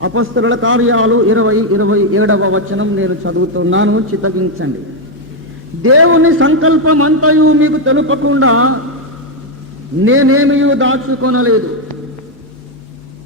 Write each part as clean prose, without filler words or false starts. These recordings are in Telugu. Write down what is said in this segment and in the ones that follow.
అపొస్తలుల కార్యాలు 27వ వచనం నేను చదువుతున్నాను, చిత్తగించండి. దేవుని సంకల్పమంతయు మీకు తెలుపకుండా నేనేమీ దాచుకొనలేదు.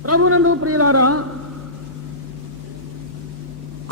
ప్రభునందు ప్రియులారా,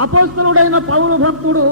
అపొస్తలుడైన పౌలు భక్తుడు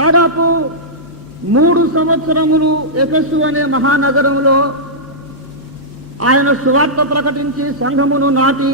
దాదాపు 3 సంవత్సరములు ఎఫెసు అనే మహానగరంలో ఆయన సువార్త ప్రకటించి సంఘమును నాటి,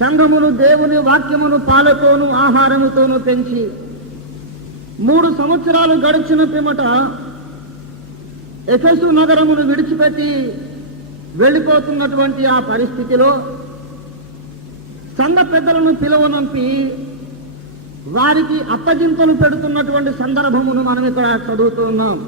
సంఘమును దేవుని వాక్యమును పాలతోనూ ఆహారముతోనూ పెంచి 3 సంవత్సరాలు గడిచిన పిమ్మట ఎఫెసు నగరమును విడిచిపెట్టి వెళ్ళిపోతున్నటువంటి ఆ పరిస్థితిలో సంఘ పెద్దలను పిలువనంపి వారికి అప్పగింతలు పెడుతున్నటువంటి సందర్భమును మనం ఇక్కడ చదువుతున్నాం.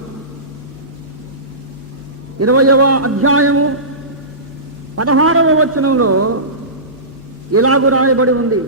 20వ అధ్యాయము 16వ వచనంలో ఇలాగు రాయబడి ఉంది: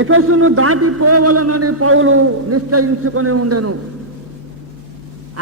ఎఫెసును దాటిపోవలనని పౌలు నిశ్చయించుకొని ఉండెను.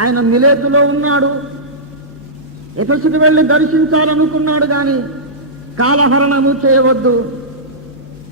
ఆయన మిలేతులో ఉన్నాడు. ఎఫెసుకు వెళ్ళి దర్శించాలనుకున్నాడు, కానీ కాలహరణము చేయవద్దు,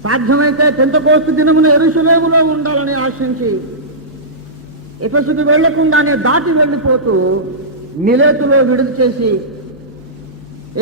సాధ్యమైతే పెంతెకోస్తు దినమున యెరూషలేములో ఉండాలని ఆశించి ఎఫెసుకు వెళ్లకుండానే దాటి వెళ్ళిపోతూ మిలేతులో విడుదల చేసి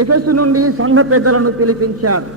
ఎఫెసు నుండి సంఘ పెద్దలను పిలిపించారు.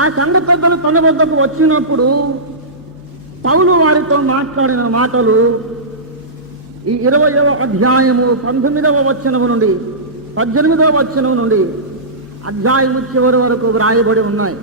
ఆ సంఘ పెద్దలు తన వద్దకు వచ్చినప్పుడు పౌలు వారితో మాట్లాడిన మాటలు ఈ 20వ అధ్యాయము 19వ వచనము నుండి 18వ వచనం నుండి అధ్యాయము చివరి వరకు వ్రాయబడి ఉన్నాయి.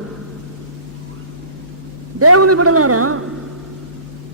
దేవుని బిడ్డలారా,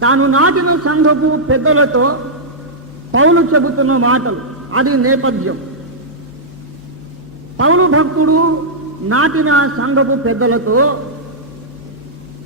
తాను నాటిన సంఘపు పెద్దలతో పౌలు చెబుతున్న మాటలు, అది నేపథ్యం. పౌలు భక్తుడు నాటిన సంఘపు పెద్దలతో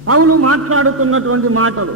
పౌలు మాట్లాడుతున్నటువంటి మాటలు,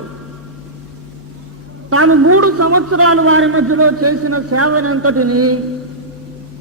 తాను 3 సంవత్సరాలు వారి మధ్యలో చేసిన సేవనంతటిని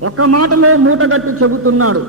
ఒక్క మాటలో మూటగట్టి చెబుతున్నాడు.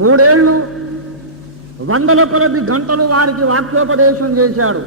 3 ఏళ్ళు 100 కొలది గంటలు వారికి వాక్యోపదేశం చేశాడు.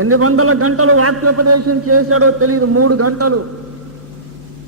ఎన్ని 100 గంటలు వాక్యోపదేశం చేశాడో తెలియదు, 3 గంటలు.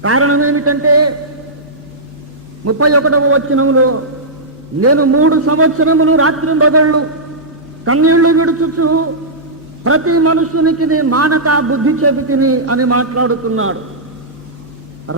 కారణం ఏమిటంటే 31వ వచనంలో, నేను 3 సంవత్సరములు రాత్రి పగళ్ళు కన్నీళ్లు విడుచుచు ప్రతి మనుషునికి మానక బుద్ధి చెబితిని అని మాట్లాడుతున్నాడు.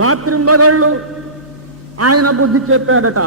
రాత్రి పగళ్ళు ఆయన బుద్ధి చెప్పాడట.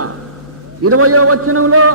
20వ వచనంలో,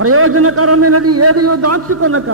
ప్రయోజనకరమైనది ఏదియో దాచుకొనక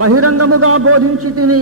బహిరంగముగా బోధించి తిని,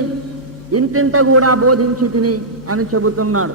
ఇంతింత కూడా బోధించి తిని అని చెబుతున్నాడు.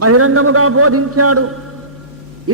బహిరంగముగా బోధించాడు,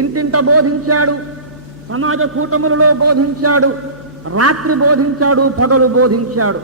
ఇంతింత బోధించాడు, సమాజ కూటములలో బోధించాడు, రాత్రి బోధించాడు, పగలు బోధించాడు.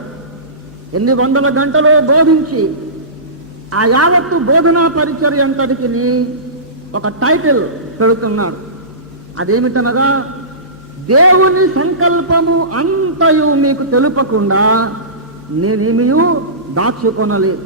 ఎన్ని 100 గంటలో బోధించి ఆ యావత్తు బోధనా పరిచర్య అంతటికి ఒక టైటిల్ పెడుతున్నాడు. అదేమిటనగా, దేవుని సంకల్పము అంతయు మీకు తెలుపకుండా నేనేమీ దాచుకొనలేదు.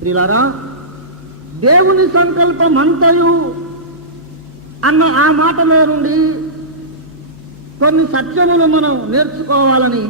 ప్రియులారా, దేవుని సంకల్పం అంతయు అన్న ఆ మాటలో నుండి కొన్ని సత్యములు మనం నేర్చుకోవాలని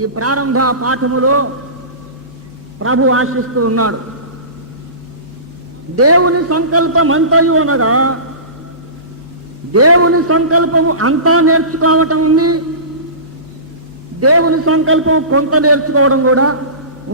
ఈ ప్రారంభ పాఠములో ప్రభు ఆశిస్తూ ఉన్నాడు. దేవుని సంకల్పం అంతయు అనగా దేవుని సంకల్పము అంతా నేర్చుకోవటం ఉంది, దేవుని సంకల్పం కొంత నేర్చుకోవడం కూడా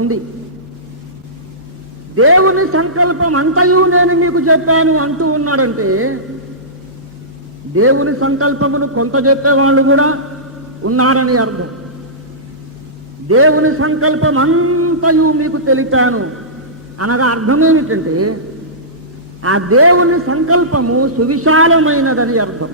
ఉంది. దేవుని సంకల్పం అంతయు నేను మీకు చెప్పాను అంటూ ఉన్నాడంటే, దేవుని సంకల్పమును కొంత చెప్పేవాళ్ళు కూడా ఉన్నారని అర్థం. దేవుని సంకల్పం అంతయు మీకు తెలిపాను అనగా అర్థం ఏమిటంటే, ఆ దేవుని సంకల్పము సువిశాలమైనదని అర్థం.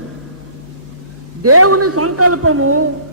దేవుని సంకల్పము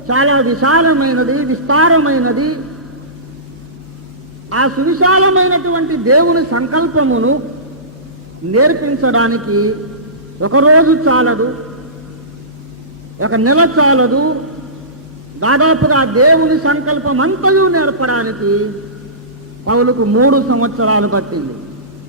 చాలా విశాలమైనది, విస్తారమైనది. ఆ సువిశాలమైనటువంటి దేవుని సంకల్పమును నేర్పించడానికి 1 రోజు చాలదు, 1 నెల చాలదు. దాదాపుగా దేవుని సంకల్పం అంతయు నేర్పడానికి పౌలుకు 3 సంవత్సరాలు పట్టింది.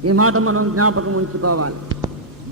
ఈ మాట మనం జ్ఞాపకం ఉంచుకోవాలి.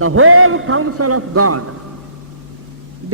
The whole council of God.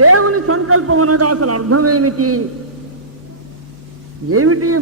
దేవుని సంకల్పం అనగా అసలు అర్థం ఏమిటి?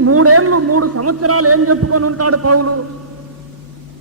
3 ఏళ్ళు 3 సంవత్సరాలు ఏం చెప్పుకొని ఉంటాడు పౌలు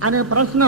అనే ప్రశ్న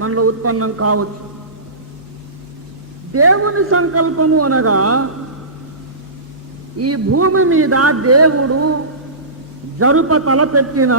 మనలో ఉత్పన్నం కావచ్చు. దేవుని సంకల్పము అనగా ఈ భూమి మీద దేవుడు జరుప తలపెట్టిన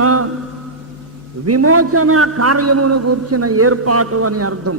విమోచన కార్యమును గూర్చిన ఏర్పాటు అని అర్థం.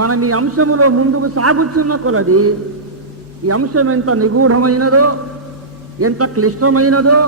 మనం ఈ అంశములో ముందుకు సాగుతున్న కొలది ఈ అంశం ఎంత నిగూఢమైనదో, ఎంత క్లిష్టమైనదో,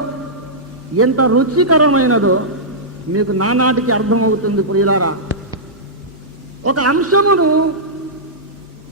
ఎంత రుచికరమైనదో మీకు నానాటికి అర్థమవుతుంది ప్రియులారా. ఒక అంశమును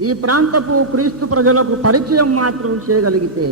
ఈ ప్రాంతపు క్రీస్తు ప్రజలకు పరిచయం మాత్రం చేయగలిగితే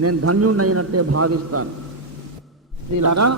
నేను ధన్యుడైనట్టే భావిస్తాను. ప్రియులారా,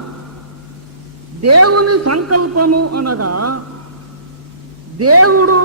దేవుని సంకల్పము అనగా దేవుడు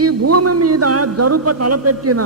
ఈ భూమి మీద జరుప తలపెట్టిన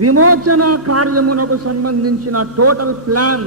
విమోచన కార్యమునకు సంబంధించిన టోటల్ ప్లాన్,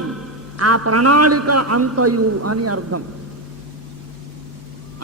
ఆ ప్రణాళిక అంతయు అని అర్థం.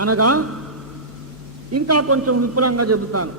అనగా ఇంకా కొంచెం విపులంగా చెబుతాను.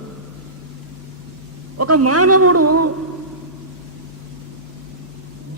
ఒక మానవుడు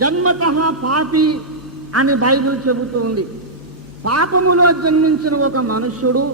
జన్మతః పాపి అని బైబిల్ చెబుతుంది. పాపములో జన్మించిన ఒక మనుష్యుడు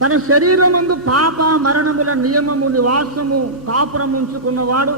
తన శరీరమందు పాప మరణముల నియమము నివాసము కాపురం ఉంచుకున్నవాడు.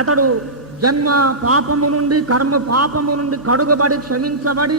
అతడు జన్మ పాపము నుండి, కర్మ పాపము నుండి కడుగబడి క్షమించబడి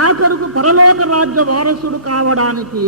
ఆఖరుకు పరలోక రాజ్య వారసుడు కావడానికి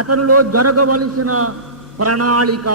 అతనిలో జరగవలసిన ప్రణాళిక,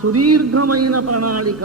సుదీర్ఘమైన ప్రణాళిక,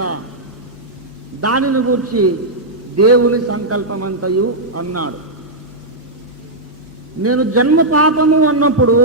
దానిని గూర్చి దేవుని సంకల్పమంతయు అన్నాడు. నేను జన్మ పాపము అన్నప్పుడు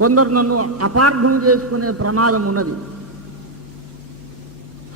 కొందరు నన్ను అపార్థం చేసుకునే ప్రమాదం ఉన్నది.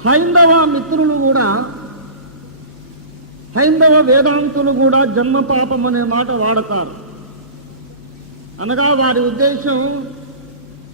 హైందవ మిత్రులు కూడా, హైందవ వేదాంతులు కూడా జన్మ పాపం అనే మాట వాడతారు. అనగా వారి ఉద్దేశం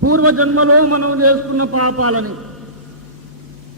పూర్వజన్మలో మనం చేసుకున్న పాపాలని.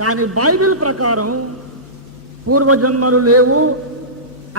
కానీ బైబిల్ ప్రకారం పూర్వజన్మలు లేవు.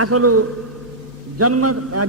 అసలు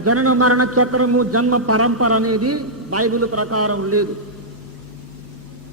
జనన మరణ చక్రము, జన్మ పరంపర అనేది బైబిల్ ప్రకారం లేదు.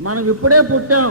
మనం ఇప్పుడే పుట్టాం,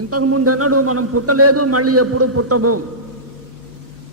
ఇంతకు ముందెన్నడూ మనం పుట్టలేదు, మళ్ళీ ఎప్పుడు పుట్టబోం.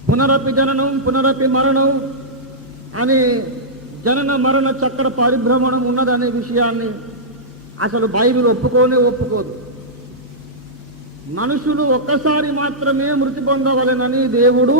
పునరపి జననం పునరపి మరణం అనే జనన మరణ చక్ర పరిభ్రమణం ఉన్నదనే విషయాన్ని అసలు బైబిల్ ఒప్పుకోదు. మనుషులు ఒక్కసారి మాత్రమే మృతి పొందవలెనని దేవుడు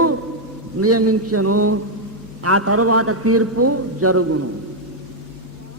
నియమించెను. ఆ తరువాత తీర్పు జరుగును.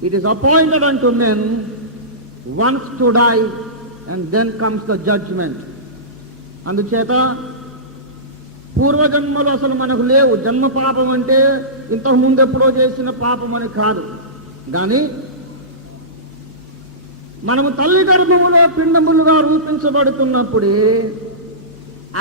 It is appointed unto men once to die and then comes the judgement. అందుచేత పూర్వజన్మలు అసలు మనకు లేవు. జన్మ పాపం అంటే ఇంతకు ముందు ఎప్పుడో చేసిన పాపం అని కాదు. కానీ మనము తల్లి గర్భములో పిండములుగా రూపించబడుతున్నప్పుడే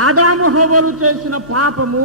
ఆదాము హవ్వలు చేసిన పాపము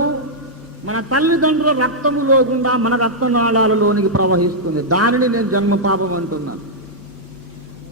మన తల్లిదండ్రుల రక్తములో గుండా మన రక్తనాళాలలోనికి ప్రవహిస్తుంది. దానిని నేను జన్మ పాపం అంటున్నాను.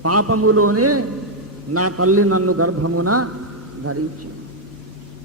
పాపములోనే నా తల్లి నన్ను గర్భమున ధరించాను.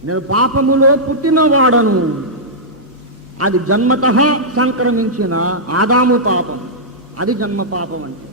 నేను పాపములో పుట్టినవాడను. అది జన్మతః సంక్రమించిన ఆదాము పాపం. అది జన్మ పాపం అంటే.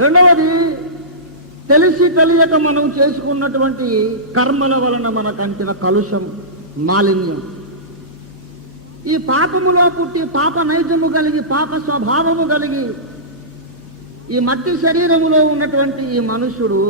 రెండవది, తెలిసి తెలియక మనం చేసుకున్నటువంటి కర్మల వలన మనకంటిన కలుషం, మాలిన్యం. ఈ పాపములో పుట్టి పాప నైజము కలిగి, పాప స్వభావము కలిగి ఈ మట్టి శరీరములో ఉన్నటువంటి ఈ మనుషుడు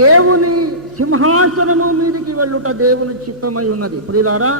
దేవుని సింహాసనము మీదికి వెళ్ళుట దేవుని చిత్తమై ఉన్నది. ప్రియులారా,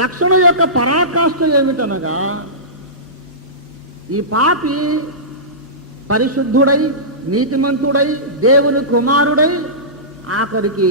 రక్షణ యొక్క పరాకాష్ఠ ఏమిటనగా ఈ పాపి పరిశుద్ధుడై, నీతిమంతుడై, దేవుని కుమారుడై ఆఖరికి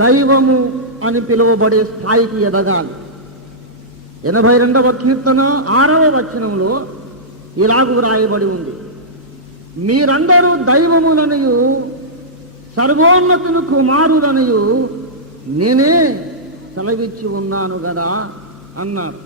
దైవము అని పిలువబడే స్థాయికి ఎదగాలి. 82వ కీర్తన 6వ వచనంలో ఇలాగూ వ్రాయబడి ఉంది: మీరందరూ దైవములనియు సర్వోన్నతుని కుమారులనియు నేనే సెలవిచ్చి ఉన్నాను గదా అన్నారు.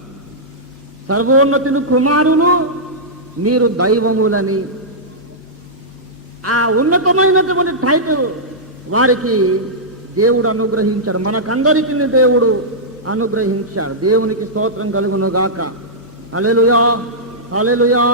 సర్వోన్నతుని కుమారులు, మీరు దైవములని. ఆ ఉన్నతమైనటువంటి టైటిల్ వారికి దేవుడు అనుగ్రహించాడు. మనకందరికీ దేవుడు అనుగ్రహించాడు. దేవునికి స్తోత్రం కలుగును గాక. హల్లెలూయా, హల్లెలూయా.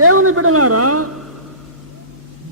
దేవుని బిడ్డలారా,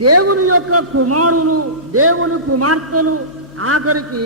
దేవుని యొక్క కుమారులు, దేవుని కుమార్తెలు ఆఖరికి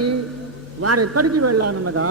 వారెక్కడికి వెళ్ళాలనగా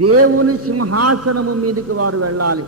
దేవుని సింహాసనము మీదకి వారు వెళ్ళాలి.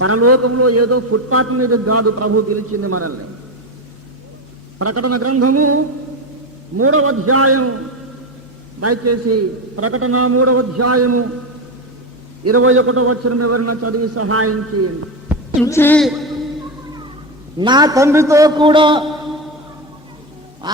పరలోకంలో ఏదో ఫుట్పాత్ మీద కాదు ప్రభు పిలిచింది మనల్ని. ప్రకటన గ్రంథము 3వ అధ్యాయం, దయచేసి ప్రకటన 3వ అధ్యాయము 21వ వచనం ఎవరైనా చదివి సహాయం చేయండి. నా తండ్రితో కూడా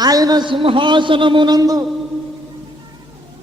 ఆయన సింహాసనమునందు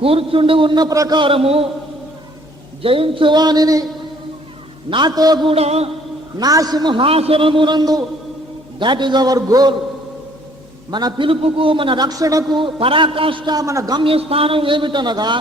కూర్చుండి ఉన్న ప్రకారము జయించువానిని నాతో కూడా నా సింహాసనమునందు, దాట్ ఈజ్ అవర్ గోల్. మన పిలుపుకు, మన రక్షణకు పరాకాష్ఠ, మన గమ్యస్థానం ఏమిటనగా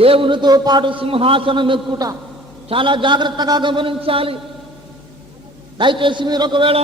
దేవునితో పాటు సింహాసనం ఎక్కుట. చాలా జాగ్రత్తగా గమనించాలి. దయచేసి మీరు ఒకవేళ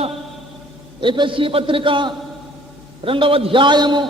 ఎఫెసీ పత్రిక 2వ అధ్యాయము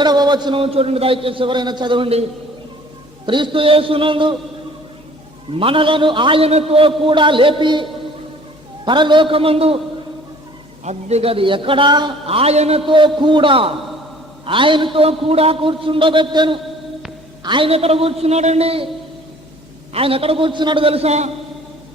7వ వచనం చూడండి. దయచేసి ఎవరైనా చదవండి. క్రీస్తు యేసునందు మనలను ఆయనతో కూడా లేపి పరలోకమందు, అద్దెగది ఎక్కడా? ఆయనతో కూడా కూర్చుండబెట్టాను. ఆయన ఎక్కడ కూర్చున్నాడండి? ఆయన ఎక్కడ కూర్చున్నాడు తెలుసా?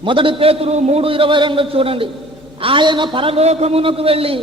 1 పేతురు 3:22 చూడండి. ఆయన పరలోకమునకు వెళ్ళి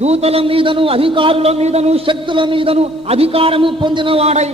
దూతల మీదను అధికారుల మీదను శక్తుల మీదను అధికారము పొందినవాడై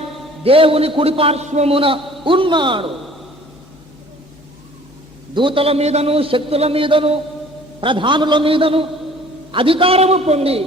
దేవుని కుడిపార్శ్వమున ఉన్నాడు. దూతల మీదను శక్తుల మీదను ప్రధానుల మీదను అధికారము పొంది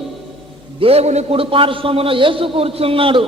దేవుని కుడిపార్శ్వమున యేసు కూర్చున్నాడు.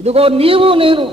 ఇదిగో నీవు నేను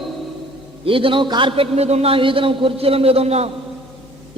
ఈ దినం కార్పెట్ మీద ఉన్నా, ఈ దినం కుర్చీల మీద ఉన్నా,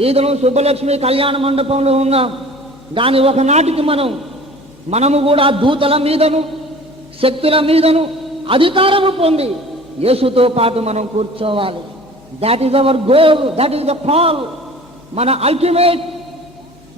ఈ దినం సుబ్బలక్ష్మి కళ్యాణ మండపంలో ఉన్నాం. దాని ఒకనాటికి మనము కూడా దూతల మీదను శక్తుల మీదను అధికారము పొంది యేసుతో పాటు మనం కూర్చోవాలి. That is our goal, that is the call. మన అల్టిమేట్,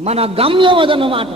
మన గమ్యం అదన్నమాట,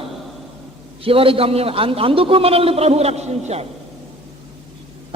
చివరి గమ్యం. అందుకు మనల్ని ప్రభు రక్షించాడు.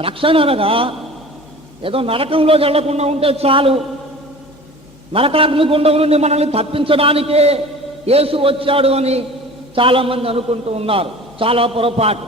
రక్షణ అనగా ఏదో నరకంలో వెళ్లకుండా ఉంటే చాలు, నరకాగ్ని గుండం నుండి మనల్ని తప్పించడానికే యేసు వచ్చాడు అని చాలా మంది అనుకుంటూ ఉన్నారు. చాలా పొరపాటు.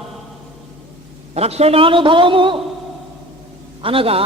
రక్షణానుభవము అనగా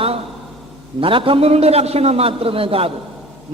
నరకము నుండి రక్షణ మాత్రమే కాదు,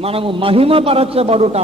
మనము మహిమపరచబడుట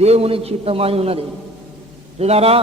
దేవుని చిత్తమై ఉన్నది. చూడారా,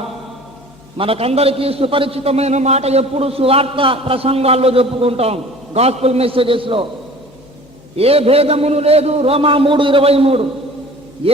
మనకందరికీ సుపరిచితమైన మాట ఎప్పుడు సువార్త ప్రసంగాల్లో చెప్పుకుంటాం, గాస్పుల్ మెసేజెస్లో. ఏ భేదమును లేదు, రోమా 3:23.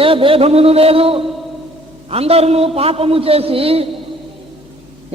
ఏ భేదమును లేదు, అందరూ పాపము చేసి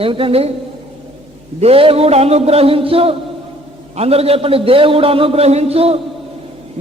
ఏమిటండి? దేవుడు అనుగ్రహించు, అందరూ చెప్పండి, దేవుడు అనుగ్రహించు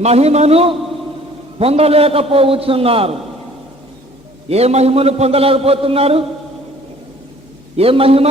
మహిమను పొందలేకపోతున్నారు. ఏ మహిమను పొందలేకపోతున్నారు? ఏ మహిమ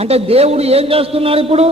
అంటే దేవుడు ఏం చేస్తున్నాడు? ఇప్పుడు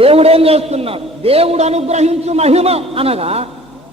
దేవుడు ఏం చేస్తున్నాడు? దేవుడు అనుగ్రహించు మహిమ అనగా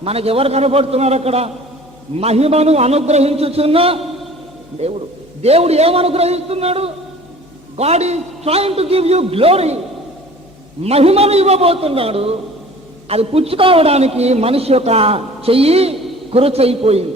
మనకెవరు కనబడుతున్నారు అక్కడ? మహిమను అనుగ్రహించుచున్న దేవుడు. దేవుడు ఏం అనుగ్రహిస్తున్నాడు? God is trying to give you glory. మహిమను ఇవ్వబోతున్నాడు. అది పుచ్చుకోవడానికి మనిషి యొక్క చెయ్యి కురచైపోయింది.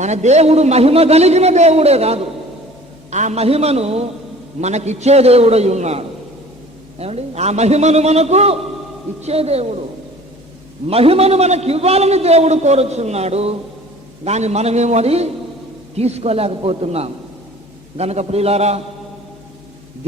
మన దేవుడు మహిమ కలిగిన దేవుడే కాదు, ఆ మహిమను మనకిచ్చే దేవుడై ఉన్నాడు. ఏమండి? ఆ మహిమను మనకు ఇచ్చే దేవుడు, మహిమను మనకి ఇవ్వాలని దేవుడు కోరుచున్నాడు. దాన్ని మనమేమో అది తీసుకోలేకపోతున్నాం. గనక ప్రియులారా,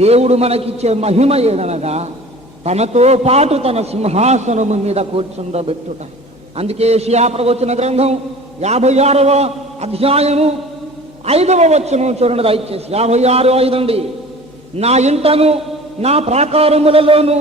దేవుడు మనకిచ్చే మహిమ ఏదనగా తనతో పాటు తన సింహాసనము మీద కూర్చుండబెట్టుట. అందుకే యెషయా ప్రవచన గ్రంథం 56వ అధ్యాయము 5వ వచనం చూడండి దయచేసి. 56:5 అండి. నా ఇంటను నా ప్రాకారములలోను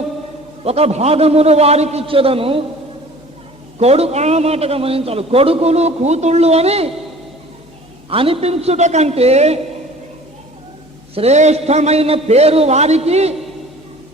ఒక భాగమును వారికి ఇచ్చెదను. ఆ మాట గమనించాలి. కొడుకులు కూతుళ్ళు అని అనిపించుట కంటే శ్రేష్టమైన పేరు వారికి.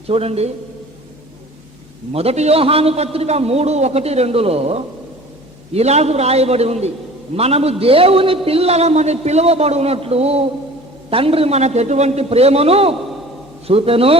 చూడండి, 1 యోహాను పత్రిక 3:1-2లో ఇలాగ రాయబడి ఉంది, మనము దేవుని పిల్లలమని పిలువబడినట్లు తండ్రి మనకు ఎటువంటి ప్రేమను చూపెను.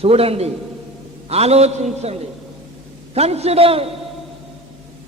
చూడండి, ఆలోచించండి. Consider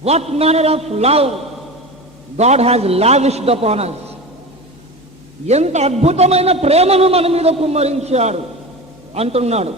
what manner of love God has lavished upon us. ఎంత అద్భుతమైన ప్రేమను మన మీద కుమ్మరించాడు అంటున్నాడు.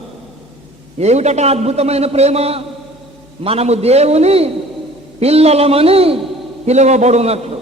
ఏమిటట అద్భుతమైన ప్రేమ? మనము దేవుని పిల్లలమని పిలువబడునట్లు.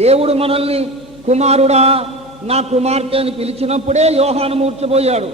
దేవుడు మనల్ని కుమారుడా, నా కుమార్తె అని పిలిచినప్పుడే యోహాను మూర్చబోయాడు.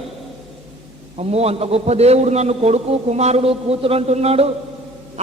అమ్మో, అంత గొప్ప దేవుడు నన్ను కొడుకు, కుమారుడు, కూతురు అంటున్నాడు,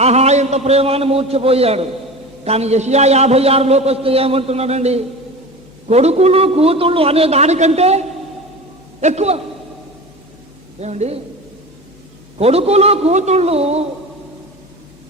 ఆహా ఎంత ప్రేమాన్ని మూర్చబోయాడు. కానీ యెషయా 56లోకి వస్తే ఏమంటున్నాడండి? కొడుకులు కూతుళ్ళు అనే దానికంటే ఎక్కువ. ఏమండి, కొడుకులు కూతుళ్ళు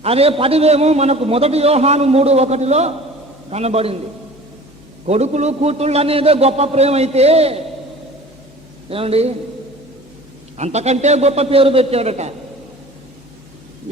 అనే పదివేమో మనకు 1 యోహాను 3:1 కనబడింది. కొడుకులు కూతుళ్ళు అనేదే గొప్ప ప్రేమ అయితే, ఏమండి, అంతకంటే గొప్ప పేరు పెట్టాడట.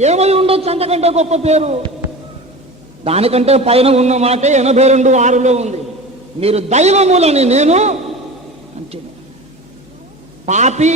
ఏమై ఉండొచ్చు అంతకంటే గొప్ప పేరు? దానికంటే పైన ఉన్న మాట 82:6 ఉంది. మీరు దైవములని నేను అంటున్నా. పాపి,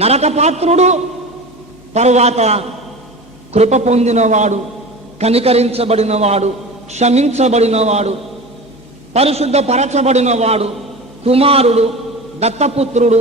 నరకపాత్రుడు, తరువాత కృప పొందినవాడు, కనికరించబడినవాడు, క్షమించబడినవాడు, పరిశుద్ధపరచబడినవాడు, కుమారుడు, దత్తపుత్రుడు,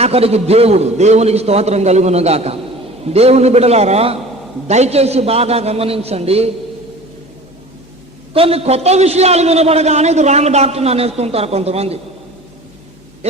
ఆఖరికి దేవుడు. దేవునికి స్తోత్రం కలుగునుగాక. దేవుని బిడలారా, దయచేసి బాగా గమనించండి. కొన్ని కొత్త విషయాలు వినబడగానే ఇది రాంగ్ డాక్టర్ అనేస్తుంటారు కొంతమంది.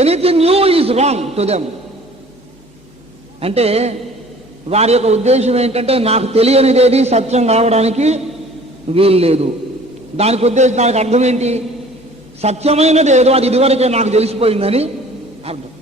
Anything new is wrong to them. అంటే వారి యొక్క ఉద్దేశం ఏంటంటే, నాకు తెలియనిదేది సత్యం కావడానికి వీలు లేదు. దానికి అర్థం ఏంటి? సత్యమైనది ఏదో అది ఇదివరకే నాకు తెలిసిపోయిందని అర్థం.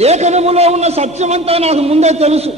లేఖనములో ఉన్న సత్యమంతా నాకు ముందే తెలుసు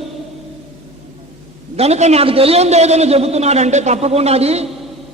గనుక నాకు తెలియనిది ఏదని చెబుతున్నాడంటే తప్పకుండా అది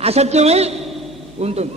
అసత్యమై ఉంటుంది.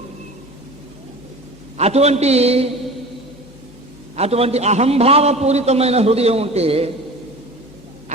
అటువంటి అహంభావపూరితమైన హృదయం ఉంటే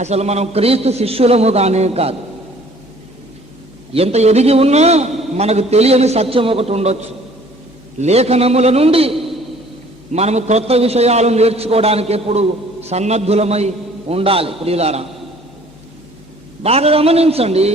అసలు మనం క్రీస్తు శిష్యులముగానే కాదు. ఎంత ఎదిగి ఉన్నా మనకు తెలియని సత్యం ఒకటి ఉండొచ్చు. లేఖనముల నుండి మనము కొత్త విషయాలు నేర్చుకోవడానికి ఎప్పుడు సన్నద్ధులమై ఉండాలి. ప్రియులారా, బాగా గమనించండి.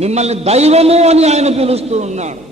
మిమ్మల్ని దైవము అని ఆయన పిలుస్తూ ఉన్నాడు.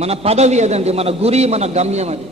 మన పదవి అదండి, మన గురి, మన గమ్యం అది.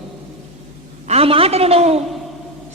ఆ మాటలను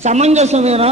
సమంజసమేనా,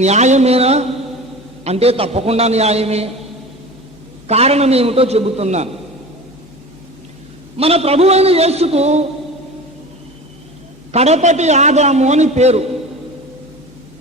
న్యాయమేనా అంటే తప్పకుండా న్యాయమే. కారణం ఏమిటో చెబుతున్నాను. మన ప్రభు అయిన యేసుకు కడపటి ఆదాము అని పేరు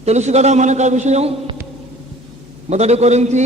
తెలుసు కదా మనకు ఆ విషయం. 1 కొరింథీ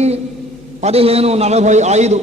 15:45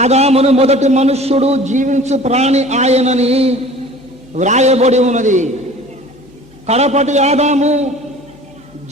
ఆదామును మొదటి మనుష్యుడు, జీవించు ప్రాణి ఆయనని వ్రాయబడి ఉన్నది. కడపటి ఆదాము,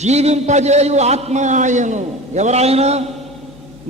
జీవింపజేయు ఆత్మ ఆయను. ఎవరాయన?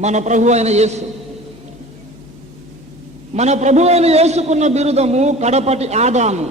మన ప్రభు అయిన యేసు. మన ప్రభు అయిన యేసుకున్న బిరుదము కడపటి ఆదాము.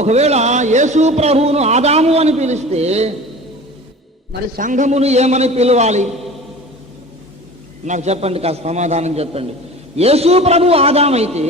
ఒకవేళ యేసు ప్రభువును ఆదాము అని పిలిస్తే మరి సంఘమును ఏమని పిలవాలి? నాకు చెప్పండి, కాస్త సమాధానం చెప్పండి. యేసు ప్రభు ఆదాము అయితే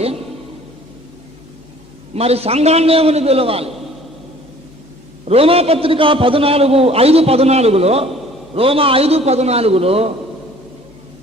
మరి సంఘాన్ని ఏమని పిలవాలి? రోమాపత్రిక 5:14 రోమా 5:14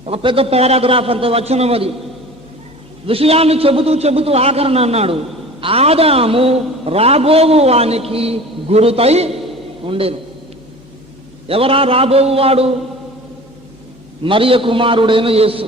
ఒక పెద్ద పారాగ్రాఫ్ అంత వచనం అది. విషయాన్ని చెబుతూ ఆఖరణ అన్నాడు, ఆదాము రాబోవు వానికి గురుతై ఉండేను. ఎవరా రాబోవు వాడు? మరియ కుమారుడైన యేసు.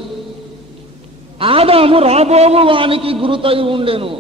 ఆదాము రాబోవు వానికి గురుతై ఉండెను.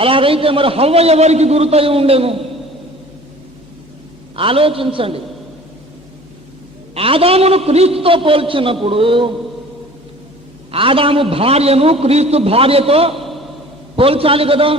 అలాగైతే మరి హవ్వ ఎవరికి గురుతై ఉండెను? ఆలోచించండి. ఆదామును క్రీస్తుతో పోల్చినప్పుడు ఆదాము భార్యను క్రీస్తు భార్యతో పోల్చాలి కదా.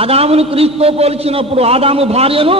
ఆదామును క్రీస్తుతో పోల్చినప్పుడు ఆదాము భార్యను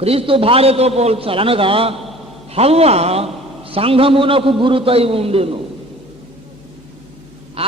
క్రీస్తు భార్యతో పోల్చాలి. అనగా హవ్వ సంఘమునకు గురుతై ఉండెను.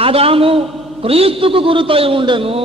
ఆదాము క్రీస్తుకు గురుతై ఉండెను,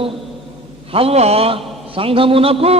హవ్వ సంఘమునకు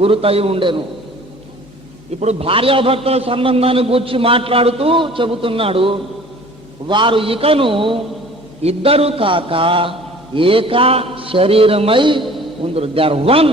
గురుతై ఉండెను. ఇప్పుడు భార్యాభర్తల సంబంధాన్ని గూర్చి మాట్లాడుతూ చెబుతున్నాడు, వారు ఇకను ఇద్దరు కాక ఏక శరీరమై ఉందరు. They are one,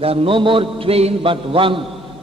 they are no more twain but one.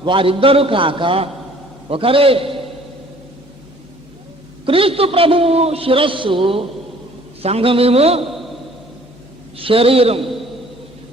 వారిద్దరు కాక ఒకరే. క్రీస్తు ప్రభువు శిరస్సు, సంఘమేమో శరీరం.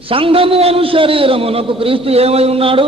సంఘము అను శరీరమునకు క్రీస్తు ఏమై ఉన్నాడు?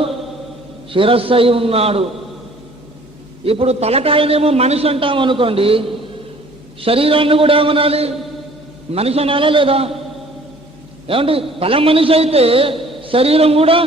శిరస్సు అయి ఉన్నాడు. ఇప్పుడు తలకాయనేమో మనిషి అంటాం అనుకోండి, శరీరాన్ని కూడా ఏమనాలి? మనిషి అనాలా లేదా? ఏమండి, తల మనిషి అయితే శరీరం కూడా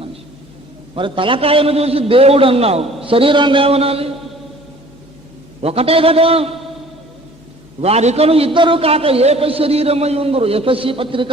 మనిషి. మరి తలకాయను చూసి దేవుడు అన్నావు, శరీరాన్ని ఏమనాలి? ఒకటే కదా. వారికను ఇద్దరు కాక ఏక శరీరమై ఉందరు. ఎఫెసీ పత్రిక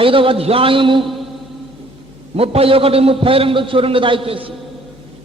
5వ అధ్యాయము 31, 32 చూడండి దయచేసి.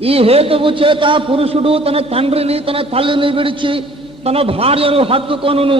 ఈ హేతువు చేత పురుషుడు తన తండ్రిని తన తల్లిని విడిచి తన భార్యను హత్తుకొనును,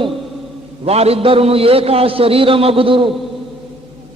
వారిద్దరును ఏక శరీరమగుదురు.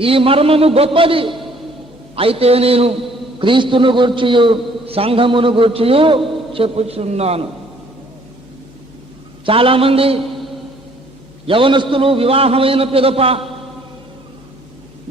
ఈ మర్మము గొప్పది. అయితే నేను క్రీస్తును గూర్చియు సంఘమును గూర్చియు చెప్పుచున్నాను. చాలామంది యవనస్తులు వివాహమైన పిదప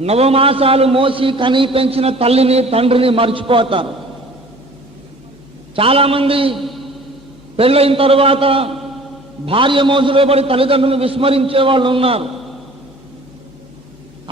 నవమాసాలు మోసి కని పెంచిన తల్లిని తండ్రిని మర్చిపోతారు. చాలామంది పెళ్ళైన తరువాత భార్య మోజులో పడి తల్లిదండ్రులను విస్మరించే వాళ్ళు ఉన్నారు.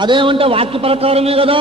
అదేమంటే వాక్య ప్రకారమే కదా.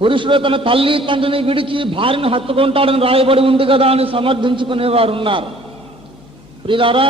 పురుషుడు తన తల్లి తండ్రిని విడిచి భార్యను హత్తుకుంటాడని రాయబడి ఉంది కదా అని సమర్థించుకునేవారు ఉన్నారు. ప్రియులారా,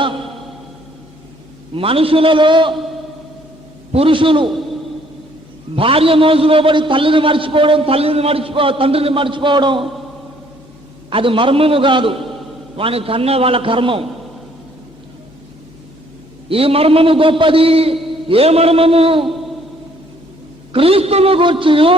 మనుషులలో పురుషులు భార్య మోజులో పడి తల్లిని మర్చిపోవడం, తండ్రిని మర్చిపోవడం అది మర్మము కాదు, వాని కన్నా వాళ్ళ కర్మం. ఈ మర్మము గొప్పది. ఏ మర్మము? క్రీస్తును గూర్చియు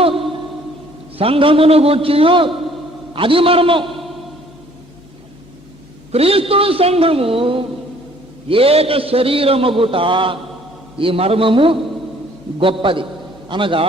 సంఘమును గూర్చియు అది మర్మం. క్రీస్తు సంఘము ఏక శరీరమగుట ఈ మర్మము గొప్పది. అనగా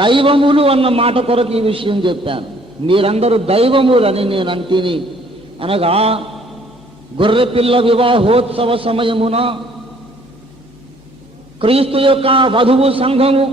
దైవములు అన్న మాట కొరకు ఈ విషయం చెప్పాను. మీరందరూ దైవములని నేను అంటిని. అనగా గొర్రెపిల్ల వివాహోత్సవ సమయమున క్రీస్తు యొక్క వధువు సంఘము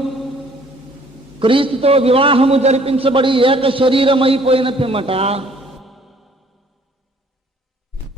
క్రీస్తుతో వివాహము జరిపించబడి ఏక శరీరమైపోయిన పిమ్మట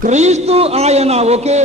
క్రీస్తు ఆయన ఒకే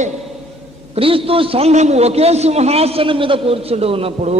క్రీస్తు సంఘము ఒకే సింహాసనం మీద కూర్చుండి ఉన్నప్పుడు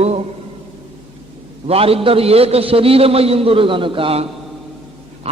వారిద్దరు ఏక శరీరమయ్యుందురు గనుక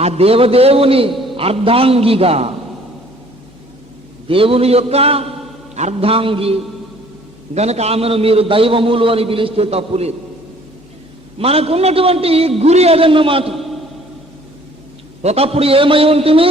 ఆ దేవదేవుని అర్ధాంగిగా, దేవుని యొక్క అర్ధాంగి గనుక ఆమెను మీరు దైవములు అని పిలిస్తే తప్పులేదు. మనకున్నటువంటి గురి అదన్నమాట. ఒకప్పుడు ఏమై ఉంటిమి?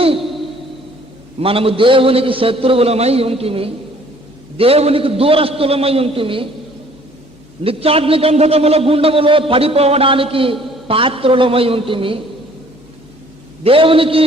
మనము దేవునికి శత్రువులమై ఉంటిమి, దేవునికి దూరస్థులమై ఉంటిమి, నిత్యాగ్నికంధకముల గుండములో పడిపోవడానికి పాత్రులమై ఉంటిమి, దేవునికి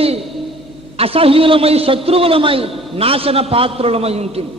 అసహ్యులమై శత్రువులమై నాశన పాత్రులమై ఉంటిమి.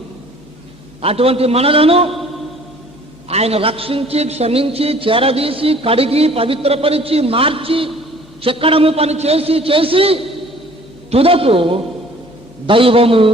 అటువంటి మనలను ఆయన రక్షించి క్షమించి చేరదీసి కడిగి పవిత్రపరిచి మార్చి చెక్కడము పని చేసి తుదకు దైవము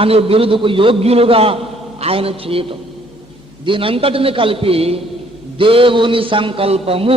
అనే బిరుదుకు యోగ్యులుగా ఆయన చేయటం, దీనంతటిని కలిపి దేవుని సంకల్పము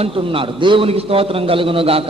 అంటున్నాడు. దేవునికి స్తోత్రం కలుగును గాక.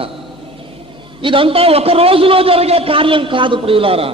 ఇదంతా ఒక రోజులో జరిగే కార్యం కాదు ప్రియులారా,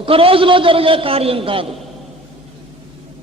ఒక రోజులో జరిగే కార్యం కాదు.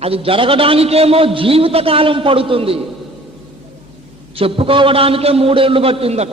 అది జరగడానికేమో జీవితకాలం పడుతుంది, చెప్పుకోవడానికే 3 ఏళ్ళు పట్టిందట.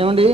ఏమండి,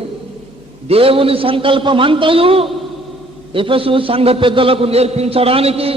దేవుని సంకల్పం అంతయు ఎఫెసు సంఘ పెద్దలకు నేర్పించడానికి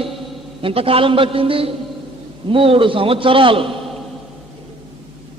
ఎంతకాలం పట్టింది? 3 సంవత్సరాలు.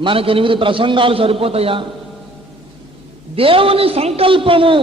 మనకి 8 ప్రసంగాలు సరిపోతాయా? దేవుని సంకల్పము,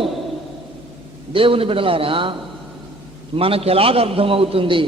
దేవుని బిడలారా, మనకి ఎలాగ అర్థమవుతుంది?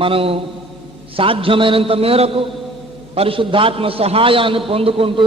మనం సాధ్యమైనంత మేరకు పరిశుద్ధాత్మ సహాయాన్ని పొందుకుంటూ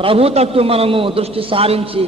ప్రభు తట్టు మనము దృష్టి సారించి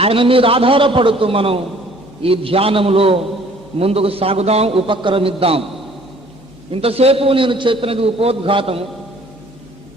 ఆయన మీద ఆధారపడుతూ మనం ఈ ధ్యానములో ముందుకు సాగుదాం, ఉపక్రమిద్దాం. ఇంతసేపు నేను చెప్పినది ఉపోద్ఘాతము.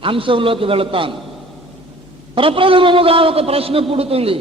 అంశంలోకి వెళతాను. ప్రప్రథమముగా ఒక ప్రశ్న పుడుతుంది.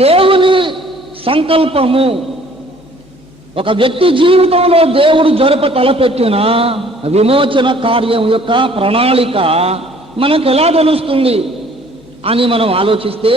దేవుని సంకల్పము, ఒక వ్యక్తి జీవితంలో దేవుడు జరప తలపెట్టిన విమోచన కార్యం యొక్క ప్రణాళిక మనకు ఎలా తెలుస్తుంది అని మనం ఆలోచిస్తే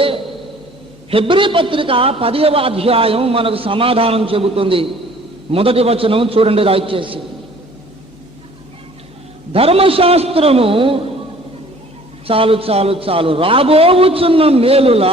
హెబ్రీ పత్రిక 10వ అధ్యాయం మనకు సమాధానం చెబుతుంది. మొదటి వచనం చూడండి, దయచేసి. ధర్మశాస్త్రము చాలు చాలు చాలు రాబోవుచున్న మేలుల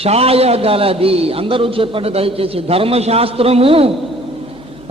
ఛాయగలది. అందరూ చెప్పండి దయచేసి. ధర్మశాస్త్రము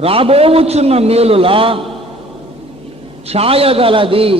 రాబోవుచున్న మేలుల ఛాయగలది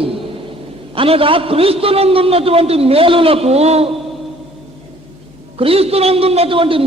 అనగా క్రీస్తునందున్నటువంటి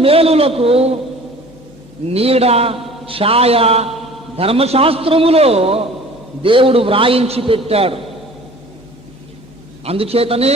మేలులకు నీడ, ఛాయ ధర్మశాస్త్రములో దేవుడు వ్రాయించి పెట్టాడు. అందుచేతనే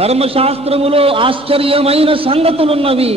ధర్మశాస్త్రములో ఆశ్చర్యమైన సంగతులున్నవి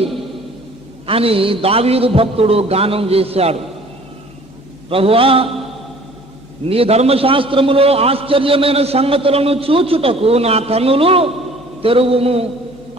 అని దావీదు భక్తుడు గానం చేశాడు. ప్రభువా, నీ ధర్మశాస్త్రములో ఆశ్చర్యమైన సంగతులను చూచుటకు నా కన్నులు తెరువుము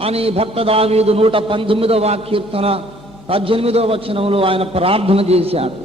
అని భక్త దావీదు 119వ కీర్తన 18వ వచనంలో ఆయన ప్రార్థన చేశాడు.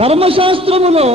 ధర్మశాస్త్రములో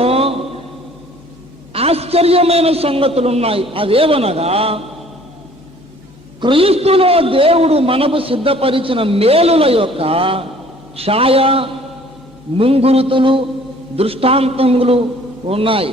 ఆశ్చర్యమైన సంగతులున్నాయి. అవేవనగా క్రీస్తులో దేవుడు మనకు సిద్ధపరిచిన మేలుల యొక్క ఛాయ, ముంగురుతులు, దృష్టాంతములు ఉన్నాయి.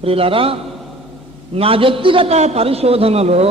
ప్రియులారా, నా వ్యక్తిగత పరిశోధనలో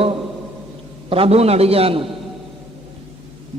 ప్రభువుని అడిగాను,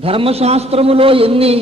ధర్మశాస్త్రములో ఎన్ని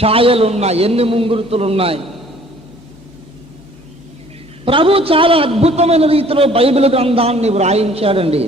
ఛాయలున్నాయి, ఎన్ని ముంగురుతులున్నాయి? ప్రభు చాలా అద్భుతమైన రీతిలో బైబిల్ గ్రంథాన్ని వ్రాయించాడండి.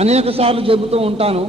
అనేక సార్లు చెబుతూ ఉంటాను,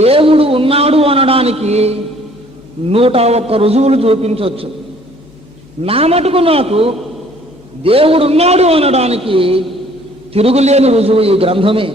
దేవుడు ఉన్నాడు అనడానికి 101 రుజువులు చూపించవచ్చు. నా మటుకు నాకు దేవుడు ఉన్నాడు అనడానికి తిరుగులేని రుజువు ఈ గ్రంథమే.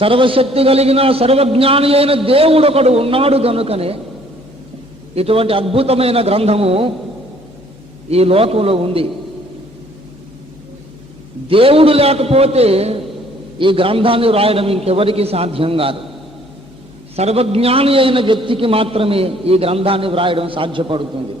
సర్వశక్తి కలిగిన సర్వజ్ఞాని అయిన దేవుడు ఒకడు ఉన్నాడు గనుకనే ఇటువంటి అద్భుతమైన గ్రంథము ఈ లోకంలో ఉంది. దేవుడు లేకపోతే ఈ గ్రంథాన్ని రాయడం ఇంకెవరికి సాధ్యం కాదు. సర్వజ్ఞాని అయిన వ్యక్తికి మాత్రమే ఈ గ్రంథాన్ని వ్రాయడం సాధ్యపడుతుంది.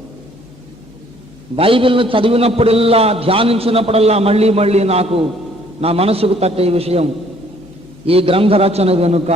బైబిల్ను చదివినప్పుడల్లా, ధ్యానించినప్పుడల్లా మళ్ళీ మళ్ళీ నాకు నా మనసుకు తట్టే విషయం, ఈ గ్రంథ రచన వెనుక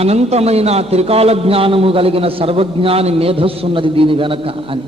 అనంతమైన త్రికాల జ్ఞానము కలిగిన సర్వజ్ఞాని మేధస్సున్నది దీని వెనక అని.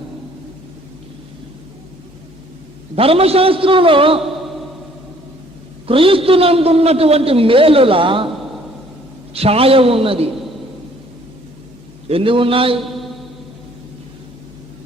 ధర్మశాస్త్రంలో క్రీస్తునందున్నటువంటి మేలుల ఛాయ ఉన్నది. ఎన్ని ఉన్నాయి?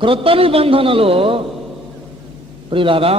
క్రొత్త నిబంధనలో ప్రియులారా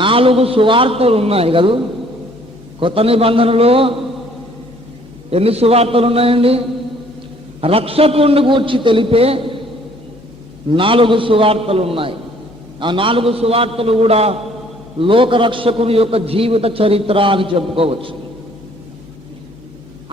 4 సువార్తలు ఉన్నాయి కదా. కొత్త నిబంధనలో ఎన్ని సువార్తలు ఉన్నాయండి? రక్షకుడిని గూర్చి తెలిపే 4 సువార్తలు ఉన్నాయి. ఆ 4 సువార్తలు కూడా లోకరక్షకుని యొక్క జీవిత చరిత్ర అని చెప్పుకోవచ్చు.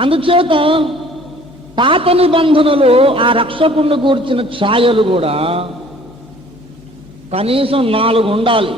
అందుచేత పాత నిబంధనలో ఆ రక్షకుడిని గూర్చిన ఛాయలు కూడా కనీసం 4 ఉండాలి.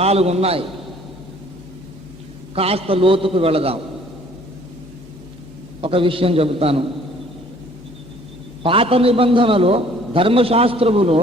4 ఉన్నాయి. కాస్త లోతుకు వెళదాం. ఒక విషయం చెబుతాను. పాత నిబంధనలో ధర్మశాస్త్రములో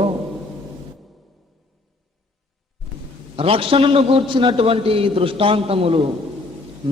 రక్షణను గూర్చినటువంటి దృష్టాంతములు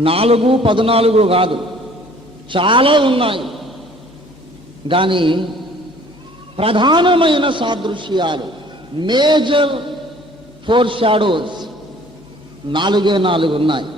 4, 14 కాదు, చాలా ఉన్నాయి. కానీ ప్రధానమైన సాదృశ్యాలు, మేజర్ ఫోర్ షాడోస్ 4 ఉన్నాయి.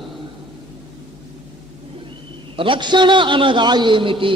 రక్షణ అనగా ఏమిటి?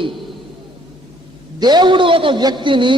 దేవుడు ఒక వ్యక్తిని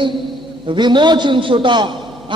విమోచించుట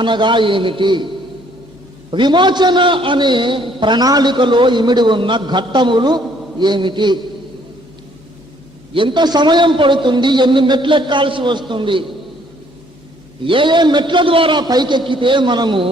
అనగా ఏమిటి? విమోచన అనే ప్రణాళికలో ఇమిడి ఉన్న ఘట్టములు ఏమిటి? ఎంత సమయం పడుతుంది? ఎన్ని మెట్లు ఎక్కాల్సి వస్తుంది? ఏ మెట్ల ద్వారా పైకెక్కితే మనము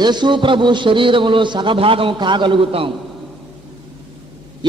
యేసు ప్రభు శరీరములో సగభాగం కాగలుగుతాం?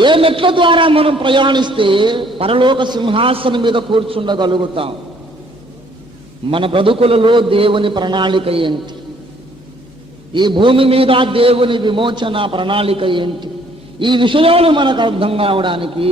ఏ మెట్ల ద్వారా మనం ప్రయాణిస్తే పరలోక సింహాసనం మీద కూర్చుండగలుగుతాం? మన బ్రతుకులలో దేవుని ప్రణాళిక ఏంటి? ఈ భూమి మీద దేవుని విమోచన ప్రణాళిక ఏంటి? ఈ విషయాలు మనకు అర్థం కావడానికి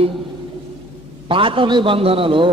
పాత నిబంధనలో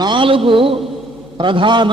4 ప్రధాన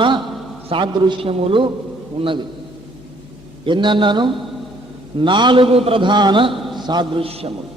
సాదృశ్యములు ఉన్నవి. ఎన్నన్నాను? 4 ప్రధాన సాదృశ్యములు.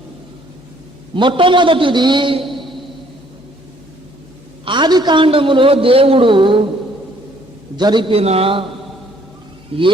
మొట్టమొదటిది ఆదికాండములో దేవుడు జరిపిన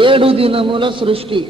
7 దినముల సృష్టి.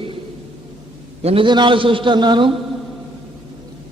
ఎన్ని దినాల సృష్టి అన్నాను?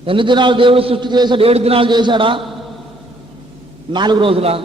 ఎన్ని దినాలు దేవుడు సృష్టి చేశాడు? 7 దినాలు చేశాడా? 4 రోజులా?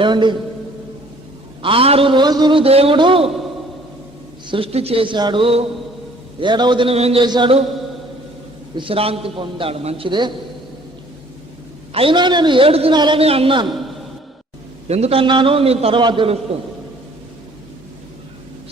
ఏమండి, 6 రోజులు దేవుడు సృష్టి చేశాడు. 7వ దినం ఏం చేశాడు? విశ్రాంతి పొందాడు. మంచిదే. అయినా నేను 7 దినాలని అన్నాను. ఎందుకన్నాను మీకు తర్వాత తెలుస్తుంది.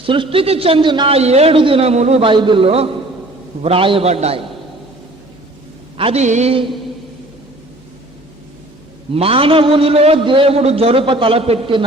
సృష్టికి చెందిన 7 దినములు బైబిల్లో వ్రాయబడ్డాయి. అది మానవునిలో దేవుడు జరుప తలపెట్టిన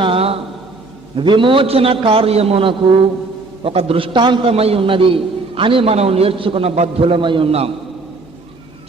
విమోచన కార్యమునకు ఒక దృష్టాంతమై ఉన్నది అని మనం నేర్చుకున్న బద్ధులమై ఉన్నాం.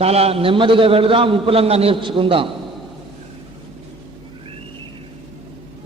చాలా నెమ్మదిగా వెళదాం, విపులంగా నేర్చుకుందాం.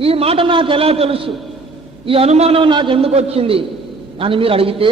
ఈ మాట నాకు ఎలా తెలుసు, ఈ అనుమానం నాకు ఎందుకు వచ్చింది అని మీరు అడిగితే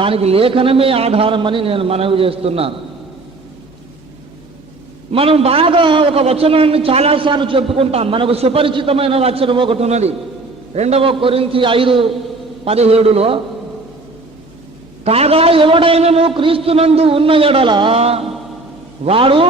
దానికి లేఖనమే ఆధారమని నేను మనవి చేస్తున్నాను. మనం బాగా ఒక వచనాన్ని చాలాసార్లు చెప్పుకుంటాం. మనకు సుపరిచితమైన వచనం ఒకటి ఉన్నది. 2 కొరింథీ 5:17 కాగా ఎవడైనను క్రీస్తునందు ఉన్న ఎడల వాడు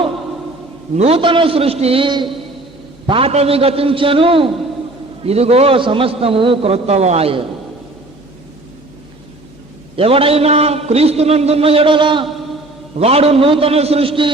నూతన సృష్టి, పాతవి గతించెను, ఇదిగో సమస్తము క్రొత్తవాయె. ఎవడైనా క్రీస్తునందున్న ఎడల వాడు నూతన సృష్టి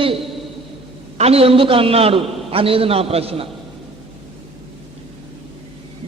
అని ఎందుకు అన్నాడు అనేది నా ప్రశ్న.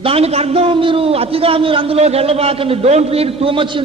దానికి అర్థం మీరు అతిగా అందులోకి వెళ్ళబాకండి. Don't read too much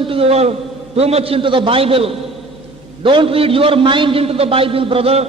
into the Bible. Don't read your mind into the Bible brother.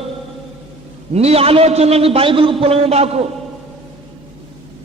నీ ఆలోచనలని బైబిల్కు పులవబాకు.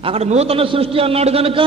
అక్కడ నూతన సృష్టి అన్నాడు కనుక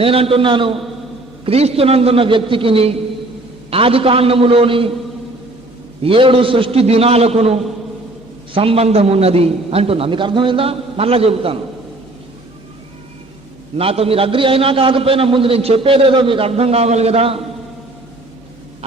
నేనంటున్నాను, క్రీస్తునందున్న వ్యక్తికిని ఆదికాండములోని 7 సృష్టి దినాలకును సంబంధం ఉన్నది అంటున్నా. మీకు అర్థమైందా? మరలా చెబుతాను. నాతో మీరు అగ్రి అయినా కాకపోయినా ముందు నేను చెప్పేదేదో మీకు అర్థం కావాలి కదా.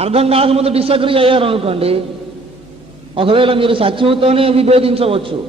అర్థం కాకముందు డిసగ్రీ అయ్యారు అనుకోండి, ఒకవేళ మీరు సత్యంతోనే విభేదించవచ్చు,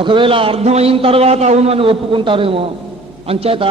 ఒకవేళ అర్థమైన తర్వాత అవునని ఒప్పుకుంటారేమో. అంచేత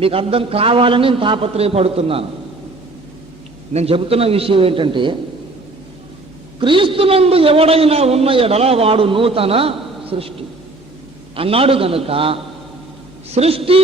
మీకు అర్థం కావాలని నేను తాపత్రయపడుతున్నాను. నేను చెబుతున్న విషయం ఏంటంటే, క్రీస్తునందు ఎవడైనా ఉన్న ఎడల వాడు నూతన సృష్టి అన్నాడు గనుక, సృష్టి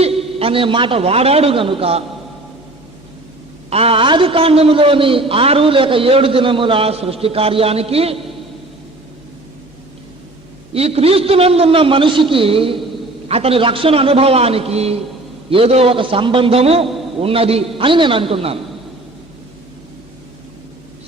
అనే మాట వాడాడు గనుక, ఆ ఆదికాండములోని 6 లేక 7 దినముల సృష్టి కార్యానికి ఈ క్రీస్తునందున్న మనిషికి, అతని రక్షణ అనుభవానికి ఏదో ఒక సంబంధము ఉన్నది అని నేను అంటున్నాను.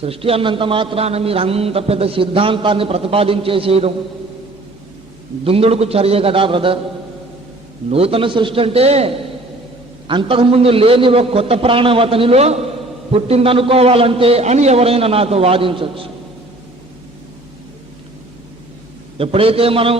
సృష్టి అన్నంత మాత్రాన మీరు అంత పెద్ద సిద్ధాంతాన్ని ప్రతిపాదించేసేయడం దుందుడుకు చర్య కదా బ్రదర్. నూతన సృష్టి అంటే అంతకుముందు లేని ఒక కొత్త ప్రాణం అతనిలో పుట్టిందనుకోవాలంటే అని ఎవరైనా నాతో వాదించవచ్చు. ఎప్పుడైతే మనం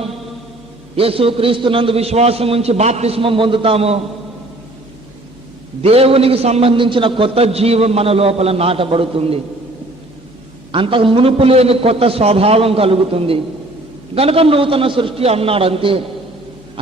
యేసుక్రీస్తునందు విశ్వాసం ఉంచి బాప్తిస్మం పొందుతామో, దేవునికి సంబంధించిన కొత్త జీవం మన లోపల నాటబడుతుంది. అంతకు మునుపు లేని కొత్త స్వభావం కలుగుతుంది గనుక నూతన సృష్టి అన్నాడు.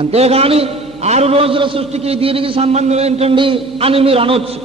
అంతేగాని 6 రోజుల సృష్టికి దీనికి సంబంధం ఏంటండి అని మీరు అనొచ్చు.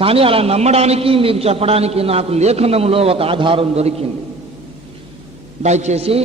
కానీ అలా నమ్మడానికి, మీకు చెప్పడానికి నాకు లేఖనంలో ఒక ఆధారం దొరికింది. దయచేసి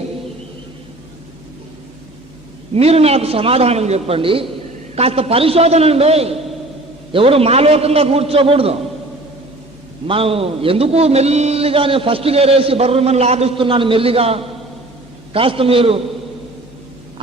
మీరు నాకు సమాధానం చెప్పండి. కాస్త పరిశోధన అండి. ఎవరు మాలోకంగా కూర్చోకూడదు. మనం ఎందుకు మెల్లిగా, నేను ఫస్ట్ గేరేసి బర్రమని లాగిస్తున్నాను మెల్లిగా, కాస్త మీరు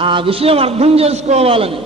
ఆ విషయం అర్థం చేసుకోవాలని.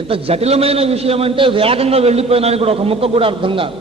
ఎంత జటిలమైన విషయం అంటే వేగంగా వెళ్ళిపోయినానికి కూడా ఒక ముక్క కూడా అర్థం కాదు.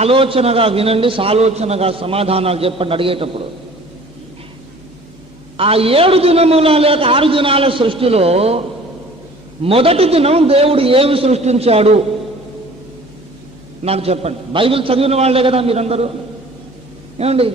ఆలోచనగా వినండి, సాలోచనగా సమాధానాలు చెప్పండి అడిగేటప్పుడు. ఆ 7 దినముల లేక 6 దినాల సృష్టిలో మొదటి దినం దేవుడు ఏమి సృష్టించాడు నాకు చెప్పండి. బైబిల్ చదివిన వాళ్ళే కదా మీరందరూ. ఏమండి,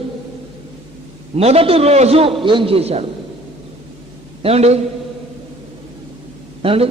మొదటి రోజు ఏం చేశాడు? ఏమండి ఏమండి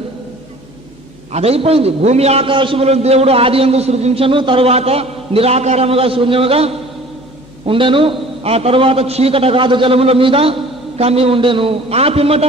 అదైపోయింది. భూమి ఆకాశములను దేవుడు ఆది యందు సృజించను, తరువాత నిరాకారముగా శూన్యముగా ఉండెను, ఆ తరువాత చీకట కాదు జలముల మీద కమ్మి ఉండెను, ఆ పిమ్మట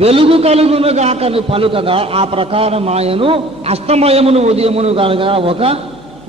వెలుగు కలుగునుగాకని పలుకగా ఆ ప్రకారం ఆయను అస్తమయమును ఉదయమును కలగా ఒక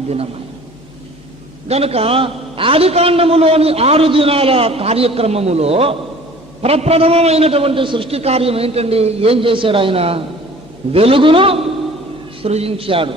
దినము. గనుక ఆది కాండములోని 6 దినాల కార్యక్రమములో ప్రప్రథమమైనటువంటి సృష్టి కార్యం ఏంటండి? ఏం చేశాడు ఆయన? వెలుగును సృజించాడు.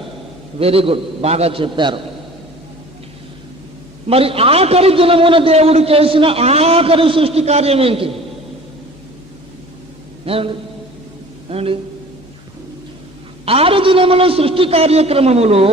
వెరీ గుడ్, బాగా చెప్పారు. మరి ఆఖరి దినమున దేవుడు చేసిన ఆఖరి సృష్టి కార్యం ఏంటి? ఏమండి? 6 దినముల సృష్టి కార్యక్రమములో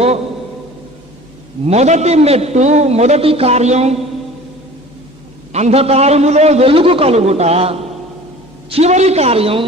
మొదటి మెట్టు, మొదటి కార్యం అంధకారములో వెలుగు కలుగుట. చివరి కార్యం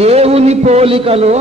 దేవుని పోలికలో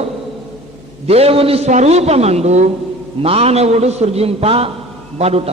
దేవుని స్వరూపమందు మానవుడు సృజింపబడుట.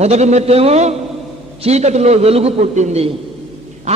మొదటి మెట్టేమో చీకటిలో వెలుగు పుట్టింది.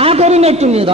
ఆఖరి మెట్టు మీద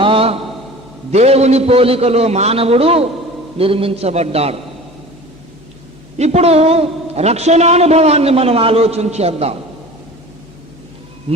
దేవుని పోలికలో మానవుడు నిర్మించబడ్డాడు. ఇప్పుడు రక్షణానుభవాన్ని మనం ఆలోచన చేద్దాం.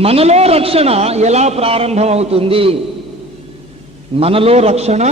మనలో రక్షణ ఎలా ప్రారంభమవుతుంది? మనలో రక్షణ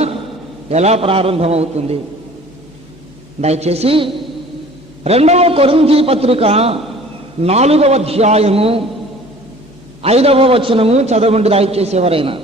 ఎలా ప్రారంభమవుతుంది? దయచేసి 2వ కొరింథీ పత్రిక 4వ అధ్యాయము 5వ వచనము చదవండి దయచేసి ఎవరైనా.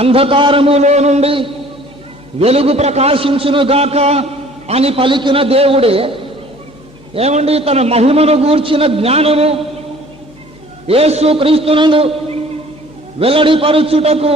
అంధకారములో నుండి వెలుగు ప్రకాశించునుగాక అని పలికిన దేవుడే ఏమండి తన మహిమను గూర్చిన జ్ఞానము యేసు క్రీస్తునందు వెల్లడిపరుచుటకు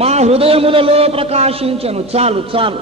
మా హృదయములలో ప్రకాశించెను. చాలు చాలు.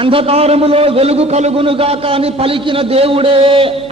అంధకారములో వెలుగు కలుగునుగాక అని పలికిన దేవుడే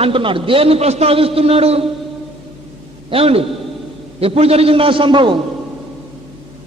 అంటున్నాడు. దేన్ని ప్రస్తావిస్తున్నాడు? ఏమండి, ఎప్పుడు జరిగింది ఆ సంభవం?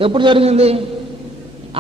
ఎప్పుడు జరిగింది?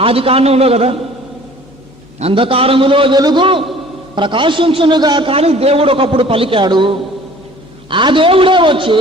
ఆది కాండంలో కదా. అంధకారములో వెలుగు ప్రకాశించునుగా కానీ దేవుడు ఒకప్పుడు పలికాడు. ఆ దేవుడే వచ్చి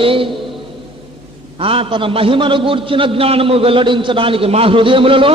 తన మహిమను గూర్చిన జ్ఞానము వెల్లడించడానికి మా హృదయములలో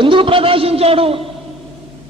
ఎందుకు ప్రకాశించాడు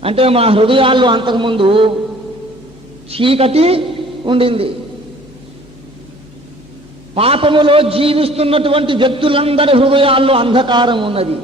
అంటే మా హృదయాల్లో అంతకుముందు చీకటి ఉండింది. పాపములో వ్యక్తులందరి హృదయాల్లో అంధకారం ఉన్నది.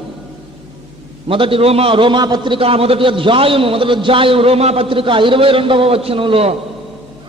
మొదటి రోమాపత్రిక మొదటి అధ్యాయం రోమాపత్రిక 22వ వచనంలో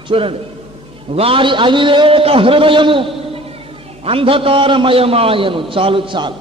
చూడండి. వారి అవివేక హృదయము అంధకారమయమాయను. చాలు చాలు.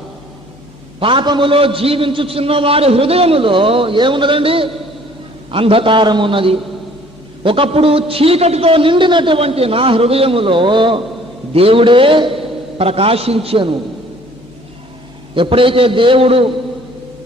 పాపములో జీవించుచున్న వారి హృదయములో ఏమున్నదండి? అంధకారం ఉన్నది. ఒకప్పుడు చీకటితో నిండినటువంటి నా హృదయములో దేవుడే ప్రకాశించెను. ఎప్పుడైతే దేవుడు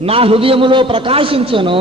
నా హృదయములో ప్రకాశించెనో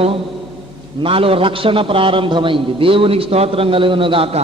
నాలో రక్షణ ప్రారంభమైంది. దేవునికి స్తోత్రం కలుగును గాక.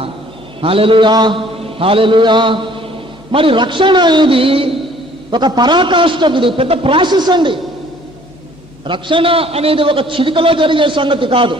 హల్లెలూయా, హల్లెలూయా. మరి రక్షణ అనేది ఒక పరాకాష్ఠ, ఇది పెద్ద ప్రాసెస్ అండి. రక్షణ అనేది ఒక చిటికలో జరిగే సంగతి కాదు.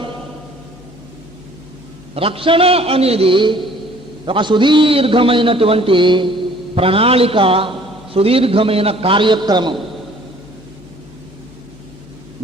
రక్షణ అనేది ఒక సుదీర్ఘమైనటువంటి ప్రణాళిక, సుదీర్ఘమైన కార్యక్రమం.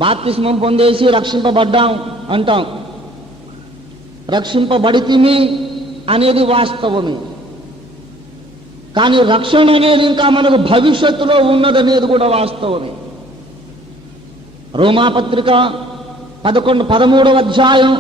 బాప్తిస్మం పొందేసి రక్షింపబడ్డాం అంటాం. రక్షింపబడితిమి అనేది వాస్తవమే. కానీ రక్షణ అనేది ఇంకా మనకు భవిష్యత్తులో ఉన్నదనేది కూడా వాస్తవమే. రోమాపత్రిక 13వ అధ్యాయం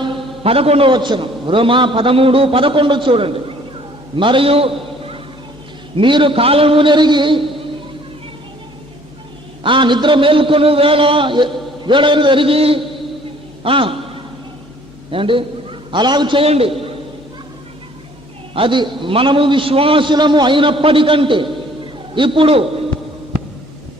11వ వచనం. రోమా 13:11 చూడండి. మరియు మీరు కాలము నెరిగి నిద్ర మేల్కొను వేళను ఎరిగి ఏంటి అలాగ చేయండి. అది మనము విశ్వాసులము అయినప్పటికంటే ఇప్పుడు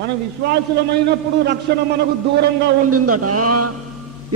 మనం విశ్వాసులమైనప్పుడు రక్షణ మనకు దూరంగా ఉండిందట,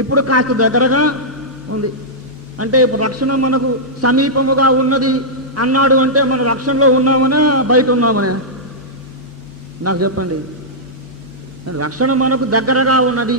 ఇప్పుడు కాస్త దగ్గరగా ఉంది. అంటే ఇప్పుడు రక్షణ మనకు సమీపముగా ఉన్నది అన్నాడు అంటే మనం రక్షణలో ఉన్నామనా బయట ఉన్నామనే? నాకు చెప్పండి. రక్షణ మనకు దగ్గరగా ఉన్నది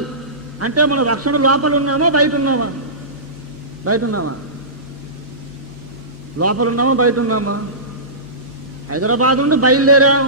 అంటే మనం రక్షణ లోపల ఉన్నామా బయట ఉన్నామా? బయట ఉన్నామా? లోపల ఉన్నామా బయట ఉన్నామా? హైదరాబాద్ నుండి బయలుదేరాం,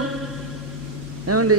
ఏమండి,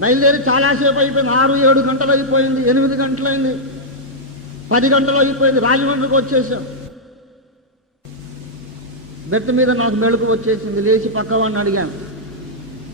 బయలుదేరి చాలాసేపు అయిపోయింది. 6-7 గంటలు అయిపోయింది, 8 గంటలైంది, 10 గంటలు అయిపోయింది. రాజమండ్రికి వచ్చేసాం. బెట్ట మీద నాకు మెళుకు వచ్చేసింది. లేచి పక్కవాడిని అడిగాను,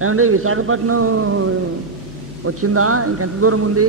ఏమండి విశాఖపట్నం వచ్చిందా, ఇంకెంత దూరం ఉంది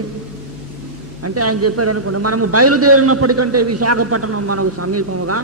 అంటే ఆయన చెప్పాడు అనుకోండి, మనము బయలుదేరినప్పటికంటే విశాఖపట్నం మనకు సమీపముగా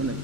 ఉన్నది.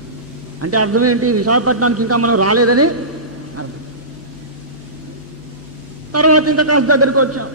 అంటే అర్థం ఏంటి? విశాఖపట్నానికి ఇంకా మనం రాలేదని అర్థం. తర్వాత ఇంకా కాస్త దగ్గరికి వచ్చాం.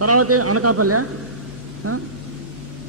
తర్వాత అనకాపల్లి,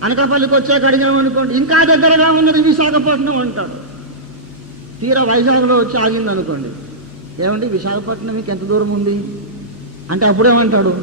అనకాపల్లికి వచ్చాక అడిగాం అనుకోండి, ఇంకా దగ్గరగా ఉన్నది విశాఖపట్నం అంటాడు. తీరా వైజాగ్లో వచ్చి ఆగింది అనుకోండి, ఏమండి విశాఖపట్నం మీకు ఎంత దూరం ఉంది అంటే అప్పుడేమంటాడు,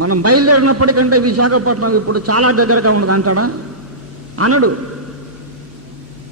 మనం బయలుదేరినప్పటికంటే విశాఖపట్నం ఇప్పుడు చాలా దగ్గరగా ఉన్నది అంటాడా? అనడు.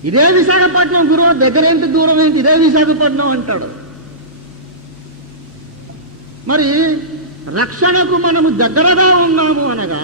ఇదే విశాఖపట్నం గురువు, దగ్గర ఏంటి దూరం ఏంటి, ఇదే విశాఖపట్నం అంటాడు. మరి రక్షణకు మనము దగ్గరగా ఉన్నాము అనగా,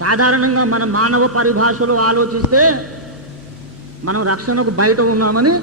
సాధారణంగా మన మానవ పరిభాషలో ఆలోచిస్తే మనం రక్షణకు బయట ఉన్నామని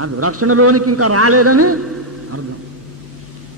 అర్థం, రక్షణలోనికి ఇంకా రాలేదని అర్థం.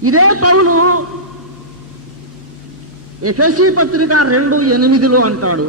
ఇదే పౌలు ఎఫెసీ పత్రిక 2:8 అంటాడు,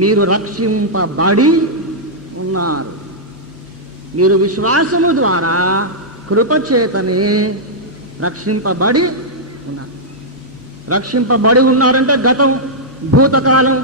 మీరు రక్షింపబడి ఉన్నారు, మీరు విశ్వాసము ద్వారా కృపచేతనే రక్షింపబడి ఉన్నారు. రక్షింపబడి ఉన్నారంటే గతం, భూతకాలం.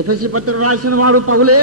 ఎఫెసీ పత్రిక రాసిన వాడు పౌలే,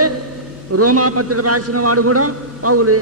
రోమా పత్రిక రాసిన వాడు కూడా పౌలే.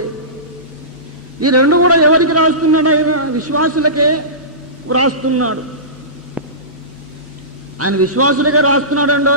ఈ రెండు కూడా ఎవరికి రాస్తున్నాడు? ఆయన విశ్వాసులకే రాస్తున్నాడు. ఆయన విశ్వాసులుగా రాస్తున్నాడండో.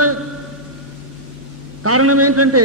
కారణం ఏంటంటే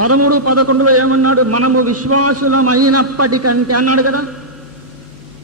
13-11 ఏమన్నాడు? మనము విశ్వాసులమైనప్పటికంటే అన్నాడు కదా.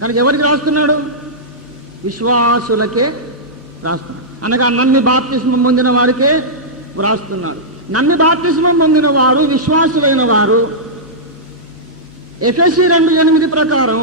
కానీ ఎవరికి రాస్తున్నాడు? విశ్వాసులకే రాస్తున్నాడు. అనగా నమ్మి బాప్తిస్మం పొందిన వారికే రాస్తున్నాడు. నమ్మి బాప్తిస్మం పొందిన వారు, విశ్వాసులైన వారు ఎఫెసీ 2:8 ప్రకారం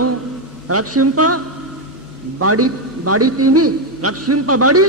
రక్షింపబడి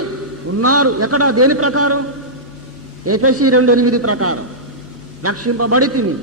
ఉన్నారు. ఎక్కడ? దేని ప్రకారం? ఎఫెసీ 2:8 ప్రకారం రక్షింపబడితిమి.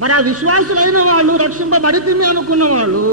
మరి ఆ విశ్వాసులైన వాళ్ళు, రక్షింపబడితిమి అనుకున్న వాళ్ళు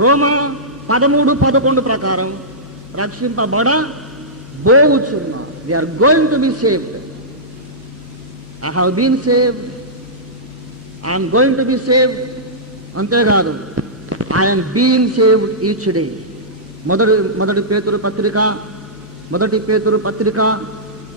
రోమా 13-11 ప్రకారం రక్షింపబడబోవుచున్నారు. They are going to be saved. I have been saved, I'm going to be saved. అంతేకాదు, I'm being saved each day. మొదటి పేతురు పత్రిక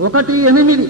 1:8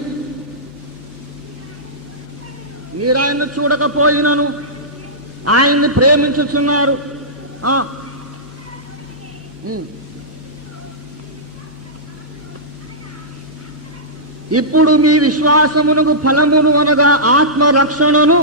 మీరు ఆయన్ని చూడకపోయినను ఆయన్ని ప్రేమించుచున్నారు. ఇప్పుడు మీ విశ్వాసమునకు ఫలమును అనగా ఆత్మరక్షణను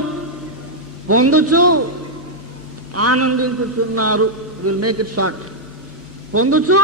పొందుచు ఆనందించుతున్నారు. Will make it short. పొందుచు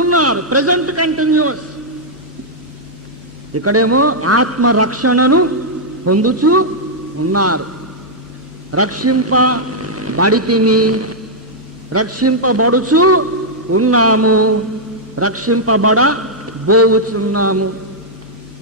ఉన్నారు, ప్రెజెంట్ కంటిన్యూస్. ఇక్కడేమో ఆత్మరక్షణను పొందుచు ఉన్నారు. రక్షింపబడితిమి, రక్షింపబడుచు ఉన్నాము, రక్షింపబడబోవుచున్నాము.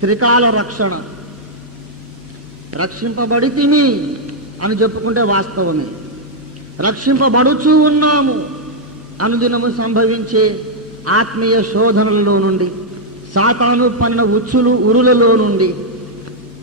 త్రికాల రక్షణ. రక్షింపబడితిమి అని చెప్పుకుంటే వాస్తవమే. రక్షింపబడుచూ ఉన్నాము. అనుదినము సంభవించే ఆత్మీయ శోధనలలో నుండి, సాతాను పన్న ఉరులలో నుండి,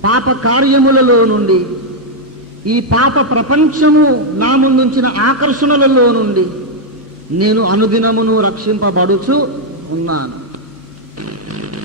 పాప కార్యములలో నుండి, ఈ పాప ప్రపంచము నా ముందుంచిన ఆకర్షణలలో నుండి నేను అనుదినమును రక్షింపబడుచు ఉన్నాను.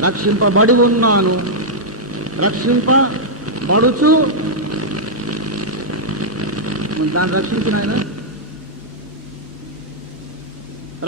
రక్షింపబడి ఉన్నాను, రక్షింపబడుచు. దాన్ని రక్షించిన ఆయన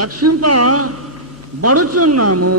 రక్షింపబడుచున్నాము,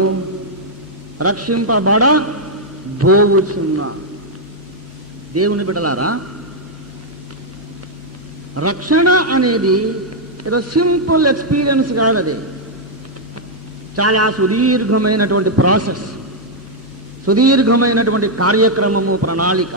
రక్షింపబడబోవుచున్నా. దేవుని బిడ్డలారా, రక్షణ అనేది ఏదో సింపుల్ ఎక్స్పీరియన్స్ కాదు. అది చాలా సుదీర్ఘమైనటువంటి ప్రాసెస్, సుదీర్ఘమైనటువంటి కార్యక్రమము, ప్రణాళిక.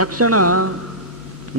రక్షణ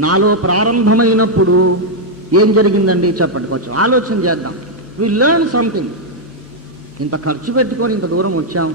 నాలో ప్రారంభమైనప్పుడు ఏం జరిగిందండి చెప్పండి, కొంచెం ఆలోచన చేద్దాం. We learn something. ఇంత ఖర్చు పెట్టుకొని ఇంత దూరం వచ్చాం,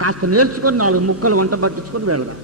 కాస్త నేర్చుకొని 4 ముక్కలు వంట పట్టించుకొని వెళదాం.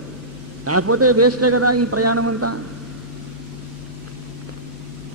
లేకపోతే వేస్టే కదా ఈ ప్రయాణం అంతా.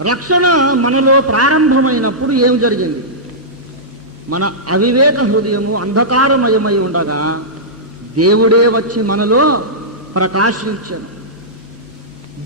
రక్షణ మనలో ప్రారంభమైనప్పుడు ఏం జరిగింది? మన అవివేక హృదయము అంధకారమయమై ఉండగా దేవుడే వచ్చి మనలో ప్రకాశించాడు.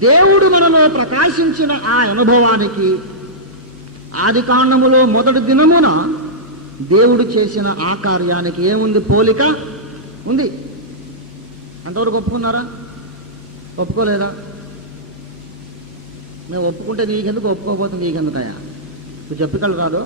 దేవుడు మనలో ప్రకాశించిన ఆ అనుభవానికి ఆదికాండములో మొదటి దినమున దేవుడు చేసిన ఆ కార్యానికి ఏముంది? పోలిక ఉంది. అంతవరకు ఒప్పుకున్నారా? ఒప్పుకోలేదా? మేము ఒప్పుకుంటే నీకెందుకు, ఒప్పుకోకపోతే నీకెందుకయా? నువ్వు చెప్పగలరు రాదు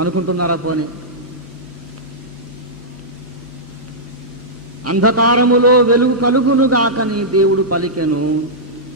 అనుకుంటున్నారా? పోని అంధకారములో వెలుగు కలుగునుగాకని దేవుడు పలికెను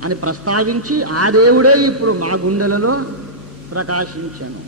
అని ప్రస్తావించి ఆ దేవుడే ఇప్పుడు మా గుండెలలో ప్రకాశించను.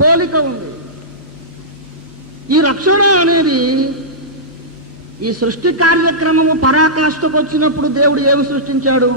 పోలిక ఉంది. ఈ రక్షణ అనేది ఈ సృష్టి కార్యక్రమము పరాకాష్ఠకు వచ్చినప్పుడు దేవుడు ఏమి సృష్టించాడు?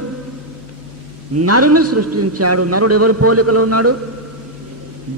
నరుని సృష్టించాడు. నరుడు ఎవరి పోలికలో ఉన్నాడు?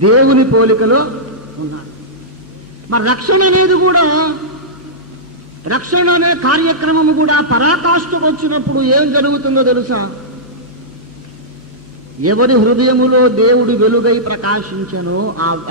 దేవుని పోలికలో ఉన్నాడు. మరి రక్షణ అనేది కూడా, రక్షణ అనే కార్యక్రమము కూడా పరాకాష్ఠకు వచ్చినప్పుడు ఏం జరుగుతుందో తెలుసా? ఎవరి హృదయములో దేవుడు వెలుగై ప్రకాశించనో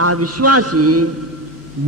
ఆ విశ్వాసి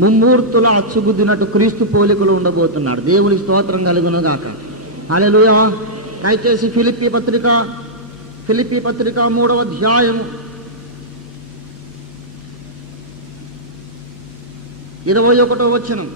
ముమ్మూర్తుల అచ్చుగుద్దినట్టు క్రీస్తు పోలికలు ఉండబోతున్నాడు. దేవుని స్తోత్రం కలుగును గాక. హల్లెలూయా. దయచేసి ఫిలిప్పీ పత్రిక 3వ అధ్యాయం 21వ వచనం.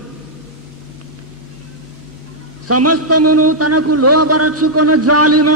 సమస్తమును తనకు లోబరచుకొన జాలిన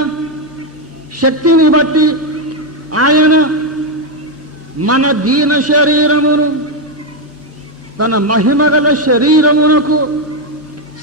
శక్తిని బట్టి ఆయన మన దీన శరీరమును తన మహిమగల శరీరమునకు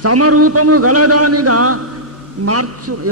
సమరూపము గలదానిగా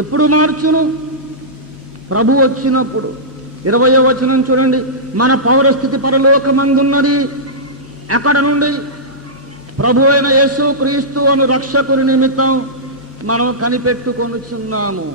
ఎప్పుడు మార్చును? ప్రభు వచ్చినప్పుడు. 20వ వచనం చూడండి. మన పౌరస్థితి పరలోకమందున్నది. ఎక్కడ నుండి? ప్రభు అయిన యేసు క్రీస్తు అను రక్షకుని నిమిత్తం మనం కనిపెట్టుకొనుచున్నాము.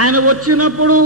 ఆయన వచ్చినప్పుడు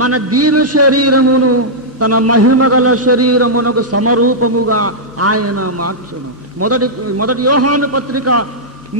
మన దీన శరీరమును తన మహిమగల శరీరమునకు సమరూపముగా ఆయన మార్చును. మొదటి యోహాను పత్రిక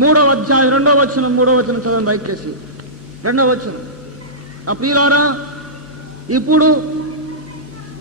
3వ అధ్యాయం 2వ వచనం చదవండి దయచేసి. 2వ వచనం. ప్రియులారా,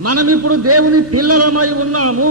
మనమిప్పుడు దేవుని పిల్లలమై ఉన్నాము.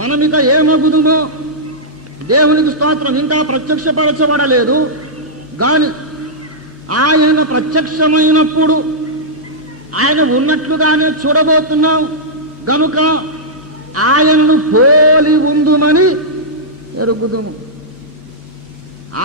మనమిక ఏమగుదుమో దేవునికి స్తోత్రం, ఇంకా ప్రత్యక్షపరచబడలేదు. గాని ఆయన ప్రత్యక్షమైనప్పుడు ఆయన ఉన్నట్లుగానే చూడబోతున్నాం గనుక ఆయనను పోలి ఉందుమని ఎరుగుదుము.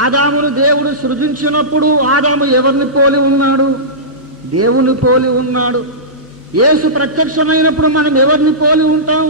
ఆదామును దేవుడు సృజించినప్పుడు ఆదాము ఎవరిని పోలి ఉన్నాడు? దేవుని పోలి ఉన్నాడు. యేసు ప్రత్యక్షమైనప్పుడు మనం ఎవరిని పోలి ఉంటాం?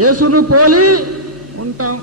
యేసును పోలి ఉంటాం.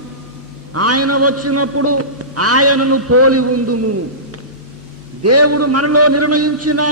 ఆయన వచ్చినప్పుడు ఆయనను పోలి ఉందుము. దేవుడు మనలో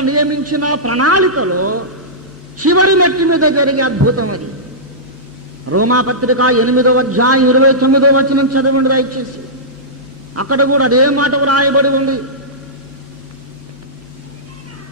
నియమించిన ప్రణాళికలో చివరి మెట్టి మీద జరిగే అద్భుతం అది. రోమాపత్రిక 8వ అధ్యాయం 29వ వచనం చదవండి దయచేసి. అక్కడ కూడా అదే మాట వ్రాయబడి ఉంది.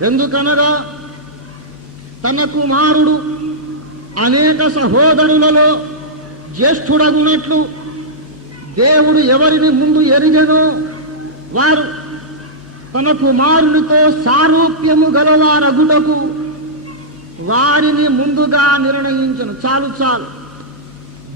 ఎందుకనగా తన కుమారుడు అనేక సహోదరులలో జ్యేష్ఠుడగునట్లు దేవుడు ఎవరిని ముందు ఎరిగెనో వారు తన కుమారునితో సారూప్యము గలవారగుటకు వారిని ముందుగా నిర్ణయించను. చాలు.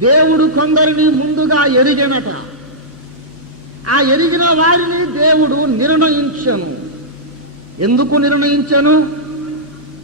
దేవుడు కొందరిని ముందుగా ఎరిగినట. ఆ ఎరిగిన వారిని దేవుడు నిర్ణయించను. ఎందుకు నిర్ణయించను?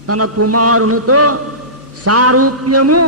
తన కుమారునితో సారూప్యము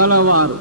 గలవారు.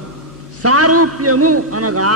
సారూప్యము అనగా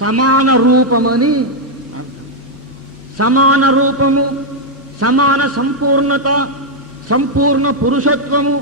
సమాన రూపమని అర్థం. సమాన రూపము, సమాన సంపూర్ణత, సంపూర్ణ పురుషత్వము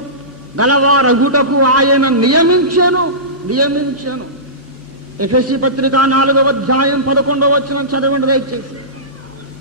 గలవారగుటకు ఆయన నియమించెను. ఎఫెసీ పత్రిక 4వ అధ్యాయం 11వ వచనం చదవండి దయచేసి.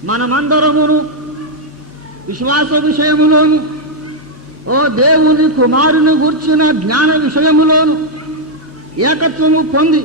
మనమందరమును విశ్వాస విషయములోను దేవుని కుమారుని గూర్చిన జ్ఞాన విషయములోను ఏకత్వము పొంది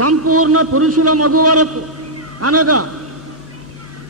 సంపూర్ణ పురుషుల మగు వరకు అనగా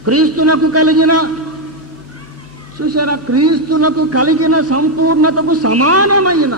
క్రీస్తునకు కలిగిన సంపూర్ణతకు సమానమైన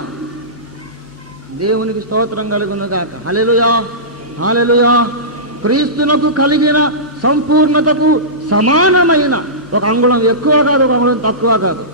దేవునికి స్తోత్రం కలుగును గాక. హల్లెలూయా. హల్లెలూయా. క్రీస్తునకు కలిగిన సంపూర్ణతకు సమానమైన, ఒక అంగుళం ఎక్కువ కాదు, ఒక అంగుళం తక్కువ కాదు,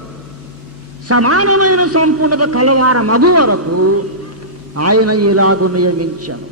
సమానమైన సంపూర్ణత కలవార మగు వరకు ఆయన ఇలాగూ నియమించాడు.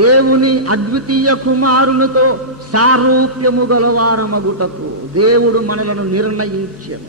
దేవుని అద్వితీయ కుమారునితో సారూప్యము గలవారమగుటకు దేవుడు మనలను నిర్ణయించాడు.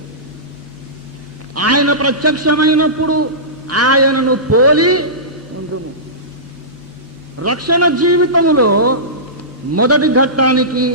ఆయన ప్రత్యక్షమైనప్పుడు ఆయనను పోలి ఉండుము. రక్షణ జీవితములో మొదటి ఘట్టానికి,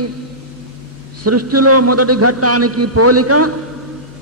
సృష్టిలో మొదటి ఘట్టానికి పోలిక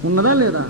ఉన్నదా లేదా?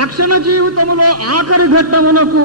రక్షణ జీవితంలో ఆఖరి ఘట్టమునకు,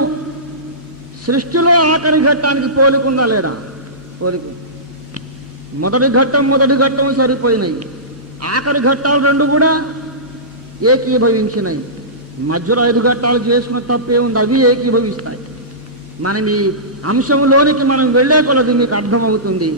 సృష్టిలో ఆఖరి ఘట్టానికి పోలిక ఉందా లేదా? పోలిక. మొదటి ఘట్టం సరిపోయినాయి, ఆఖరి ఘట్టాలు రెండు కూడా ఏకీభవించినాయి. మధ్యలో 5 ఘట్టాలు చేసుకున్న తప్పే ఉంది, అవి ఏకీభవిస్తాయి. మనం ఈ అంశంలోనికి మనం వెళ్లే కొలది మీకు అర్థమవుతుంది.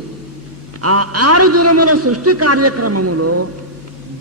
ఆ 6 దినముల సృష్టి కార్యక్రమములో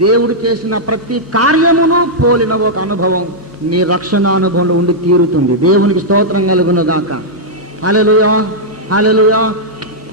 దేవుడు చేసిన ప్రతి కార్యమును పోలిన ఒక అనుభవం నీ రక్షణ అనుభవంలో ఉండి తీరుతుంది. దేవునికి స్తోత్రం కలుగునుగాక. హల్లెలూయా, హల్లెలూయా.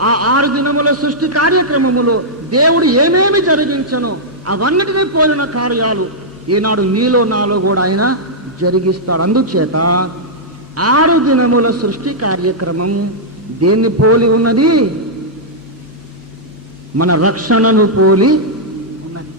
ఆ 6 దినముల సృష్టి కార్యక్రమములో దేవుడు ఏమేమి జరిగించనో అవన్నిటినీ పోలిన కార్యాలు ఈనాడు నీలో నాలో కూడా ఆయన జరిగిస్తాడు. అందుచేత 6 దినముల సృష్టి కార్యక్రమం దేన్ని పోలి ఉన్నది? మన రక్షణను పోలి ఉన్నది.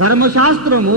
ధర్మశాస్త్రము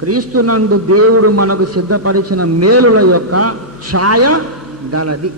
క్రీస్తునందు దేవుడు మనకు సిద్ధపరిచిన మేలుల యొక్క ఛాయ గలది.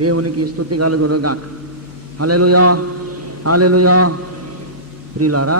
దేవునికి స్తుతి కలుగునుగాక. హల్లెలూయా, హల్లెలూయా. ప్రియులారా,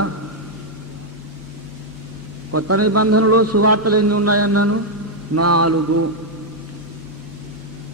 కొత్త నిబంధనలో సువార్తలు ఎన్ని ఉన్నాయన్నాను? 4.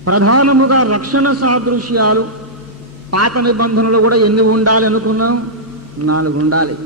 ప్రధానముగా రక్షణ సాదృశ్యాలు. పాత నిబంధనలు కూడా ఎన్ని ఉండాలి అనుకున్నాం? 4 ఉండాలి.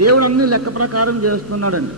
దేవుడు అన్ని లెక్క ప్రకారం చేస్తున్నాడండి.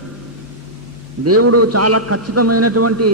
దేవుడు చాలా ఖచ్చితమైనటువంటి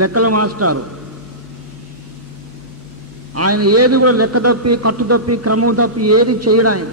లెక్కల మాస్టారు. ఆయన ఏది కూడా లెక్క తప్పి, కట్టు తప్పి, క్రమం తప్పి ఏది చేయడు ఆయన.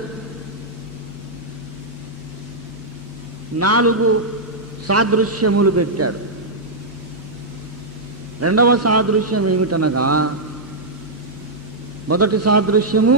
4 సాదృశ్యములు పెట్టాడు. 2వ సాదృశ్యం ఏమిటనగా, మొదటి సాదృశ్యము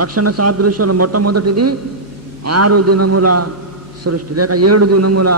రక్షణ సాదృశ్యంలో మొట్టమొదటిది 6 దినముల సృష్టి, లేక 7 దినముల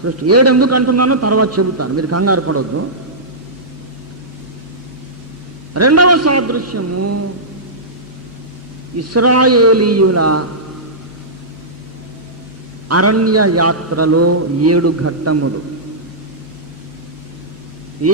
సృష్టి. 7 ఎందుకు అంటున్నానో తర్వాత చెబుతాను, మీరు కంగారు పడవద్దు. 2వ సాదృశ్యము ఇశ్రాయేలీయుల అరణ్య యాత్రలో 7 ఘట్టములు.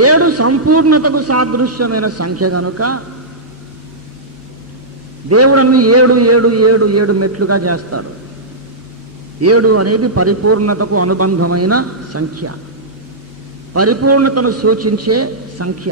7 సంపూర్ణతకు సాదృశ్యమైన సంఖ్య కనుక దేవుడిని 7 మెట్లుగా చేస్తాడు. 7 అనేది పరిపూర్ణతకు అనుబంధమైన సంఖ్య, పరిపూర్ణతను సూచించే సంఖ్య.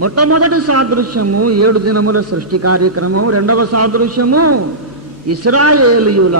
మొట్టమొదటి సాదృశ్యము 7 దినముల సృష్టి కార్యక్రమం. 2వ సాదృశ్యము ఇశ్రాయేలీయుల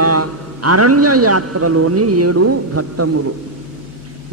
అరణ్య యాత్రలోని 7 ఘట్టములు.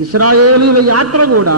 ఇశ్రాయేలీయుల యాత్ర కూడా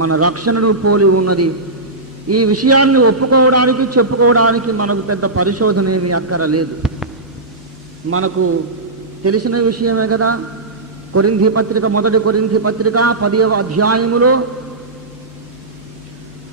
మన రక్షణను పోలి ఉన్నది. ఈ విషయాన్ని ఒప్పుకోవడానికి, చెప్పుకోవడానికి మనకు పెద్ద పరిశోధన ఏమీ అక్కరలేదు. మనకు తెలిసిన విషయమే కదా. కొరింథీ పత్రిక, మొదటి కొరింథీ పత్రిక 10వ అధ్యాయములో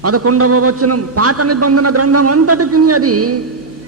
11వ వచనం, పాత నిబంధన గ్రంథం అంతటికి అది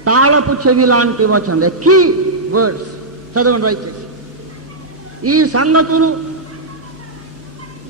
తాళపు చెవి లాంటి వచనం, కీ వర్డ్స్. చదవండి దయచేసి. ఈ సంగతులు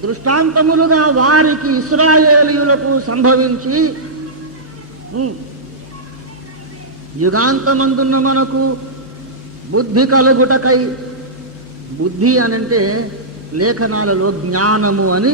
దృష్టాంతములుగా వారికి, ఇశ్రాయేలీయులకు సంభవించి యుగాంతమందున్న మనకు బుద్ధి కలుగుటకై. బుద్ధి అనంటే లేఖనాలలో జ్ఞానము అని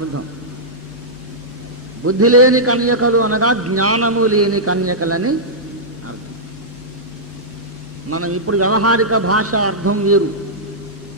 అర్థం. బుద్ధి లేని కన్యకలు అనగా జ్ఞానము లేని కన్యకలని అర్థం. మనం ఇప్పుడు వ్యవహారిక భాష అర్థం వేరు.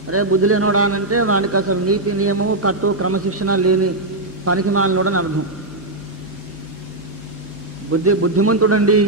అరే బుద్ధి లేనోడానంటే వాడికి అసలు నీతి నియమము, కట్టు, క్రమశిక్షణ లేని పనికి మాలినోడని అర్థం. బుద్ధిమంతుడండి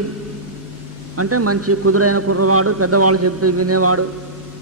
అంటే మంచి కుదురైన కుర్రవాడు, పెద్దవాళ్ళు చెప్తే వినేవాడు,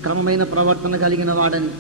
క్రమమైన ప్రవర్తన కలిగిన వాడని.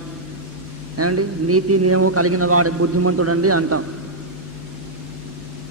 ఏమండి, నీతి నియమం కలిగిన వాడు బుద్ధిమంతుడండి అంటాం.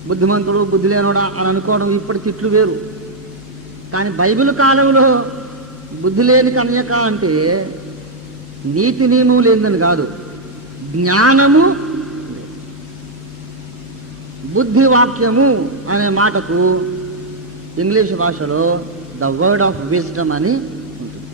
బుద్ధిమంతుడు, బుద్ధి లేనోడా అని అనుకోవడం ఇప్పుడు తిట్లు వేరు. కానీ బైబిల్ కాలంలో బుద్ధి లేని కన్యక అంటే నీతి నియమం లేదని కాదు, జ్ఞానము బుద్ధివాక్యము అనే మాటకు ఇంగ్లీష్ భాషలో ద వర్డ్ ఆఫ్ విజ్డమ్ అని ఉంటుంది.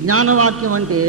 జ్ఞానవాక్యం అంటే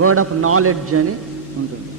వర్డ్ ఆఫ్ నాలెడ్జ్ అని ఉంటుంది.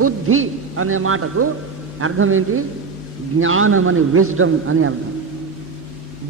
బుద్ధి అనే మాటకు అర్థం ఏంటి? జ్ఞానం అని, విజ్డమ్ అని అర్థం.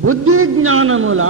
బుద్ధి జ్ఞానముల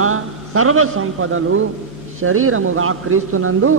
సర్వ సంపదలు శరీరముగా క్రీస్తునందు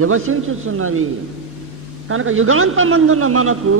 నివసించుచున్నవి. కనుక యుగాంతమందున్న మనకు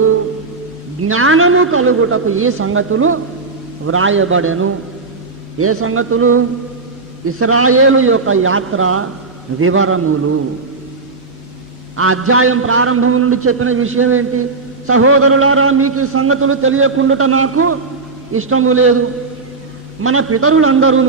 జ్ఞానము కలుగుటకు ఈ సంగతులు వ్రాయబడెను. ఏ సంగతులు? ఇశ్రాయేలు యొక్క యాత్ర వివరములు. ఆ అధ్యాయం ప్రారంభం నుండి చెప్పిన విషయం ఏంటి? సహోదరులారా, మీకు ఈ సంగతులు తెలియకుండుట నాకు ఇష్టము లేదు. మన పితరులందరూ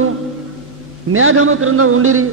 మేఘము క్రింద ఉండిరి.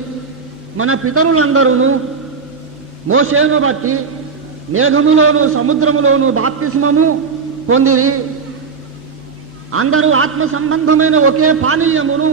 మన పితరులందరూ మోషేను బట్టి మేఘములోను సముద్రములోను బాప్తిస్మము పొందిరి. అందరూ ఆత్మ సంబంధమైన ఒకే పానీయమును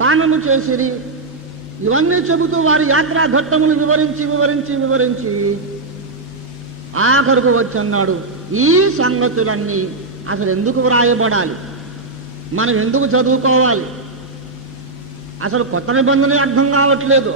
పానము చేసిరి. ఇవన్నీ చెబుతూ వారి యాత్రా ఘట్టములు వివరించి వివరించి వివరించి ఆఖరుకు వచ్చన్నాడు, ఈ సంగతులన్నీ అసలు ఎందుకు వ్రాయబడాలి? మనం ఎందుకు చదువుకోవాలి? అసలు కొత్త నిబంధన అర్థం కావట్లేదు.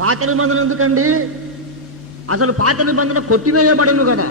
పాత నిబంధన ఎందుకండి? అసలు పాత నిబంధన కొట్టివేయబడను కదా.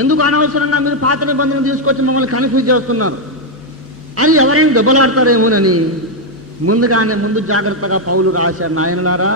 ఎందుకు అనవసరంగా మీరు పాత నిబంధన తీసుకొచ్చి మమ్మల్ని కన్ఫ్యూజ్ చేస్తున్నారు అని ఎవరైనా దెబ్బలాడతారేమోనని ముందు జాగ్రత్తగా పౌలు రాశారు. నాయనలారా,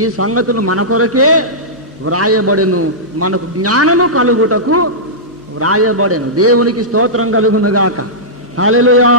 ఈ సంగతులు మన కొరకే వ్రాయబడెను, మనకు జ్ఞానము కలుగుటకు వ్రాయబడెను. దేవునికి స్తోత్రం కలుగునుగాక. హల్లెలూయా,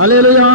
హల్లెలూయా.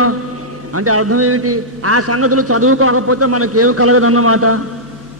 అంటే అర్థం ఏమిటి? ఆ సంగతులు చదువుకోకపోతే మనకేం కలగదన్నమాట,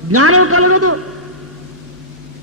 జ్ఞానం కలగదు.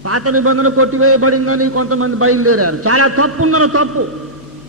పాత నిబంధన కొట్టివేయబడిందని కొంతమంది బయలుదేరారు. చాలా తప్పు.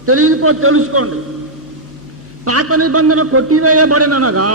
తెలియకపోతే తెలుసుకోండి. పాత నిబంధన కొట్టివేయబడినగా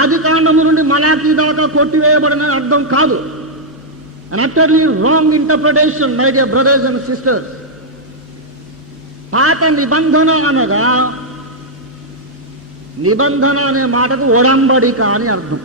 ఆది కాండము నుండి మలాకీ దాకా కొట్టివేయబడిన అర్థం కాదు. An utterly wrong interpretation, my dear brothers and sisters. పాత నిబంధన అనగా, నిబంధన అనే మాటకు ఒడంబడిక అని అర్థం.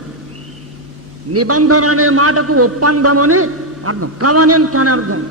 నిబంధన అనే మాటకు ఒప్పందం అని అర్థం, కవనెంట్ అని అర్థం.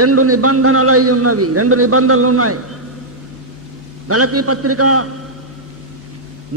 రెండు నిబంధనలు అయి ఉన్నవి, రెండు నిబంధనలు ఉన్నాయి. గలతీ పత్రిక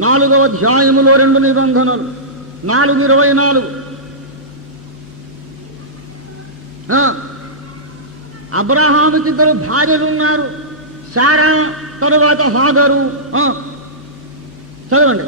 4వ అధ్యాయములో 2 నిబంధనలు, 4:24. అబ్రహాముకి 2 భార్యలు ఉన్నారు, శారా తరువాత హాగరు. చదవండి.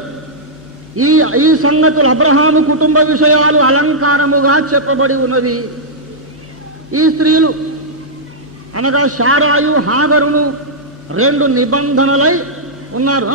ఈ సంగతులు అబ్రహాము కుటుంబ విషయాలు అలంకారముగా చెప్పబడి ఉన్నవి. ఈ స్త్రీలు అనగా శారాయు హాగరును 2 నిబంధనలై ఉన్నారు.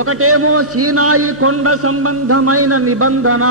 ఒకటేమో సీనాయి కొండ సంబంధమైన నిబంధన.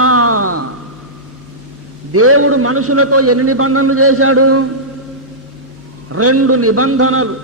దేవుడు మనుషులతో ఎన్ని నిబంధనలు చేశాడు? 2 నిబంధనలు.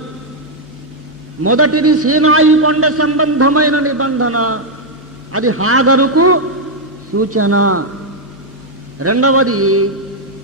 మొదటిది సీనాయి కొండ సంబంధమైన నిబంధన, అది హాగరుకు సూచన. రెండవది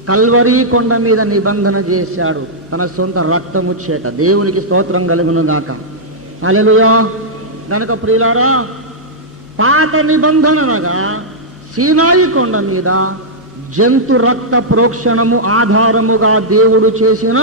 కల్వరీ కొండ మీద నిబంధన చేశాడు, తన సొంత రక్తము చేత. దేవునికి స్తోత్రం కలుగునుగాక. హల్లెలూయా. కనుక ప్రియులారా, పాత నిబంధనగా సీనాయి కొండ మీద జంతు రక్త ప్రోక్షణము ఆధారముగా దేవుడు చేసిన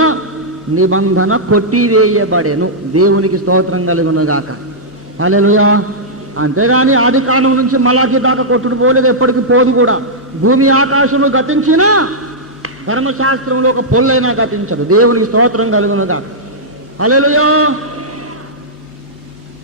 నిబంధన కొట్టివేయబడెను. దేవునికి స్తోత్రం కలుగునుగాక. హల్లెలూయా. అంతేగాని ఆది కాండం నుంచి మలాకి దాకా కొట్టుడు పోలేదు, ఎప్పటికి పోదు కూడా. భూమి ఆకాశము గతించినా ధర్మశాస్త్రంలో ఒక పొల్లైనా గతించదు. దేవునికి స్తోత్రం కలుగునుగాక. హల్లెలూయా.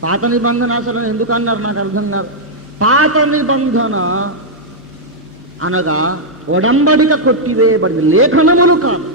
పాత నిబంధన అసలు ఎందుకు అన్నారు నాకు అర్థం కాదు. పాత నిబంధన అనగా ఒడంబడిక కొట్టివేయబడింది, లేఖనములు కాదు.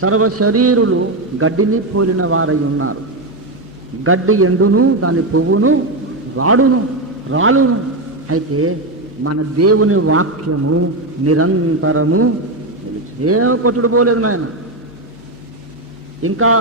సర్వ శరీరులు గడ్డిని పోలిన వారై ఉన్నారు. గడ్డి ఎండును, దాని పువ్వును వాడును, రాలును. అయితే మన దేవుని వాక్యము నిరంతరము ఏ కొట్టుడు పోలేదు నాయన. ఇంకా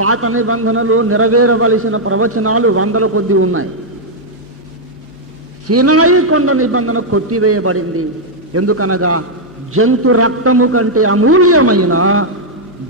పాత నిబంధనలు నెరవేరవలసిన ప్రవచనాలు 100ల కొద్ది ఉన్నాయి. సీనాయి కొండ నిబంధన కొట్టివేయబడింది. ఎందుకనగా జంతు రక్తము కంటే అమూల్యమైన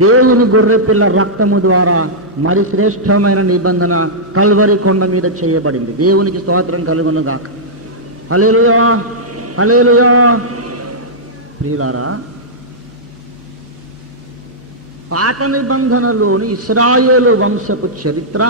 దేవుని గొర్రెపిల్ల రక్తము ద్వారా మరి శ్రేష్టమైన నిబంధన కల్వరి కొండ మీద చేయబడింది. దేవునికి స్తోత్రం కలుగును గాక. హల్లెలూయా, హల్లెలూయా. ప్రియులారా, పాత నిబంధనలోని ఇశ్రాయేలు వంశపు చరిత్ర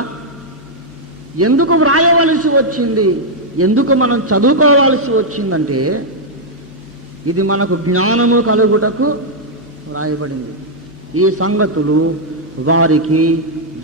ఎందుకు వ్రాయవలసి వచ్చింది, ఎందుకు మనం చదువుకోవాల్సి వచ్చిందంటే ఇది మనకు జ్ఞానము కలుగుటకు వ్రాయబడింది. ఈ సంగతులు వారికి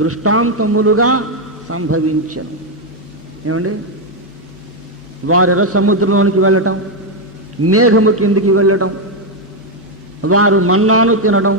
దృష్టాంతములుగా సంభవించను. ఏమండి, వారు ఎర్ర సముద్రంలోనికి వెళ్ళటం, మేఘము కిందికి వెళ్ళటం, వారు మన్నాను తినడం,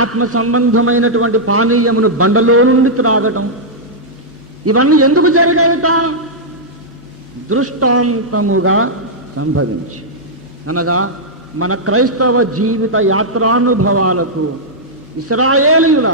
ఆత్మ సంబంధమైనటువంటి పానీయమును బండలో నుండి త్రాగటం, ఇవన్నీ ఎందుకు జరిగాయట? దృష్టాంతముగా సంభవించి, అనగా మన క్రైస్తవ జీవిత యాత్రానుభవాలకు, ఇశ్రాయేలీయుల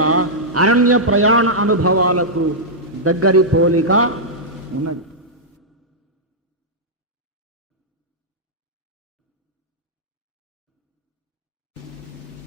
అరణ్య ప్రయాణ అనుభవాలకు దగ్గరి పోలిక ఉన్నది.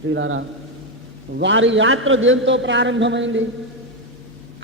ప్రియులారా, వారి యాత్ర దేంతో ప్రారంభమైంది?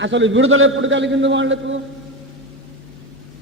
అసలు విడుదల ఎప్పుడు కలిగింది వాళ్లకు?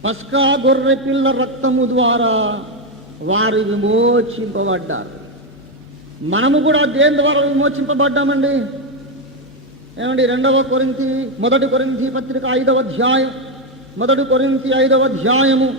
పస్కా గొర్రె పిల్ల రక్తము ద్వారా వారు విమోచింపబడ్డారు. మనము కూడా దేని ద్వారా విమోచింపబడ్డామండి? ఏమండి, మొదటి కొరింథీ పత్రిక 5వ అధ్యాయం, మొదటి కొరింథీ 5వ అధ్యాయము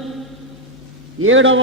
7వ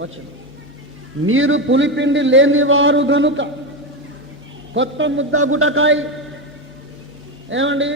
వచనం. మీరు పులిపిండి లేనివారు గనుక కొత్త ముద్దగుటకై, ఏమండి,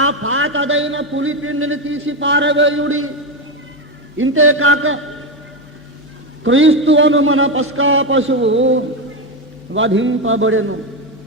ఆ పాతదైన పులిపిండిని తీసి పారవేయుడి. ఇంతేకాక క్రీస్తువును మన పస్కా పశువు వధింపబడెను.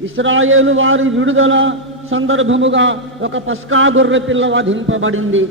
ఇశ్రాయేలు వారి విడుదల సందర్భముగా ఒక పస్కా గొర్రె పిల్ల వధింపబడింది.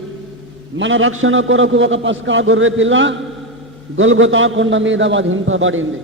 మన రక్షణ కొరకు ఒక పస్కా గొర్రె పిల్ల గొల్గొతా కొండ మీద వధింపబడింది.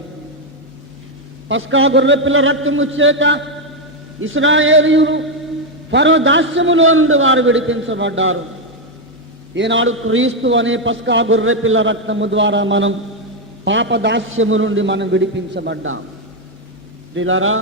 పస్కా గొర్రె పిల్ల రక్తము చేత ఇశ్రాయేలీయులు ఫరో దాస్యములో నుండి వారు విడిపించబడ్డారు. ఈనాడు క్రీస్తు అనే పస్కా గొర్రె పిల్ల రక్తము ద్వారా మనం పాప దాస్యము నుండి మనం విడిపించబడ్డాం. ప్రియులారా,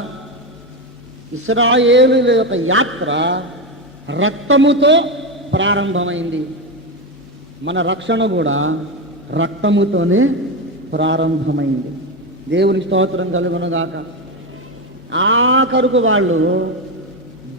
ఇశ్రాయేలీయుల యొక్క యాత్ర రక్తముతో ప్రారంభమైంది. మన రక్షణ కూడా రక్తముతోనే ప్రారంభమైంది. దేవుని స్తోత్రం కలుగునుగాక. ఆఖరుకు వాళ్ళు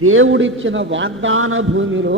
దేవుడిచ్చిన వాగ్దాన భూమిలో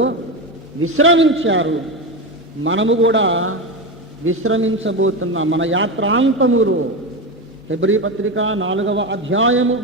విశ్రమించారు. మనము కూడా విశ్రమించబోతున్నాం. మన యాత్రాంతములో హెబ్రీ పత్రిక 4వ అధ్యాయము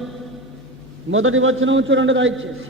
1వ వచనం చూడండి దయచేసి.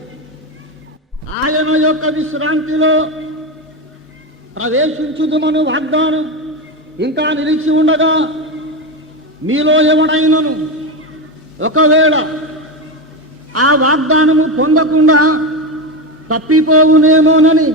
ఆయన యొక్క విశ్రాంతిలో ప్రవేశించుదుమను వాగ్దానం ఇంకా నిలిచి ఉండగా, మీలో ఎవడైనను ఒకవేళ ఆ వాగ్దానము పొందకుండా తప్పిపోవునేమోనని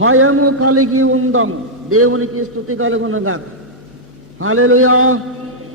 భయము కలిగి ఉందాం. దేవునికి స్తుతి కలుగునుగా. హల్లెలూయా,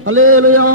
హల్లెలూయా.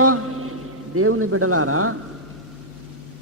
దేవుని బిడ్డలారా,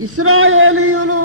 ఇశ్రాయేలీయులు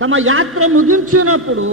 తమ యాత్ర ముగించినప్పుడు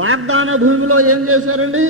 వాగ్దాన భూమిలో ఏం చేశారండి?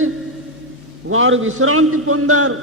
వారు విశ్రాంతి పొందారు.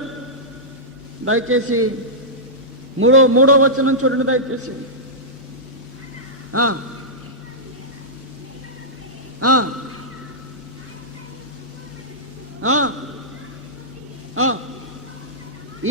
దయచేసి మూడో వచనం చూడండి దయచేసి.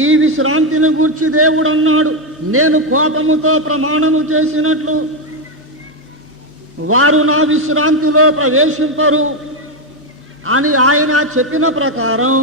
ఈ విశ్రాంతిని గూర్చి దేవుడు అన్నాడు, నేను కోపముతో ప్రమాణము చేసినట్లు వారు నా విశ్రాంతిలో ప్రవేశింపరు అని ఆయన చెప్పిన ప్రకారం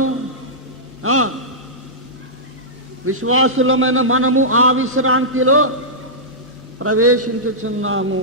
విశ్వాసులమైన మనము ఆ విశ్రాంతిలో ప్రవేశించుచున్నాము.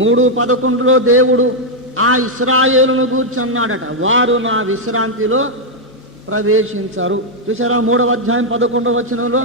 3:11 దేవుడు ఆ ఇశ్రాయేలును గూర్చి అన్నాడట, వారు నా విశ్రాంతిలో ప్రవేశించరు. చూసారా? 3వ అధ్యాయం 11వ వచనంలో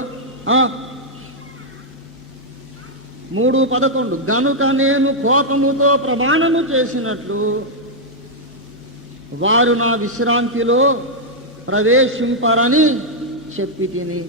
3:11 గనుక నేను కోపముతో ప్రమాణము చేసినట్లు వారు నా విశ్రాంతిలో ప్రవేశింపరని చెప్పి తిని.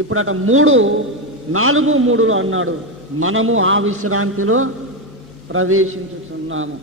ఇప్పుడట 4:3 అన్నాడు, మనము ఆ విశ్రాంతిలో ప్రవేశించుతున్నాము.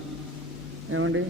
ఏమండి,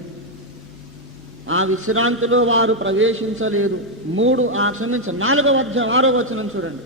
ఆ విశ్రాంతిలో వారు ప్రవేశించలేదు. 4వ అధ్యాయం 6వ వచనం చూడండి.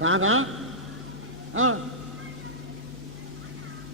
కాగా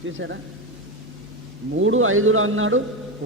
చూసారా, 3:5 అన్నాడు,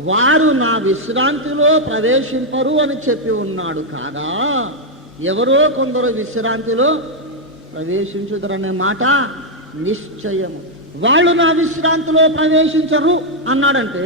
వారు నా విశ్రాంతిలో ప్రవేశింపరు అని చెప్పి ఉన్నాడు. కాగా ఎవరో కొందరు విశ్రాంతిలో ప్రవేశించుదరనే మాట నిశ్చయము. వాళ్ళు నా విశ్రాంతిలో ప్రవేశించరు అన్నాడంటే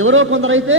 ఎవరో కొందరైతే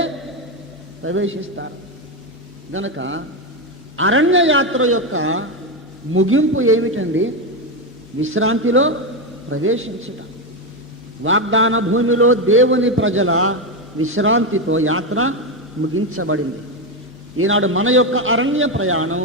ప్రవేశిస్తారు. గనక అరణ్య యాత్ర యొక్క ముగింపు ఏమిటండి? విశ్రాంతిలో ప్రవేశించుట. వాగ్దాన భూమిలో దేవుని ప్రజల విశ్రాంతితో యాత్ర ముగించబడింది. ఈనాడు మన యొక్క అరణ్య ప్రయాణం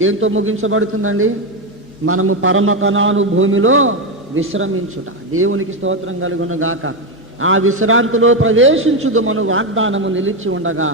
దేంతో ముగించబడుతుందండి? మనము పరమ కనాను భూమిలో విశ్రమించుట. దేవునికి స్తోత్రం కలుగును గాక. ఆ విశ్రాంతిలో ప్రవేశించుదు మన వాగ్దానము నిలిచి ఉండగా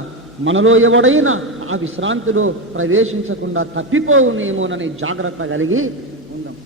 మనలో ఎవడైనా ఆ విశ్రాంతిలో ప్రవేశించకుండా తప్పిపోవునేమోనని జాగ్రత్త కలిగి ఉందాం.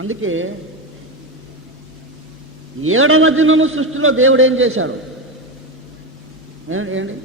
అందుకే 7వ దినము సృష్టిలో దేవుడు ఏం చేశాడు? ఏంటి?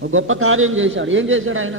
ఒక గొప్ప కార్యం చేశాడు. ఏం చేశాడు ఆయన?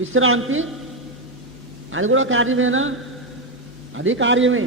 విశ్రాంతి. అది కూడా కార్యమేనా? అది కార్యమే.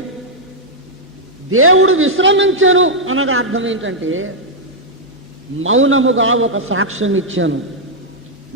దేవుడు విశ్రమించాను అనగా అర్థం ఏంటంటే మౌనముగా ఒక సాక్ష్యం ఇచ్చాను.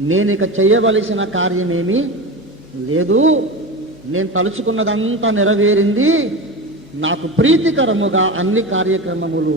నేను ఇక చేయవలసిన కార్యమేమీ లేదు, నేను తలుచుకున్నదంతా నెరవేరింది, నాకు ప్రీతికరముగా అన్ని కార్యక్రమములు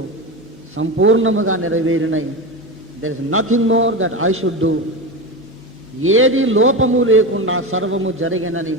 సంపూర్ణముగా నెరవేరినాయి. There is nothing more that I should do. ఏది లోపము లేకుండా సర్వము జరిగినని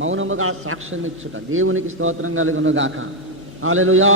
మౌనముగా సాక్ష్యం ఇచ్చుట. దేవునికి స్తోత్రం కలుగును గాక. హల్లెలూయా.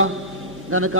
గనుక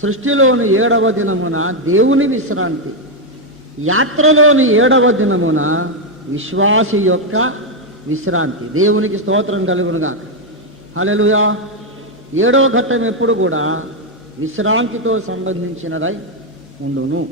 సృష్టిలోని 7వ దినమున దేవుని విశ్రాంతి, యాత్రలోని 7వ దినమున విశ్వాసి యొక్క విశ్రాంతి. దేవునికి స్తోత్రం కలుగును గాక. హల్లెలూయా. 7వ ఘట్టం ఎప్పుడు కూడా విశ్రాంతితో సంబంధించినదై ఉండును.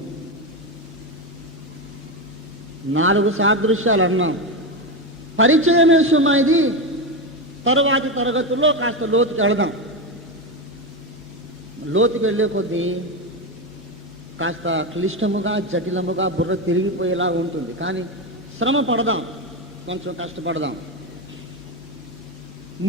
4 సాదృశ్యాలు అన్నాం. పరిచయమే సుమా ఇది. తరువాతి తరగతుల్లో కాస్త లోతుకి వెళదాం. లోతుకి వెళ్ళే కొద్దీ కాస్త క్లిష్టముగా జటిలముగా బుర్ర తిరిగిపోయేలా ఉంటుంది. కానీ శ్రమ పడదాం, కొంచెం కష్టపడదాం.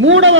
3వ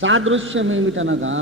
సాదృశ్యం ఏమిటనగా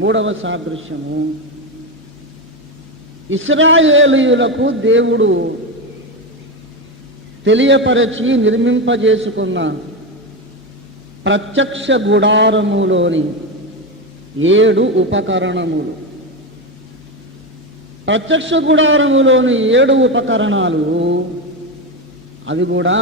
3వ సాదృశ్యము ఇశ్రాయేలీయులకు దేవుడు తెలియపరచి నిర్మింపజేసుకున్న ప్రత్యక్ష గుడారములోని 7 ఉపకరణములు. ప్రత్యక్ష గుడారములోని 7 ఉపకరణాలు అవి కూడా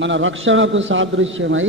మన రక్షణకు సాదృశ్యమై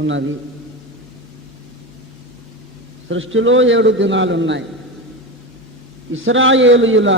ఉన్నవి. సృష్టిలో 7 దినాలున్నాయి. ఇశ్రాయేలీయుల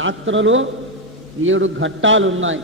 యాత్రలో 7 ఘట్టాలున్నాయి,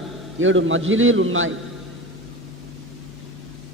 7 మజిలీలున్నాయి.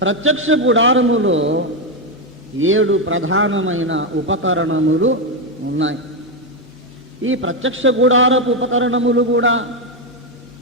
ప్రత్యక్ష గుడారములో 7 ప్రధానమైన ఉపకరణములు ఉన్నాయి. ఈ ప్రత్యక్ష గుడారపు ఉపకరణములు కూడా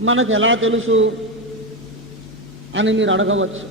మనకు ఎలా తెలుసు అని మీరు అడగవచ్చు.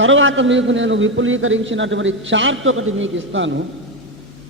తర్వాత మీకు నేను విపులీకరించినటువంటి చార్ట్ ఒకటి మీకు ఇస్తాను.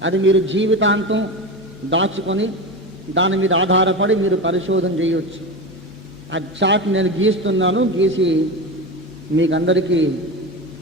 అది మీరు జీవితాంతం దాచుకొని దాని మీద ఆధారపడి మీరు పరిశోధన చేయవచ్చు. ఆ చార్ట్ నేను గీస్తున్నాను, గీసి మీకు అందరికీ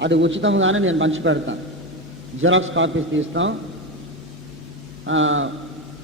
అది ఉచితంగానే నేను పంచిపెడతాను. జిరాక్స్ కాపీస్ తీస్తాం.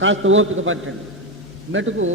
కాస్త ఓపిక పట్టండి. మెటుకు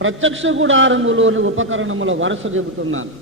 ప్రత్యక్ష గుడారములోని ఉపకరణముల వరుస చెబుతున్నాను.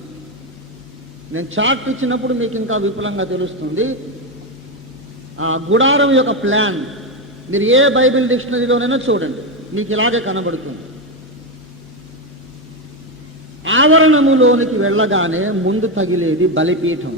నేను చార్ట్ ఇచ్చినప్పుడు మీకు ఇంకా విపులంగా తెలుస్తుంది. ఆ గుడారం యొక్క ప్లాన్ మీరు ఏ బైబిల్ డిక్షనరీలోనైనా చూడండి, మీకు ఇలాగే కనబడుతుంది. ఆవరణములోనికి వెళ్ళగానే ముందు తగిలేది బలిపీఠం.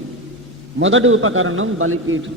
మొదటి ఉపకరణం బలిపీఠం.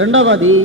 రెండవది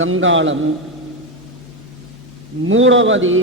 గంగాళము. మూడవది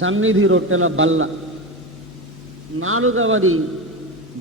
సన్నిధి రొట్టెల బల్ల. నాలుగవది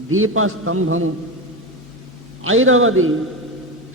దీపస్తంభము. ఐదవది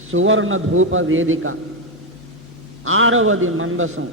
సువర్ణ ధూప వేదిక. ఆరవది మందసం.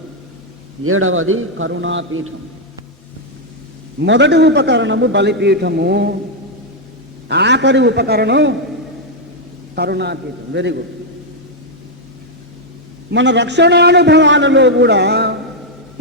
ఏడవది కరుణాపీఠం. మొదటి ఉపకరణము బలిపీఠము. ఆఖరి ఉపకరణం కరుణాపీఠం. Very good. మన రక్షణానుభవాలలో కూడా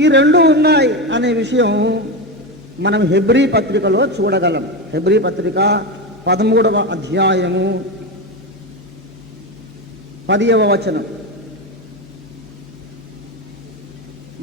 ఈ రెండు ఉన్నాయి అనే విషయం మనం హెబ్రీ పత్రికలో చూడగలం. హెబ్రీ పత్రిక 13వ అధ్యాయము 10వ వచనం.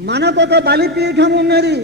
మనకొక బలిపీఠం ఉన్నది.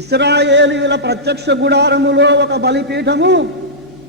ఇశ్రాయేలీయుల ప్రత్యక్ష గుడారములో ఒక బలిపీఠము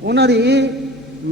ఉన్నది,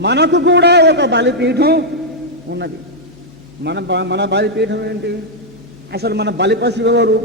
మనకు కూడా ఒక బలిపీఠం ఉన్నది. మన బలిపీఠం ఏంటి? అసలు మన బలిపశు ఎవరు?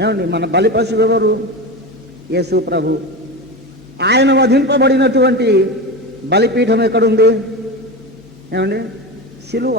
ఏమండి, మన బలిపశు ఎవరు? యేసు ప్రభు. ఆయన వధింపబడినటువంటి బలిపీఠం ఎక్కడుంది? ఏమండి, సిలువ.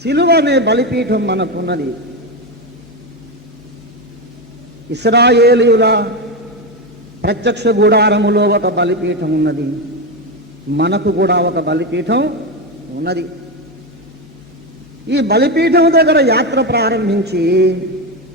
సిలువ అనే బలిపీఠం మనకున్నది. ఇశ్రాయేలీయుల ప్రత్యక్ష గుడారములో ఒక బలిపీఠం ఉన్నది, మనకు కూడా ఒక బలిపీఠం ఉన్నది. ఈ బలిపీఠం దగ్గర యాత్ర ప్రారంభించి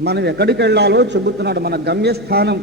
మనం ఎక్కడికి వెళ్ళాలో చెబుతున్నాడు. మన గమ్యస్థానం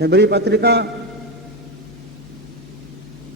హెబ్రీ పత్రిక.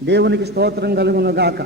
దేవునికి స్తోత్రం కలుగును గాక.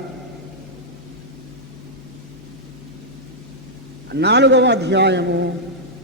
4వ అధ్యాయము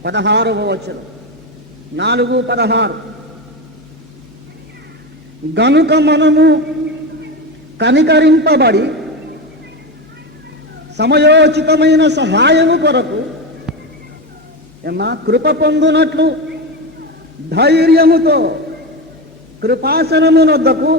16వ వచనం. 4:16. గనుక మనము కనికరింపబడి సమయోచితమైన సహాయము కొరకు కృప పొందునట్లు ధైర్యముతో కృపాసనమునొద్దకు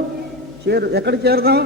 ఎక్కడ చేరుదాం?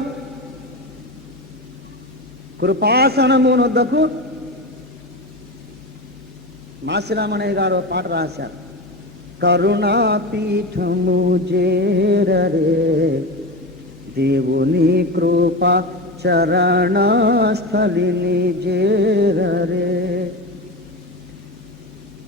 కృపాసనమునొద్దకు. మాసిరామణయ్య గారు పాట రాశారు. కరుణాపీఠము చేరరే దేవుని కృప చరణస్థలిని చేరరే,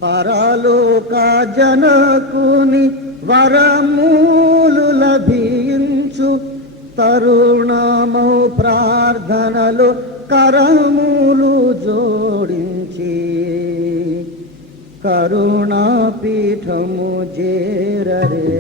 పరలోక జనకుని వరములు లభించు తరుణమౌ ప్రార్థనలు కరములు జోడించి కరుణాపీఠము చేరరే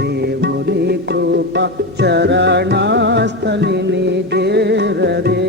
దేవుని కృప చరణస్థలిని చేరరే,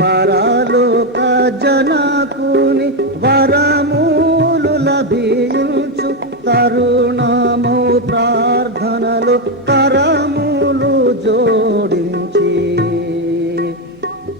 పరలోక జనకుని వరములు లభించు తరుణము ప్రార్థనలు కరములు జోడించి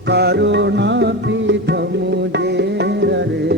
కరుణాపీఠము చేరరే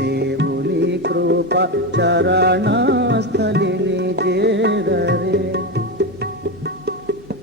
దేవుని కృప చరణస్థలిని చేరరే.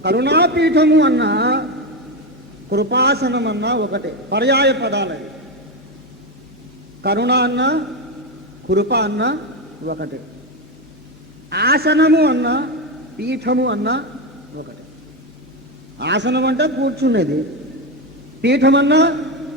కరుణాపీఠము అన్నా కృపాసనం అన్నా ఒకటే, పర్యాయ పదాలవి. కరుణ అన్నా కృప అన్నా ఒకటే. ఆసనము అన్నా పీఠము అన్నా ఒకటే. ఆసనం అంటే కూర్చునేది, పీఠం అన్నా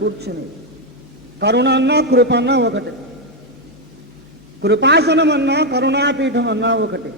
కూర్చునేది. కరుణ అన్నా కృప అన్నా ఒకటే. కృపాసనం అన్నా కరుణాపీఠం అన్నా ఒకటే.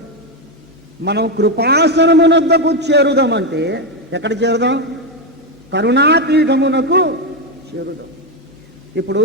మనం కృపాసనమునొద్దకు చేరుదామంటే ఎక్కడ చేరుదాం? కరుణాపీఠమునకు చేరుదాం. ఇప్పుడు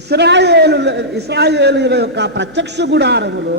ఇశ్రాయేలుల యొక్క ప్రత్యక్ష గుడారములో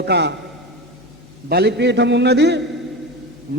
ఒక బలిపీఠం ఉన్నది,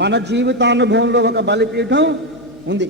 మన జీవితానుభవంలో ఒక బలిపీఠం ఉంది.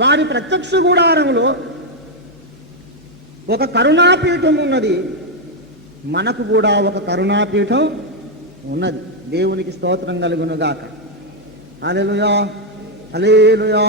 వారి ప్రత్యక్ష గుడారములో ఒక కరుణాపీఠం ఉన్నది, మనకు కూడా ఒక కరుణాపీఠం ఉన్నది. దేవునికి స్తోత్రం కలుగును గాక. హల్లెలూయా, హల్లెలూయా.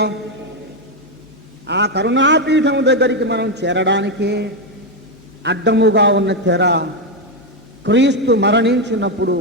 ఆ కరుణాపీఠం దగ్గరికి మనం చేరడానికి అడ్డముగా ఉన్న తెర క్రీస్తు మరణించినప్పుడు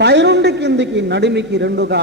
పైనుండి కిందికి నడిమికి రెండుగా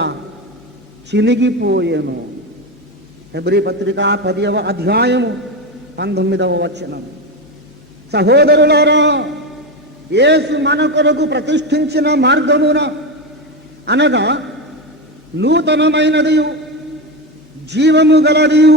చినిగిపోయేను. హెబ్రీ పత్రిక 10వ అధ్యాయము 19వ వచనం. సహోదరులారా, యేసు మన కొరకు ప్రతిష్ఠించిన మార్గమున అనగా నూతనమైనదియు జీవము గలదియు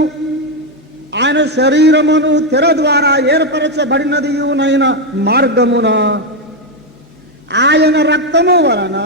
ఆయన శరీరమును తెర ద్వారా ఏర్పరచబడినదియునైన మార్గమున ఆయన రక్తము వలన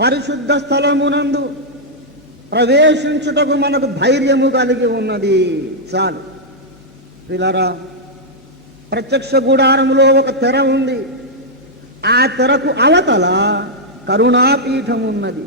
పరిశుద్ధ స్థలమునందు ప్రవేశించుటకు మనకు ధైర్యము కలిగి ఉన్నది. చాలు పిల్లరా, ప్రత్యక్ష గుడారములో ఒక తెర ఉంది. ఆ తెరకు అవతల కరుణాపీఠం ఉన్నది.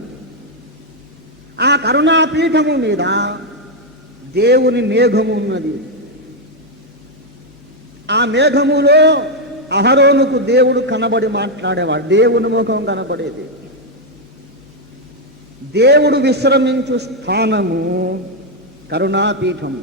ఆ కరుణాపీఠము మీద దేవుని మేఘము ఉన్నది. ఆ మేఘములో అహరోనుకు దేవుడు కనబడి మాట్లాడేవాడు. దేవుని ముఖం కనబడేది. దేవుడు విశ్రమించు స్థానము కరుణాపీఠం.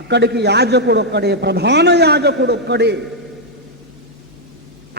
అక్కడికి యాజకుడు ఒక్కడే, ప్రధాన యాజకుడు ఒక్కడే.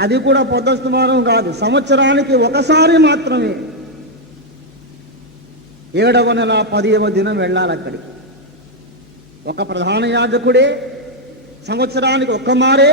అది కూడా పొద్దస్తమానం కాదు, సంవత్సరానికి ఒకసారి మాత్రమే. 7వ నెల 10వ దినం వెళ్ళాలి అక్కడికి. ఒక ప్రధాన యాజకుడే సంవత్సరానికి ఒక్కమారే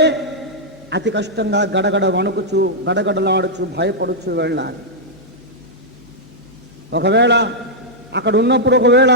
అతి కష్టంగా గడగడ వణుకుచు, గడగడలాడుచు, భయపడుచు వెళ్ళాలి. ఒకవేళ అక్కడ ఉన్నప్పుడు ఒకవేళ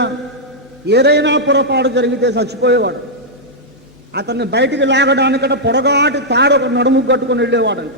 ఏదైనా పొరపాటు జరిగితే చచ్చిపోయేవాడు. అతన్ని బయటికి లాగడానికట పొడగాటి తాడు ఒక నడుము కట్టుకుని వెళ్ళేవాడంట.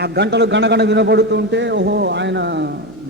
ఆ గంటలు గణగణ వినబడుతుంటే ఓహో ఆయన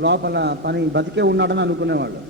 లోపల పని బతికే ఉన్నాడని అనుకునేవాడు.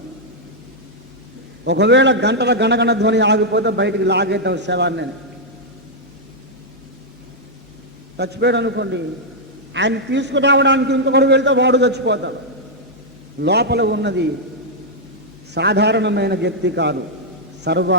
ఒకవేళ గంటల గణగణ ధ్వని ఆగిపోతే బయటికి లాగేద్దాం శవాన్ని. చచ్చిపోయాడు అనుకోండి, ఆయన తీసుకురావడానికి ఇంకొకరు వెళ్తే వాడు చచ్చిపోతాడు. లోపల ఉన్నది సాధారణమైన వ్యక్తి కాదు, సర్వ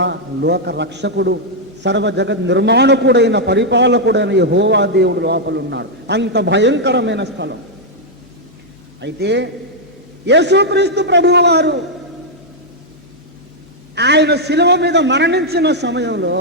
లోక రక్షకుడు, సర్వ జగత్ నిర్మాణకుడైన పరిపాలకుడైన యెహోవా దేవుడు లోపల ఉన్నాడు. అంత భయంకరమైన స్థలం. అయితే యేసుక్రీస్తు ప్రభువు వారు ఆయన శిలువ మీద మరణించిన సమయంలో,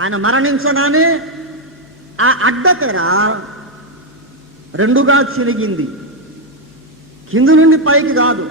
ఆయన మరణించగానే ఆ అడ్డతెర రెండుగా చిరిగింది. కింది నుండి పైకి కాదు,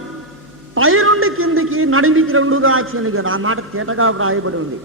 పై నుండి కిందికి నడిమికి రెండుగా చినిగింది. ఆ మాట తేటగా వ్రాయబడి ఉంది.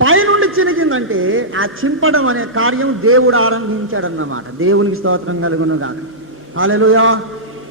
పై నుండి చినిగిందంటే ఆ చింపడం అనే కార్యం దేవుడు ఆరంభించాడన్నమాట. దేవునికి స్తోత్రం కలుగునుగాక. హల్లెలూయా.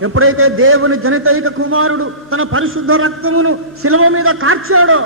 ఎప్పుడైతే దేవుని జనితైక కుమారుడు తన పరిశుద్ధ రక్తమును శిలువ మీద కార్చాడో,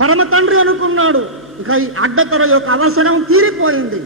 పరమ తండ్రి అనుకున్నాడు, ఇక ఈ అడ్డతెర యొక్క అవసరం తీరిపోయింది.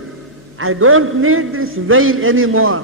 I don't need this veil anymore,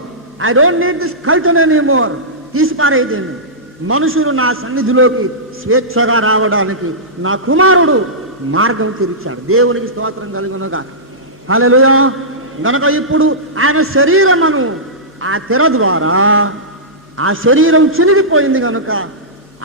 I don't need this curtain anymore. తీసిపారేదేమి. మనుషులు నా సన్నిధిలోకి స్వేచ్ఛగా రావడానికి నా కుమారుడు మార్గం తెరిచాడు. దేవునికి స్తోత్రం కలుగునుగాక. హల్లెలూయా. గనక ఇప్పుడు ఆయన శరీరమును ఆ తెర ద్వారా, ఆ శరీరం చినిగిపోయింది కనుక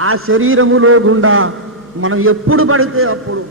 ఆ శరీరములో గుండా మనం ఎప్పుడు పడితే అప్పుడు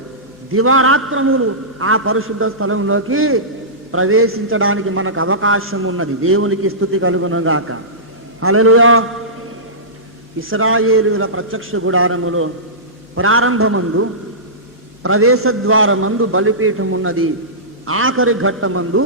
దివారాత్రములు ఆ పరిశుద్ధ స్థలంలోకి ప్రవేశించడానికి మనకు అవకాశం ఉన్నది. దేవునికి స్తుతి కలుగునుగాక. హల్లెలూయా. ఇశ్రాయేలుల ప్రత్యక్ష గుడారములో ప్రారంభమందు ప్రవేశ ద్వారమందు బలిపీఠం ఉన్నది. ఆఖరి ఘట్టమందు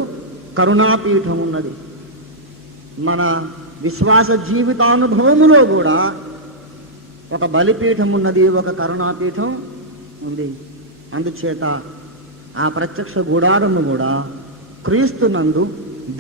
కరుణాపీఠం ఉన్నది. మన విశ్వాస జీవితానుభవములో కూడా ఒక బలిపీఠం ఉన్నది, ఒక కరుణాపీఠం ఉంది. అందుచేత ఆ ప్రత్యక్ష గుడారము కూడా క్రీస్తునందు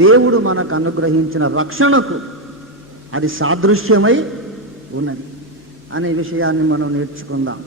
దేవుడు మనకు అనుగ్రహించిన రక్షణకు అది సాదృశ్యమై ఉన్నది అనే విషయాన్ని మనం నేర్చుకుందాం.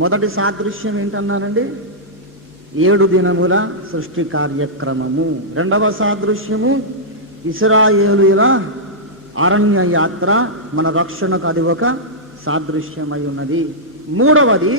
మొదటి సాదృశ్యం ఏంటన్నారండి? 7 దినముల సృష్టి కార్యక్రమము. రెండవ సాదృశ్యము ఇశ్రాయేలుల అరణ్య యాత్ర, మన రక్షణకు అది ఒక సాదృశ్యమై ఉన్నది. మూడవది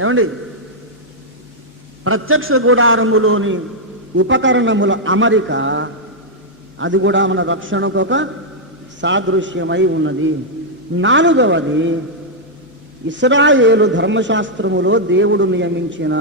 ఏమండి? ప్రత్యక్ష గుడారములోని ఉపకరణముల అమరిక, అది కూడా మన రక్షణకు ఒక సాదృశ్యమై ఉన్నది. నాలుగవది ఇశ్రాయేలు ధర్మశాస్త్రములో దేవుడు నియమించిన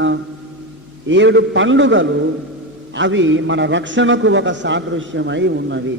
7 పండుగలు, అవి మన రక్షణకు ఒక సాదృశ్యమై ఉన్నవి.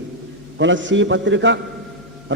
కొలస్సీ పత్రిక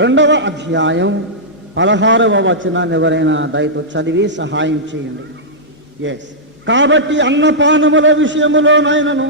2వ అధ్యాయం 16వ వచనాన్ని ఎవరైనా దయతో చదివి సహాయం చేయండి. కాబట్టి అన్నపానముల విషయములోనైనను,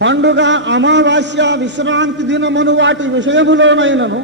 పండుగ, అమావాస్య, విశ్రాంతి దినమును వాటి విషయములోనైనను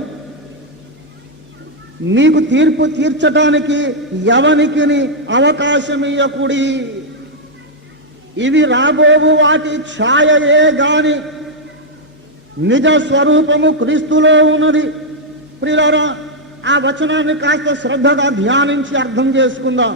మీకు తీర్పు తీర్చటానికి ఎవనికిని అవకాశమియ్యకుడి. ఇవి రాబోవు వాటి ఛాయయే గాని నిజ స్వరూపము క్రీస్తులో ఉన్నది. ప్రియులారా, ఆ వచనాన్ని కాస్త శ్రద్ధగా ధ్యానించి అర్థం చేసుకుందాం.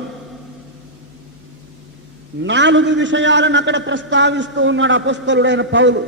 4 విషయాలను అక్కడ ప్రస్తావిస్తూ ఉన్నాడు అపొస్తలుడైన పౌలు.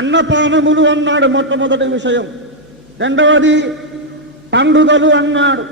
అన్నపానములు అన్నాడు మొట్టమొదటి విషయం. రెండవది పండుగలు అన్నాడు.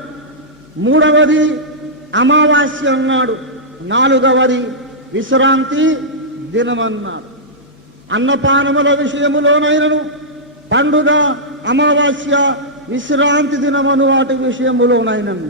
మూడవది అమావాస్య అన్నాడు, నాలుగవది విశ్రాంతి దినమన్నాడు. అన్నపానముల విషయములోనైనను, పండుగ, అమావాస్య, విశ్రాంతి దినమను వాటి విషయములోనైనను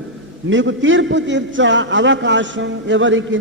మీకు తీర్పు తీర్చ అవకాశం ఎవరికి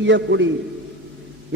ఇయ్యకుడి.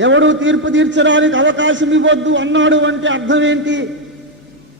ఎవడు తీర్పు తీర్చడానికి అవకాశం ఇవ్వద్దు అన్నాడు అంటే అర్థం ఏంటి?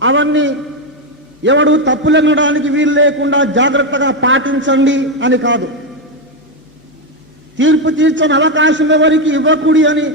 అవన్నీ ఎవడు తప్పులనడానికి వీలు లేకుండా జాగ్రత్తగా పాటించండి అని కాదు. తీర్పు తీర్చని అవకాశం ఎవరికి ఇవ్వకుడి అని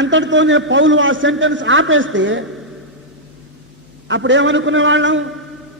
అంతటితోనే పౌలు ఆ సెంటెన్స్ ఆపేస్తే అప్పుడు ఏమనుకునే వాళ్ళం?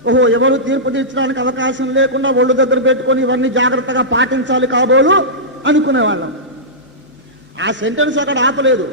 ఓహో, ఎవరు తీర్పు తీర్చడానికి అవకాశం లేకుండా ఒళ్ళు దగ్గర పెట్టుకొని ఇవన్నీ జాగ్రత్తగా పాటించాలి కాబోలు అనుకునేవాళ్ళం. ఆ సెంటెన్స్ అక్కడ ఆపలేదు.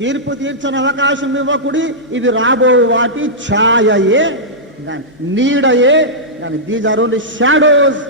తీర్పు తీర్చని అవకాశం ఇవ్వకుడి, ఇవి రాబో వాటి ఛాయయే కానీ నీడయే కానీ. These are only shadows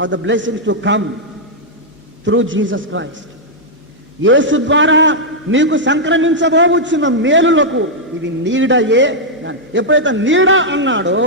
of the blessings to come through Jesus Christ. యేసు ద్వారా మీకు సంక్రమించబోవచ్చున్న మేలులకు ఇవి నీడయే కానీ. ఎప్పుడైతే నీడ అన్నాడో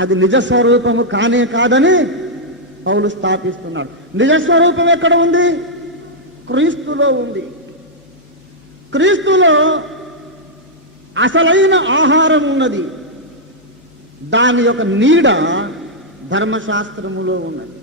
అది నిజస్వరూపము కానే కాదని పౌలు స్థాపిస్తున్నాడు. నిజస్వరూపం ఎక్కడ ఉంది? క్రీస్తులో ఉంది. క్రీస్తులో అసలైన ఆహారం ఉన్నది. దాని యొక్క నీడ ధర్మశాస్త్రములో ఉన్నది.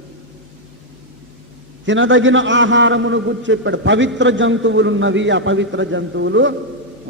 తినదగిన ఆహారమును గురించి చెప్పాడు. పవిత్ర జంతువులు ఉన్నవి, అపవిత్ర జంతువులు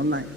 ఉన్నాయి.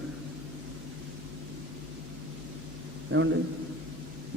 ఏమండి,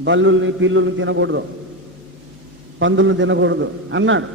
బల్లుల్ని పిల్లుల్ని తినకూడదు, పందులను తినకూడదు అన్నాడు.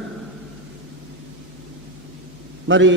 మరి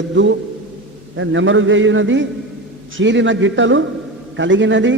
ఎద్దు నెమరు వేయునది, చీలిన గిట్టలు కలిగినది,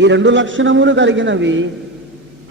ఈ 2 లక్షణములు కలిగినవి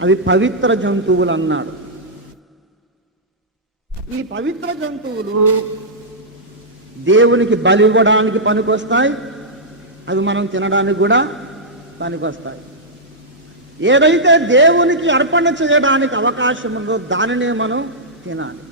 అవి పవిత్ర జంతువులు అన్నాడు. ఈ పవిత్ర జంతువులు దేవునికి బలి ఇవ్వడానికి పనికొస్తాయి, అవి మనం తినడానికి కూడా పనికొస్తాయి. ఏదైతే దేవునికి అర్పణ చేయడానికి అవకాశం ఉందో దానినే మనం తినాలి.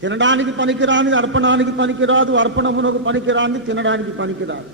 తినడానికి పనికిరాని అర్పణానికి పనికిరాదు, అర్పణమునకు పనికిరాని తినడానికి పనికిరాదు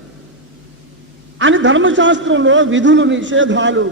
అని ధర్మశాస్త్రంలో విధులు నిషేధాలు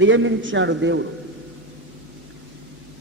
నియమించాడు దేవుడు.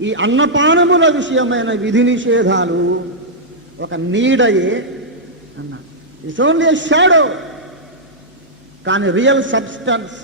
ఈ అన్నపానముల విషయమైన విధి నిషేధాలు ఒక నీడయే అన్నాడు. ఇట్స్ ఓన్లీ ఎ షాడో, కానీ రియల్ సబ్స్టెన్స్,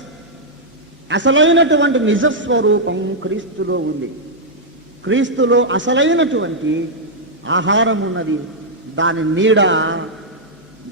అసలైనటువంటి నిజస్వరూపం క్రీస్తులో ఉంది. క్రీస్తులో అసలైనటువంటి ఆహారం ఉన్నది. దాని నీడ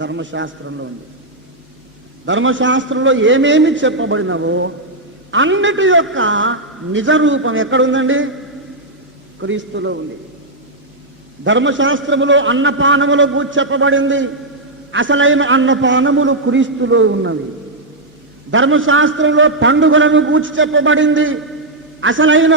ధర్మశాస్త్రంలో ఉంది. ధర్మశాస్త్రంలో ఏమేమి చెప్పబడినవో అన్నిటి యొక్క నిజ రూపం ఎక్కడుందండి? క్రీస్తులో ఉంది. ధర్మశాస్త్రములో అన్నపానముల గురించి చెప్పబడింది. అసలైన అన్నపానములు క్రీస్తులో ఉన్నవి. ధర్మశాస్త్రంలో పండుగలను గూర్చి చెప్పబడింది. అసలైన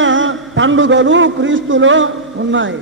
పండుగలు క్రీస్తులో ఉన్నాయి.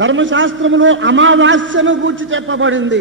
ధర్మశాస్త్రములో అమావాస్యను గూర్చి చెప్పబడింది.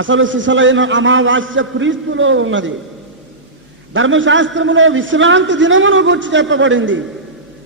అసలు సిసలైన అమావాస్య క్రీస్తులో ఉన్నది. ధర్మశాస్త్రములో విశ్రాంతి దినమును గూర్చి చెప్పబడింది.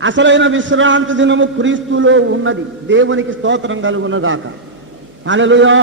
అసలైన విశ్రాంతి దినము క్రీస్తులో ఉన్నది. దేవునికి స్తోత్రం కలుగునగాక. హల్లెలూయా,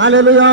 హల్లెలూయా.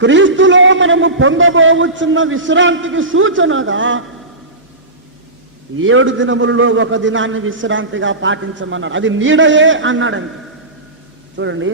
క్రీస్తులో మనము పొందబోవచ్చున్న విశ్రాంతికి సూచనగా 7 దినములలో ఒక దినాన్ని విశ్రాంతిగా పాటించమన్నాడు. అది నీడయే అన్నాడండి. చూడండి,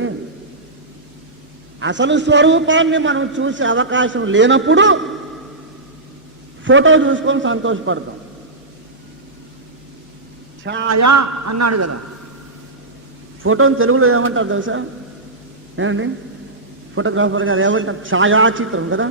అసలు స్వరూపాన్ని మనం చూసే అవకాశం లేనప్పుడు ఫోటో చూసుకొని సంతోషపడతాం. ఛాయ అన్నాడు కదా, ఫోటోని తెలుగులో ఏమంటారు తెలుసా? ఏమండి, ఫోటోగ్రాఫర్ గారు ఏమంటారు? ఛాయాచిత్రం కదా.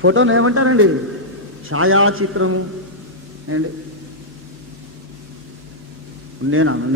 ఫోటోని ఏమంటారండి? ఛాయాచిత్రము. ఏండి,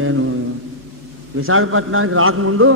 నేను విశాఖపట్నానికి రాకముందు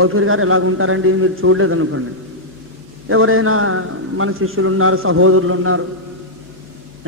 ఓఫీర్ గారు ఎలాగ ఉంటారండి మీరు చూడలేదు అనుకోండి. ఎవరైనా మన శిష్యులు ఉన్నారు, సహోదరులు ఉన్నారు,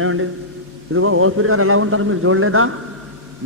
ఏమండి ఇదిగో ఓఫీర్ గారు ఎలా ఉంటారు మీరు చూడలేదా?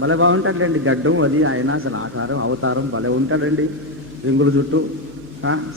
భలే బాగుంటాడండి, గడ్డం అది ఆయన అసలు ఆకారం అవతారం భలే ఉంటాడండి, రింగుల జుట్టు,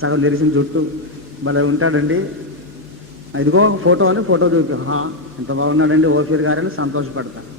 సగం నెరిసిన జుట్టు, భలే ఉంటాడండి, ఇదిగో ఫోటో అని ఫోటో చూపి ఎంత బాగున్నాడండి ఓఫీర్ గారని సంతోషపడతారు.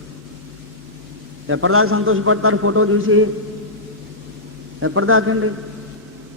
ఎప్పటిదాకా సంతోషపడతారు ఫోటో చూసి? ఎప్పటిదాకండి?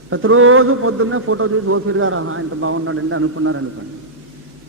ప్రతిరోజు పొద్దున్నే ఫోటో చూసి ఓఫీర్ గారు ఎంత బాగున్నాడండి అనుకున్నారనుకోండి.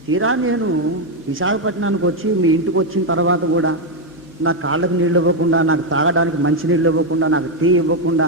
తీరా నేను విశాఖపట్నానికి వచ్చి మీ ఇంటికి వచ్చిన తర్వాత కూడా నా కాళ్ళకు నీళ్ళు ఇవ్వకుండా, నాకు తాగడానికి మంచి నీళ్ళు ఇవ్వకుండా, నాకు టీ ఇవ్వకుండా,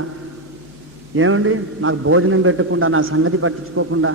ఏమండి నాకు భోజనం పెట్టకుండా, నా సంగతి పట్టించుకోకుండా,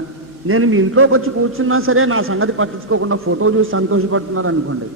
నేను మీ ఇంట్లోకి వచ్చి కూర్చున్నా సరే నా సంగతి పట్టించుకోకుండా ఫోటో చూసి సంతోషపడుతున్నారు అనుకోండి.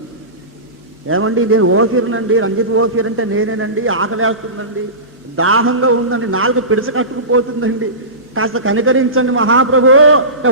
ఏమండి నేను ఓఫీర్నండి, రంజిత్ ఓఫీర్ అంటే నేనేనండి, ఆకలేస్తుందండి, దాహంగా ఉందండి, నాలుగు పిడస కట్టుకుపోతుందండి, కాస్త కనికరించండి మహాప్రభు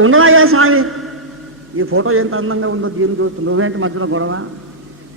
ఉన్నాయా స్వామి. ఈ ఫోటో ఎంత అందంగా ఉందో దీన్ని చూస్తూ నువ్వేంటి మధ్యలో గొడవ,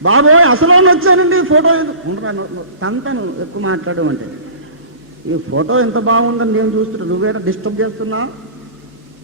బాబోయ్ అసలు వచ్చానండి ఫోటో ఉండరా తంతను ఎక్కువ మాట్లాడడం అంటే, ఈ ఫోటో ఎంత బాగుందని నేను చూస్తుంటే నువ్వేనా డిస్టర్బ్ చేస్తున్నా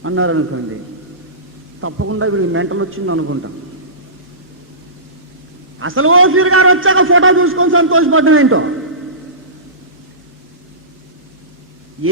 అన్నారు అనుకోండి, తప్పకుండా వీడికి మెంటల్ వచ్చింది అనుకుంటా. అసలు ఓఫీర్ గారు వచ్చాక ఫోటో చూసుకొని సంతోషపడ్డం ఏంటో.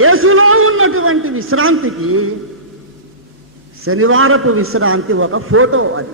యేసులో ఉన్నటువంటి విశ్రాంతికి శనివారపు విశ్రాంతి ఒక ఫోటో. అది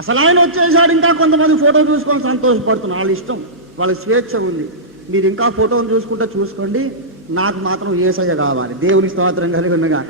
అసలు ఆయన వచ్చేసాడు, ఇంకా కొంతమంది ఫోటో చూసుకొని సంతోషపడుతున్నారు, వాళ్ళ ఇష్టం, వాళ్ళ స్వేచ్ఛ ఉంది. మీరు ఇంకా ఫోటోను చూసుకుంటే చూసుకోండి, నాకు మాత్రం యేసయ్య కావాలి. దేవుని స్తోత్రం కలిగి ఉండగా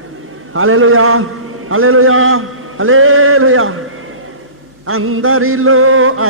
హల్లెలూయా హల్లెలూయా హల్లెలూయా. అందరిలో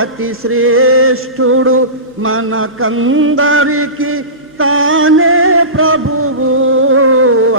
అతి శ్రేష్ఠుడు మనకందరికి తానే ప్రభువు,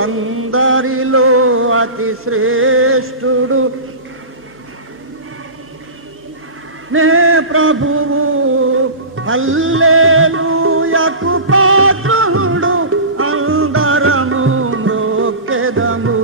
అందరిలో అతి శ్రేష్ఠుడు నే ప్రభువు, హల్లెలూయాకు పాత్రుడు అందరము మ్రోక్కెదము,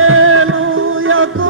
హల్లెలూయాకు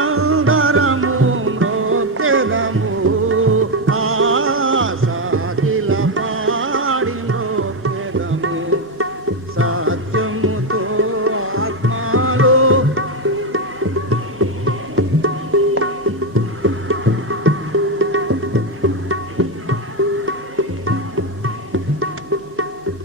అందరము మ్రోక్కెదము, సాగిల పాడి మ్రోక్కెదము, సత్యముతో ఆత్మలో.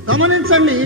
గమనించండి,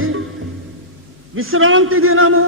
విశ్రాంతి దినము,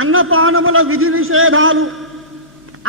అన్నపానముల విధి నిషేధాలు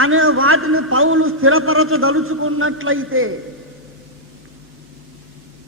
అనే వాటిని పౌలు స్థిరపరచదలుచుకున్నట్లయితే,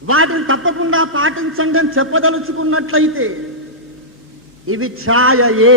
వాటిని తప్పకుండా పాటించండి అని చెప్పదలుచుకున్నట్లయితే, ఇవి ఛాయయే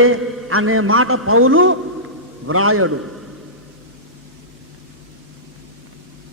అనే మాట పౌలు వ్రాయడు.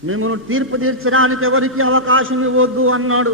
మిమ్మల్ని తీర్పు తీర్చడానికి ఎవరికి అవకాశం ఇవ్వద్దు అన్నాడు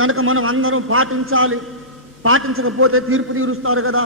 గనక మనం అందరం పాటించాలి. పాటించకపోతే తీర్పు తీరుస్తారు కదా,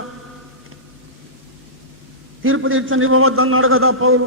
తీర్పు తీర్చని ఇవ్వవద్దు అన్నాడు కదా పౌలు.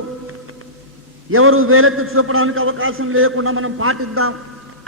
ఎవరు వేలెత్తి చూపడానికి అవకాశం లేకుండా మనం పాటిద్దాం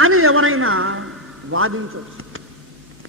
అని ఎవరైనా వాదించవచ్చు.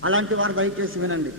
అలాంటి వారు దయచేసి వినండి.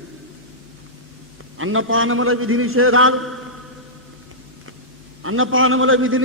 అన్నపానముల విధి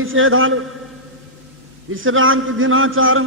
నిషేధాలు, విశ్రాంతి దినాచారం,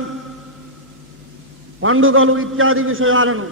పండుగలు ఇత్యాది విషయాలను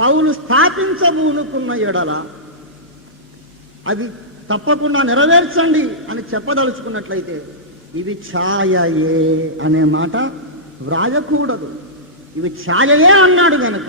పౌలు స్థాపించబూనుకున్న ఎడల అది తప్పకుండా నెరవేర్చండి అని చెప్పదలుచుకున్నట్లయితే ఇవి ఛాయయే అనే మాట వ్రాయకూడదు. ఇవి ఛాయయే అన్నాడు గనక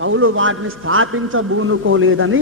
పౌలు వాటిని స్థాపించబూనుకోలేదని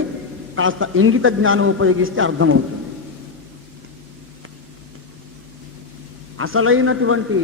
కాస్త ఇంగిత జ్ఞానం ఉపయోగిస్తే అర్థమవుతుంది. అసలైనటువంటి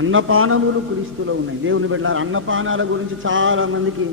అన్నపానములు క్రీస్తులో ఉన్నాయి. దేవుని బిడ్డలారా, అన్నపానాల గురించి చాలా మందికి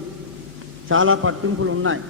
చాలా పట్టింపులు ఉన్నాయి.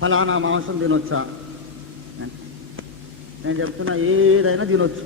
ఫలానా మాంసం తినొచ్చా? నేను చెప్తున్నా, ఏదైనా తినొచ్చు,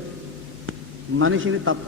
మనిషిని తప్ప.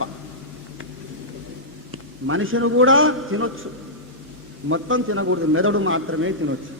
మనిషిని కూడా తినొచ్చు, మొత్తం తినకూడదు, మెదడు మాత్రమే తినొచ్చు.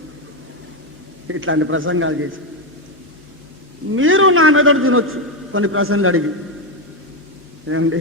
ఇట్లాంటి ప్రసంగాలు చేసి మీరు నా మెదడు తినొచ్చు కొన్ని ప్రశ్నలు అడిగి. ఏమండి,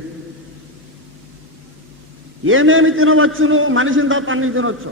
ఏమేమి తినవచ్చును? మనిషిని తప్ప అన్ని తినొచ్చు.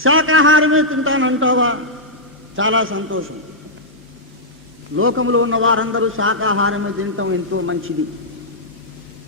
శాకాహారమే తింటానంటావా? చాలా సంతోషం. లోకంలో ఉన్న వారందరూ శాకాహారమే తినటం ఎంతో మంచిది,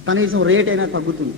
కనీసం రేట్ అయినా తగ్గుతుంది.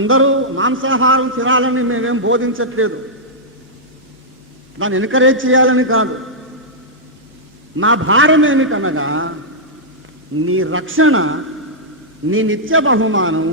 అందరూ మాంసాహారం తినాలని మేమేం బోధించట్లేదు, దాన్ని ఎన్కరేజ్ చేయాలని కాదు. నా భారం ఏమిటనగా, నీ రక్షణ, నీ నిత్య బహుమానం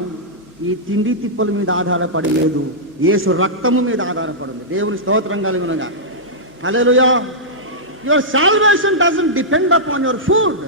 ఈ తిండి తిప్పల మీద ఆధారపడి లేదు, యేసు రక్తము మీద ఆధారపడింది. దేవుని స్తోత్రం కలుగునగా. Hallelujah. Your salvation doesn't depend upon your food.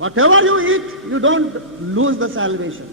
Whatever you eat, you don't lose the salvation.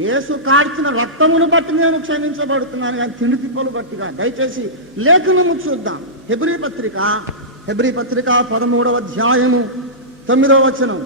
యేసు కార్చిన రక్తమును బట్టి నేను క్షమించబడుతున్నాను కానీ తిండి తిప్పలు బట్టిగా. దయచేసి లేఖనము చూద్దాం. హెబ్రీ పత్రిక 13వ అధ్యాయము 9వ వచనం.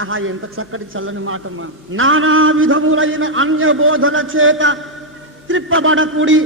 ఆహా, ఎంత చక్కటి చల్లని మాటమ్మా. నానా విధములైన అన్య బోధల చేత త్రిప్పబడకుడి,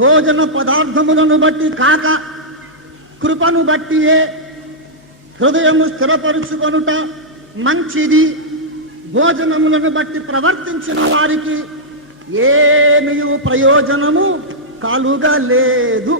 భోజన పదార్థములను బట్టి కాక కృపను బట్టియే హృదయము స్థిరపరుచుకొనుట మంచిది. భోజనములను బట్టి ప్రవర్తించిన వారికి ఏమీ ప్రయోజనము కలుగలేదు.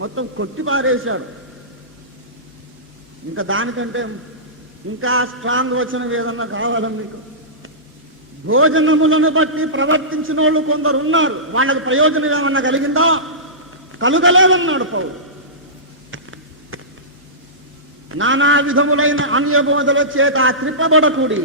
మొత్తం కొట్టిపారేశాడు. ఇంకా దానికంటే ఇంకా స్ట్రాంగ్ వచనం ఏదన్నా కావాలా మీకు? భోజనములను బట్టి ప్రవర్తించిన వాళ్ళు కొందరు ఉన్నారు. వాళ్ళకు ప్రయోజనం ఏమన్నా కలిగిందా? కలుగలేదన్నాడు పౌలు. నానా విధములైన అన్యబోధల చేత త్రిప్పబడకూడి,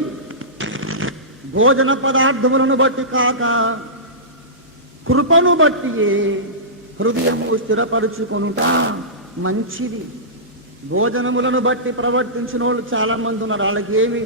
భోజన పదార్థములను బట్టి కాక కృపను బట్టి హృదయము స్థిరపరుచుకొనుట మంచిది. భోజనములను బట్టి ప్రవర్తించిన వాళ్ళు చాలా మంది ఉన్నారు. వాళ్ళకి ఏమి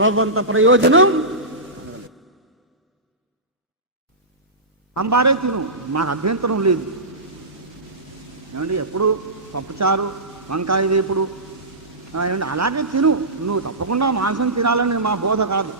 రవ్వంత ప్రయోజనం. అంబారే తిను, మాకు అభ్యంతరం లేదు. ఏమండి, ఎప్పుడు పప్పుచారు, వంకాయ వేపుడు, ఏమండి అలాగే తిను. నువ్వు తప్పకుండా మాంసం తినాలని మా బోధ కాదు.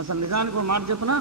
అసలు నిజానికి ఒక మాట చెప్పిన,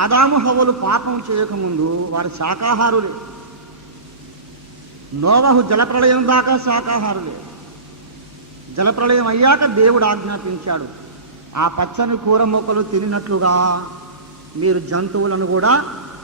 ఆదాము హవ్వలు పాపం చేయకముందు వారు శాకాహారులే. నోవహు జలప్రళయం దాకా శాకాహారులే. జలప్రళయం అయ్యాక దేవుడు ఆజ్ఞాపించాడు, ఆ పచ్చని కూర మొక్కలు తినినట్లుగా మీరు జంతువులను కూడా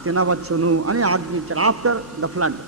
తినవచ్చును అని ఆజ్ఞించాడు. After the flood.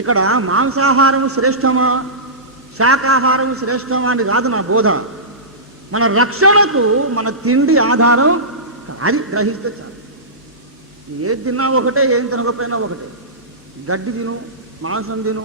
ఇక్కడ మాంసాహారం శ్రేష్టమా శాకాహారం శ్రేష్టమా అని కాదు నా బోధ. మన రక్షణకు మన తిండి ఆధారం అది గ్రహిస్తే చాలు. ఏది తిన్నా ఒకటే, ఏం తినకపోయినా ఒకటే. గడ్డి తిను, మాంసం తిను,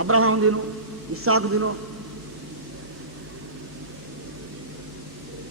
అబ్రహాం తిను, ఇస్సాకు తిను,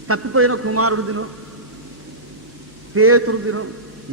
తప్పిపోయిన కుమారుడు తిను, పేతురు తిను,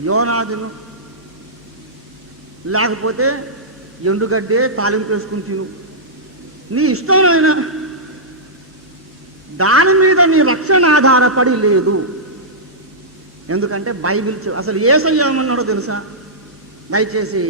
యోనా తిను, లేకపోతే ఎండుగడ్డే తాలింపు వేసుకుని తిను. నీ ఇష్టమైన దాని మీద నీ రక్షణ ఆధారపడి లేదు. ఎందుకంటే బైబిల్ అసలు యేసయ్య ఏమన్నాడో తెలుసా? దయచేసి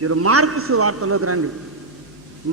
మీరు మార్కు సువార్తలోకి రండి.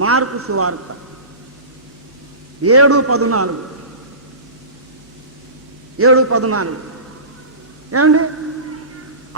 మార్కు సువార్త 7:14 ఏమండి,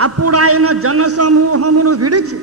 అప్పుడు ఆయన జన సమూహమును విడిచి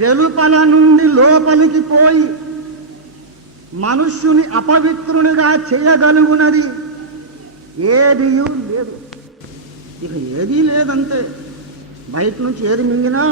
వెలుపల నుండి లోపలికి పోయి మనుష్యుని అపవిత్రునిగా చేయగలుగునది ఏదీ లేదు. ఇక ఏదీ లేదంతే. బయట నుంచి ఏది మింగినా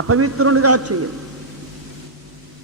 అపవిత్రునిగా చేయదు.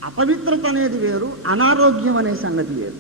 అపవిత్రత అనేది వేరు, అనారోగ్యం అనే సంగతి వేరు.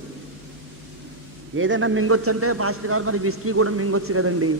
ఏదైనా మింగొచ్చంటే పాస్టర్ గారు మరి విస్కీ కూడా మింగొచ్చు కదండి,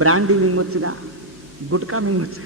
బ్రాండీ మింగొచ్చుగా, గుట్కా మింగొచ్చు.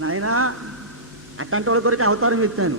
నాయనా అట్టంటి వాళ్ళ కొరకు అవతారం ఎత్తాను.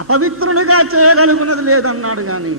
అపవిత్రునిగా చేయగలుగున్నది లేదన్నాడు, కానీ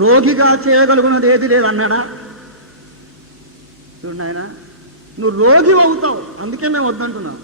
రోగిగా చేయగలుగున్నది ఏది లేదన్నాడా? చూడు నాయన, నువ్వు రోగి అవుతావు, అందుకే మేము వద్దంటున్నావు.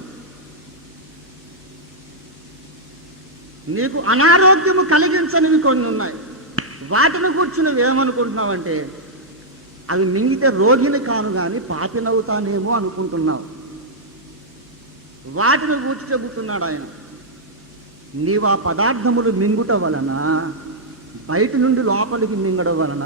నీకు అనారోగ్యము కలిగించనివి కొన్ని ఉన్నాయి. వాటిని కూర్చుని నువ్వేమనుకుంటున్నావంటే అవి మింగితే రోగిని కాను కానీ పాపినవుతానేమో అనుకుంటున్నావు. వాటిని కూర్చి చెబుతున్నాడు ఆయన. నీవు ఆ పదార్థములు మింగుట వలన, బయట నుండి లోపలికి మింగడం వలన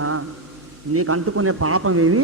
నీకు అంటుకునే పాపం ఏమీ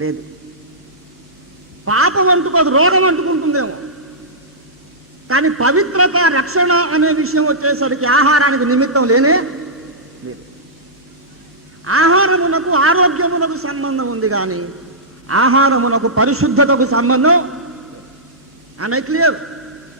లేదు. పాపం అంటుకోదు, రోగం అంటుకుంటుందేమో. కానీ పవిత్రత, రక్షణ అనే విషయం వచ్చేసరికి ఆహారానికి నిమిత్తం లేనే లేదు. ఆహారమునకు ఆరోగ్యమునకు సంబంధం ఉంది, కానీ ఆహారమునకు పరిశుద్ధతకు సంబంధం అనే క్లియర్.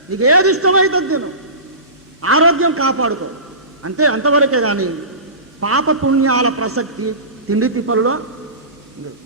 నీకు ఏది ఇష్టమైతే తిను, ఆరోగ్యం కాపాడుకో, అంతే, అంతవరకే. కానీ పాప పుణ్యాల ప్రసక్తి తిండి తిప్పల్లో లేదు.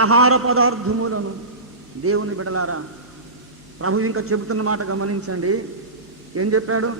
ఆహార పదార్థములను దేవుని బిడలారా, ప్రభు ఇంకా చెబుతున్న మాట గమనించండి. ఏం చెప్పాడు?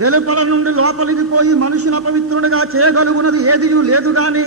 వెలుపల నుండి లోపలికి పోయి మనిషిని అపవిత్రుడిగా చేయగలుగున్నది ఏదియూ లేదు గాని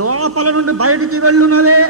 లోపల నుండి బయటికి వెళ్ళునదే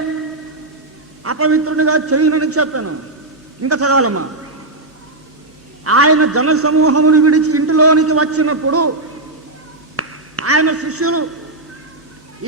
అపవిత్రుడిగా చేయునని చెప్పాను. ఇంకా చదవాలమ్మా. ఆయన జన సమూహమును విడిచి ఇంటిలోనికి వచ్చినప్పుడు ఆయన శిష్యులు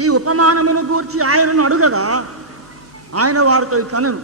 ఈ ఉపమానమును గూర్చి ఆయనను అడుగగా ఆయన వారితో కనెను,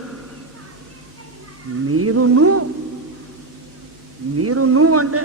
మీరును అంటే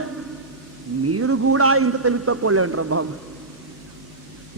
మీరు కూడా ఇంత తెలివి తక్కువలేంటారు బాబు.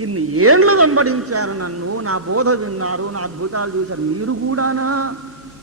ఇన్ని ఏళ్ళు వెంబడించారు నన్ను, నా బోధ విన్నారు, నా అద్భుతాలు చూశారు, మీరు కూడానా?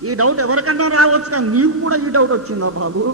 ఈ డౌట్ ఎవరికన్నా రావచ్చు, కానీ నీకు కూడా ఈ డౌట్ వచ్చిందా బాబు?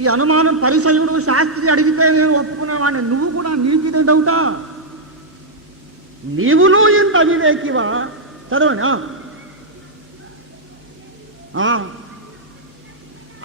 ఈ అనుమానం పరిసయుడు శాస్త్రి అడిగితే నేను ఒప్పుకునేవాడిని, నువ్వు కూడా నీకు ఇదే డౌటా? నీవును ఇంత అవివేకివా? చదవనా?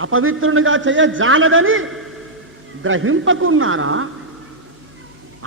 అపవిత్రునిగా చేయజాలదని గ్రహింపకున్నారా?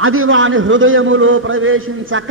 అది వాని హృదయములో ప్రవేశించక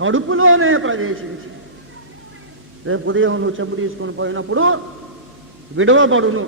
కడుపులోనే ప్రవేశించి రేపు ఉదయం నువ్వు చెప్పు తీసుకొని పోయినప్పుడు విడవబడును.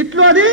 ఇట్లు అది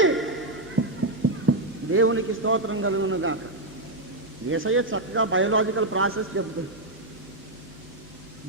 దేవునికి స్తోత్రం కలుగును గాక. యేసయ్య చక్కగా బయోలాజికల్ ప్రాసెస్ చెబుతుంది.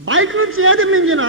బయట నుంచి ఏది మింగినా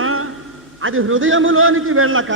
అది హృదయములోనికి వెళ్ళక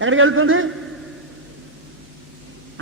ఎక్కడికి వెళ్తుంది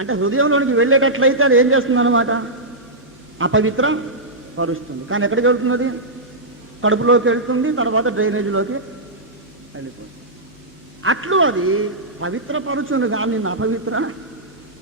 అంటే హృదయంలోనికి వెళ్ళేటట్లయితే అది ఏం చేస్తుంది అన్నమాట, అపవిత్రం పరుస్తుంది. కానీ ఎక్కడికి వెళ్తున్నది? కడుపులోకి వెళ్తుంది, తర్వాత డ్రైనేజీలోకి వెళ్ళిపోతుంది. అట్లు అది పవిత్రపరుచును కానీ నిన్ను అపవిత్ర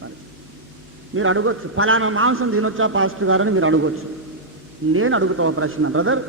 పరుచు. మీరు అడగొచ్చు, ఫలానా మాంసం తినొచ్చా పాస్టర్ గారని మీరు అడగొచ్చు. నేను అడుగుతావు ప్రశ్న, బ్రదర్,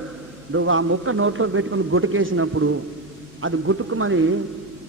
నువ్వు ఆ ముక్క నోట్లో పెట్టుకుని గుటకేసినప్పుడు అది గుట్టుకుమని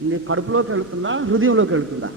నీ కడుపులోకి వెళుతుందా, హృదయంలోకి వెళుతుందా?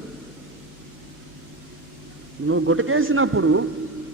నువ్వు గుటకేసినప్పుడు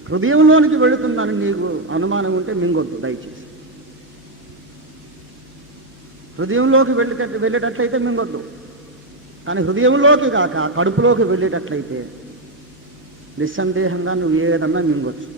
హృదయంలోనికి వెళుతుందని నీకు అనుమానం ఉంటే మింగొద్దు దయచేసి. హృదయంలోకి వెళ్ళేటట్లయితే మింగొద్దు, కానీ హృదయంలోకి కాక కడుపులోకి వెళ్ళేటట్లయితే నిస్సందేహంగా నువ్వు ఏదన్నా మింగొచ్చు.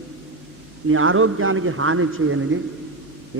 నీ ఆరోగ్యానికి హాని చేయనిది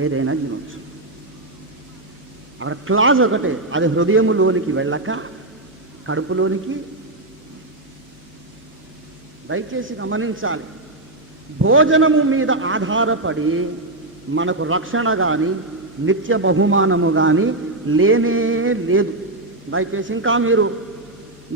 ఏదైనా తినొచ్చు. అక్కడ క్లాజ్ ఒకటే, అది హృదయములోనికి వెళ్ళక కడుపులోనికి. దయచేసి గమనించాలి, భోజనము మీద ఆధారపడి మనకు రక్షణ కానీ నిత్య బహుమానము కానీ లేనే లేదు. దయచేసి ఇంకా మీరు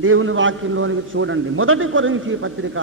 దేవుని వాక్యంలోనికి చూడండి. 1 కొరింథీ పత్రిక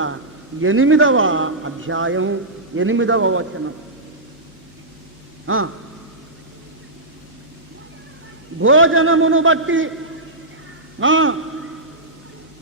8వ అధ్యాయం 8వ వచనం. భోజనమును బట్టి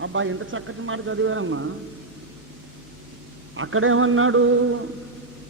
అబ్బా ఎంత చక్కటి మాట చదివారమ్మా. అక్కడేమన్నాడు?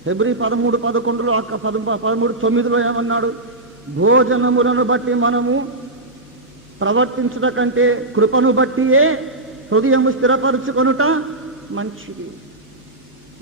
ఫిబ్రవరి 13:11 అక్క 13:9 ఏమన్నాడు? భోజనములను బట్టి మనము ప్రవర్తించుట కంటే కృపను బట్టియే హృదయము స్థిరపరుచుకొనుట మంచిది.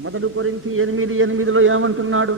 1 కొరింథీ 8:8 ఏమంటున్నాడు?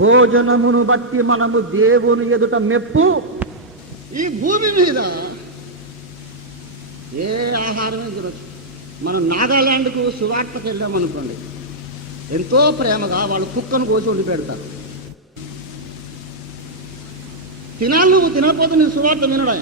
భోజనమును బట్టి మనము దేవుని ఎదుట మెప్పు. ఈ భూమి మీద ఏ ఆహారమే తినొచ్చు. మనం నాగాలాండ్కు సువార్తకు వెళ్ళామనుకోండి, ఎంతో ప్రేమగా వాళ్ళు కుక్కను కోసి వండి పెడతారు. తినాలి, నువ్వు తినకపోతే నీ సువార్త వినడా?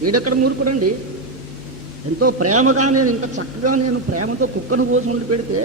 వీడెక్కడ మూర్ఖుడండి. ఎంతో ప్రేమగా నేను ఇంత చక్కగా నేను ప్రేమతో కుక్కను కోసి వండి పెడితే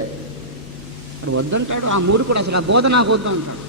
అక్కడ వద్దంటాడు ఆ మూర్ఖుడు. అసలు ఆ బోధ నాకు వద్దు అంటాడు.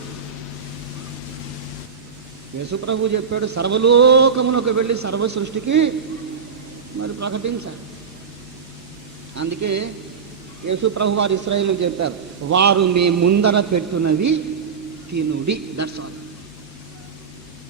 యేసుప్రభు చెప్పాడు, సర్వలోకమునకు వెళ్ళి సర్వ సృష్టికి మరి ప్రకటించాడు. అందుకే యేసుప్రభు వారు ఇశ్రాయేలుకు చెప్పారు, వారు మీ ముందర పెట్టునవి తినుడి. That's all.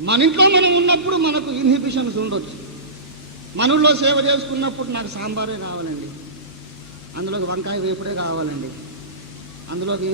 మన ఇంట్లో మనం ఉన్నప్పుడు మనకు ఇన్హిబిషన్స్ ఉండొచ్చు. మనలో సేవ చేసుకున్నప్పుడు నాకు సాంబారే కావాలండి, అందులోకి వంకాయ వేపుడే కావాలండి, అందులోకి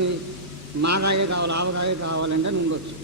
మాగాయే కావాలి, ఆవగాయే కావాలండి అని ఉండొచ్చు.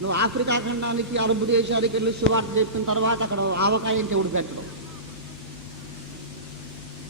నువ్వు ఆఫ్రికా ఖండానికి అరబ్ దేశాలకు వెళ్ళి సువార్త చెప్పిన తర్వాత అక్కడ ఆవకాయ అంటే ఎవడు పెట్టడం,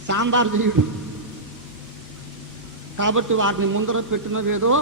సాంబార్ చేయుడు. కాబట్టి వాటిని ముందర పెట్టినవేదో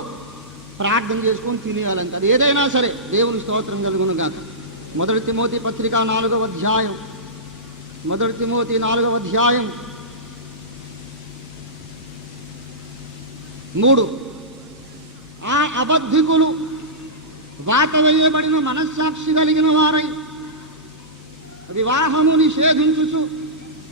ప్రార్థన చేసుకొని తినేయాలంటే అది ఏదైనా సరే దేవుని స్తోత్రం కలుగును గాక. 1 తిమోతి పత్రిక 4వ అధ్యాయం 1 తిమోతి 4వ అధ్యాయం 3. ఆ అబద్ధికులు వాత వేయబడిన మనస్సాక్షి కలిగిన వారై వివాహము నిషేధించుచు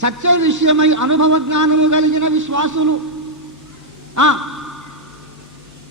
సత్య విషయమై అనుభవ జ్ఞానము కలిగిన విశ్వాసులు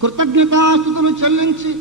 కృతజ్ఞతాస్తుతులు చెల్లించి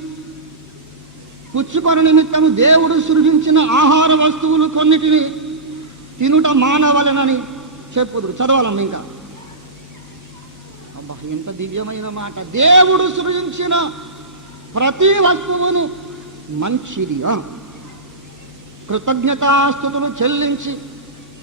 పుచ్చుకొన నిమిత్తము దేవుడు సృజించిన ఆహార వస్తువులు కొన్నిటిని తినుట మానవలనని చెప్పుదురు. చదవాలమ్మ ఇంకా. అబ్బా, ఎంత దివ్యమైన మాట! దేవుడు సృజించిన ప్రతి వస్తువును మంచిది కృతజ్ఞతాస్తుతులు చెల్లించి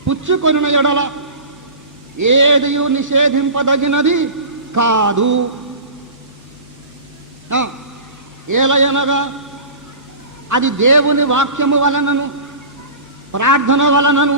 పుచ్చుకొనిన ఎడల ఏదియు నిషేధింపదగినది కాదు. ఏలయనగా అది దేవుని వాక్యము వలనను ప్రార్థన వలనను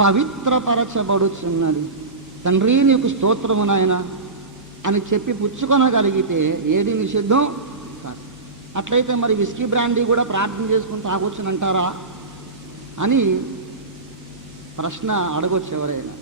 పవిత్రపరచబడుచున్నది. తండ్రి నీకు స్తోత్రము నాయనా అని చెప్పి పుచ్చుకొనగలిగితే ఏది నిషిద్ధం కాదు. అట్లయితే మరి విస్కీ బ్రాండీ కూడా ప్రార్థన చేసుకుని తాగొచ్చునంటారా అని ప్రశ్న అడగొచ్చు ఎవరైనా.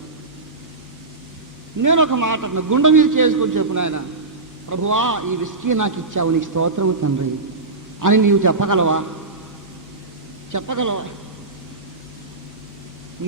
నేను ఒక మాట గుండె మీద చేసుకొని చెప్పు నాయన, ప్రభువా ఈ విస్కీ నాకు ఇచ్చావు, నీకు స్తోత్రము తండ్రి అని నీవు చెప్పగలవా? చెప్పగలవా?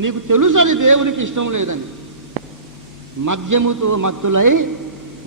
నీకు తెలుసు అది దేవునికి ఇష్టం లేదని. మద్యముతో మత్తులై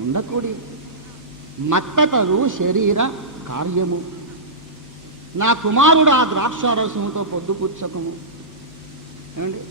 ఉండకూడి మత్తతలు శరీర కార్యము. నా కుమారుడు ఆ ద్రాక్షారసముతో పొద్దుపుచ్చకము. ఏమండి,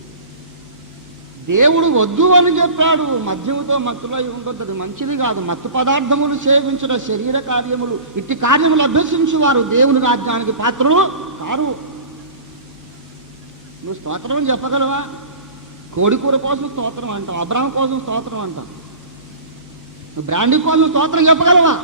దేవుడు వద్దు అని చెప్పాడు. మద్యముతో మత్తులై ఉండొద్దు, అది మంచిది కాదు. మత్తు పదార్థములు సేవించుట శరీర కార్యములు. ఇట్టి కార్యములు అభ్యసించు వారు దేవుని రాజ్యానికి పాత్రులు కారు. నువ్వు స్తోత్రం చెప్పగలవా? కోడికూర కోసం స్తోత్రం అంటావు, అబ్రాహం కోసం స్తోత్రం అంటావు. నువ్వు బ్రాండీ కోసం స్తోత్రం చెప్పగలవా?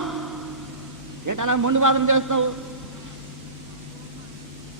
ఏటలా మొండి వాదన చేస్తావు?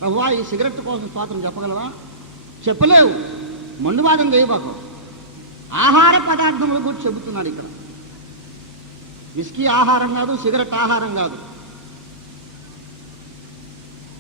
ప్రభువా ఈ సిగరెట్ కోసం స్తోత్రం చెప్పగలవా? చెప్పలేవు. మొండివాదం చేయబాకు. ఆహార పదార్థముల గురించి చెబుతున్నాడు ఇక్కడ. విస్కీ ఆహారం కాదు, సిగరెట్ ఆహారం కాదు.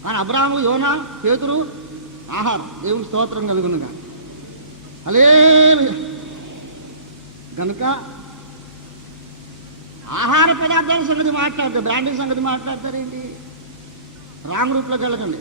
కానీ అబ్రాహము, యోనా, పేతురు ఆహారం. దేవుని స్తోత్రం కలుగునుగా. అలే కనుక ఆహార పదార్థాల సంగతి మాట్లాడతారు, బ్రాండీ సంగతి మాట్లాడతారేంటి? రాంగ్ రూట్లోకి వెళ్ళకండి.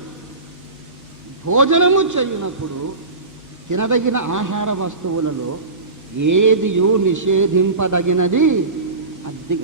భోజనము చేయునప్పుడు తినదగిన ఆహార వస్తువులలో ఏదియో నిషేధింపదగినది అది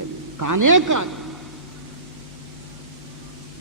కానే కాదు.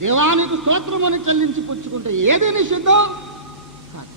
దేవానికి స్తోత్రమని చెల్లించి పుచ్చుకుంటే ఏది నిషిద్ధం కాదు.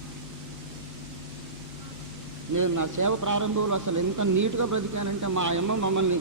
నేను నా సేవ ప్రారంభంలో అసలు ఎంత నీట్గా బ్రతికానంటే, మా అమ్మ మమ్మల్ని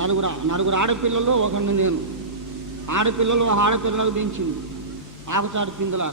నలుగురు ఆడపిల్లలు ఒకరిని నేను ఆడపిల్లలకు దించింది ఆకుచాడు పిందలా.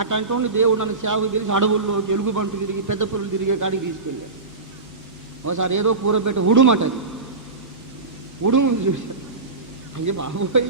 అట్లాంటి దేవుడు నన్ను సేవ తిరిగి అడవుల్లో ఎలుగు బంటు తిరిగి పెద్ద పుల్లు తిరిగే కాడికి తీసుకెళ్ళాడు. ఒకసారి ఏదో కూరబెట్టి ఉడుమటది, ఉడుము చూశాడు. అయ్యే బాబోయ్,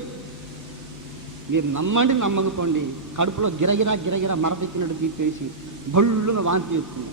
మీరు నమ్మండి నమ్మకపోండి, కడుపులో గిరగిరా మరదిక్కినట్టు తీసేసి బళ్ళును వాంతి చేస్తుంది.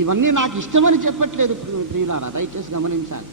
ఇవన్నీ నాకు ఇష్టమని చెప్పట్లేదు ప్రియులారా, దయచేసి గమనించాలి.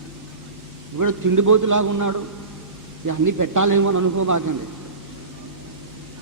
ఇప్పుడు తిండిబోతులాగా ఉన్నాడు, ఇవన్నీ పెట్టాలేమో అని అనుకోబాకండి.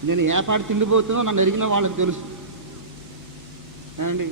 నేను ఏపాటి తిండిపోతున్నా నన్ను ఎరిగిన వాళ్ళకి తెలుసు. ఏమండి,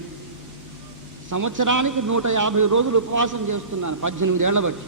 సంవత్సరానికి 150 రోజులు ఉపవాసం చేస్తున్నాను 18 ఏళ్ల బట్టి.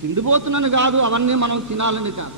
తిండిపోతున్నాను కాదు, అవన్నీ మనం తినాలని కాదు.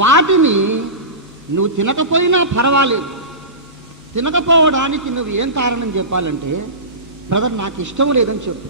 వాటిని నువ్వు తినకపోయినా పర్వాలేదు. తినకపోవడానికి నువ్వు ఏం కారణం చెప్పాలంటే, బ్రదర్ నాకు ఇష్టం లేదని చెప్పు,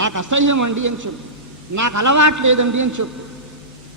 నాకు అసహ్యం అండి అని చెప్పు, నాకు అలవాటు లేదండి అని చెప్పు,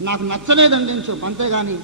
నాకు నచ్చలేదండి అని చెప్పు. అంతేగాని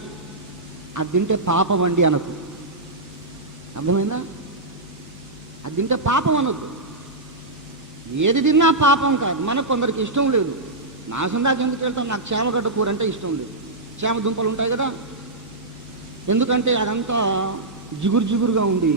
అది తింటే పాపం అండి అనకు. అర్థమైందా? అది తింటే పాపం అనకు. ఏది తిన్నా పాపం కాదు. మనకు కొందరికి ఇష్టం లేదు. నా సందాకి ఎందుకు వెళ్తాం? నాకు చేమగడ్డ కూర అంటే ఇష్టం లేదు. చేమ దుంపలు ఉంటాయి కదా, ఎందుకంటే అదంతా జిగురుగా ఉండి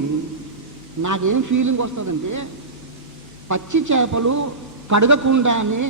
నాకేం ఫీలింగ్ వస్తుందంటే, పచ్చి చేపలు కడగకుండానే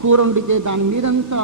కూర వండితే దాని మీదంతా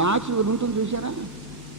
నాచు ఉంటుంది చూసారా?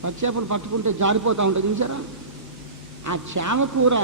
పచ్చి చేపలు పట్టుకుంటే జారిపోతూ ఉంటుంది చూసారా? ఆ చేమ కూర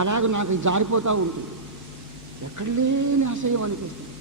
అలాగ నాకు జారిపోతూ ఉంటుంది. ఎక్కడ లేని అసహ్యం అనిపిస్తుంది.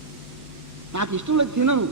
నాకు ఇష్టం లేదు, తినను.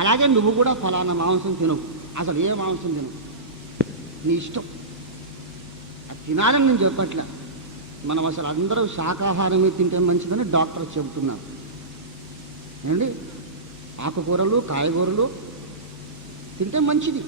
అలాగే నువ్వు కూడా ఫలానా మాంసం తినవు, అసలు ఏ మాంసం తినవు, నీ ఇష్టం. అది తినాలని నేను చెప్పట్లే. మనం అసలు అందరూ శాకాహారమే తింటే మంచిదని డాక్టర్ చెబుతున్నారు. ఏమండి, ఆకుకూరలు కాయగూరలు తింటే మంచిది.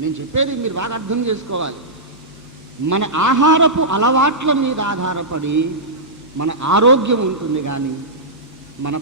నేను చెప్పేది మీరు బాగా అర్థం చేసుకోవాలి. మన ఆహారపు అలవాట్ల మీద ఆధారపడి మన ఆరోగ్యం ఉంటుంది, కానీ మన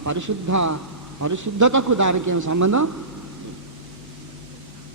పరిశుద్ధతకు దానికి ఏం సంబంధం?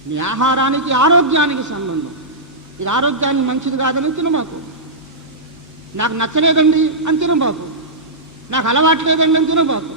నీ ఆహారానికి ఆరోగ్యానికి సంబంధం. ఇది ఆరోగ్యానికి మంచిది కాదని తినమాకు, నాకు నచ్చలేదండి అని తినబాకు, నాకు అలవాటు లేదండి అని తినబాకు.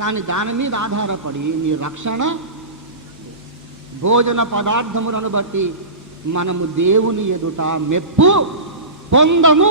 కానీ దాని మీద ఆధారపడి నీ రక్షణ, భోజన పదార్థములను బట్టి మనము దేవుని ఎదుట మెప్పు పొందము.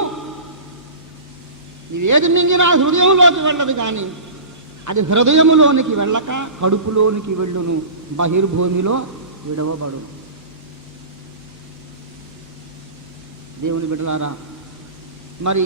ఏది మింగినా హృదయంలోకి వెళ్ళదు, కానీ అది హృదయములోనికి వెళ్ళక కడుపులోనికి వెళ్ళును, బహిర్భూమిలో విడవబడు. దేవుని బిడ్డలారా, మరి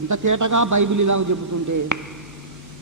ఇంత తేటగా బైబిల్ ఇలా చెబుతుంటే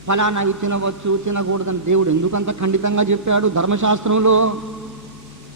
ఫలానా ఇవి తినవచ్చు తినకూడదని దేవుడు ఎందుకంత ఖండితంగా చెప్పాడు? ధర్మశాస్త్రంలో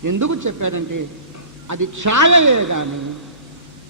ఎందుకు చెప్పాడంటే అది ఛాయయే కానీ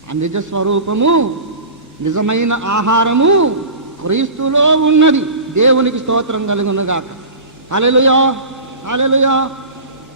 ఆ నిజ స్వరూపము, నిజమైన ఆహారము క్రీస్తులో ఉన్నది. దేవునికి స్తోత్రం కలుగునుగాక. హల్లెలూయా, హల్లెలూయా.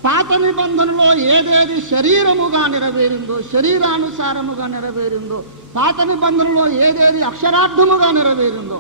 పాత నిబంధనలో ఏదేది శరీరముగా నెరవేరిందో, శరీరానుసారముగా నెరవేరిందో, పాత నిబంధనలో ఏదేది అక్షరార్థముగా నెరవేరిందో,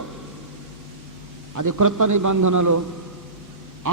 అది క్రొత్త నిబంధనలో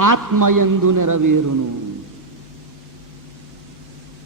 ఆత్మయందు నెరవేరును.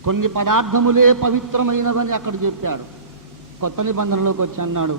కొన్ని పదార్థములే పవిత్రమైనవని అక్కడ చెప్పాడు. కొత్త నిబంధనలోకి వచ్చి అన్నాడు,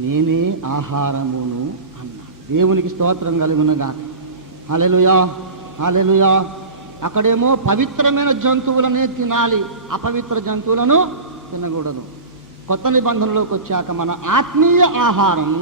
నేనే ఆహారమును అన్నాడు. దేవునికి స్తోత్రం కలుగునుగా. హల్లెలూయా, హల్లెలూయా. అక్కడేమో పవిత్రమైన జంతువులనే తినాలి, అపవిత్ర జంతువులను తినకూడదు. కొత్త నిబంధనలోకి వచ్చాక మన ఆత్మీయ ఆహారం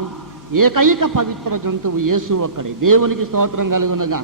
ఏకైక పవిత్ర జంతువు యేసు ఒక్కడే. దేవునికి స్తోత్రం కలుగునుగా.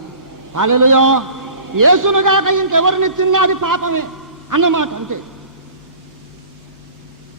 హల్లెలూయా. యేసునుగాక ఇంకెవరిని తిన్నది పాపమే అన్నమాట, అంతే.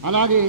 అలాగే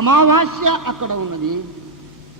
అమావాస్య అక్కడ ఉన్నది.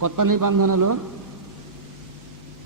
కొత్త నిబంధనలో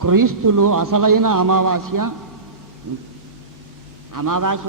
క్రీస్తులో అసలైన అమావాస్య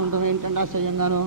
ఉండడం ఏంటంటే అసహ్యంగాను.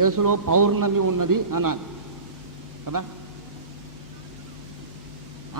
యేసులో పౌర్ణమి ఉన్నది అనాలి కదా.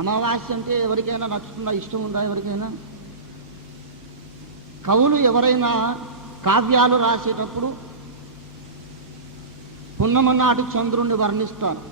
అమావాస్య అంటే ఎవరికైనా నచ్చుతుందా? ఇష్టం ఉందా ఎవరికైనా? కవులు ఎవరైనా కావ్యాలు రాసేటప్పుడు పున్నమ నాటి చంద్రుణ్ణి వర్ణిస్తారు.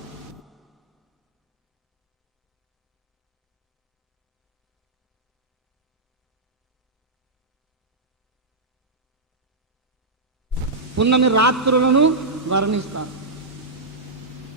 పున్నమి రాత్రులను వర్ణిస్తారు.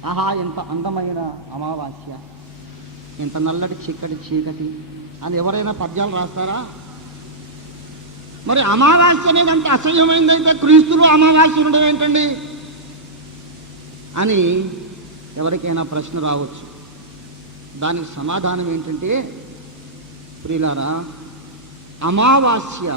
ఆహా, ఎంత అందమైన అమావాస్య, ఎంత నల్లటి చిక్కటి చీకటి అని ఎవరైనా పద్యాలు రాస్తారా? మరి అమావాస్య అనేది అంత అసహ్యమైందైతే క్రీస్తులో అమావాస్య ఉండడం ఏంటండి అని ఎవరికైనా ప్రశ్న రావచ్చు. దానికి సమాధానం ఏంటంటే, ప్రియులారా, అమావాస్య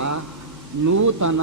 నూతన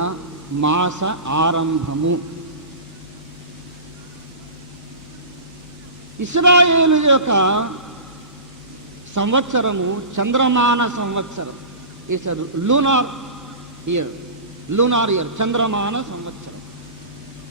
మాస ఆరంభము. ఇశ్రాయేలు యొక్క సంవత్సరము చంద్రమాన సంవత్సరం. ఇట్స్ లూనార్ ఇయర్, చంద్రమాన సంవత్సరం.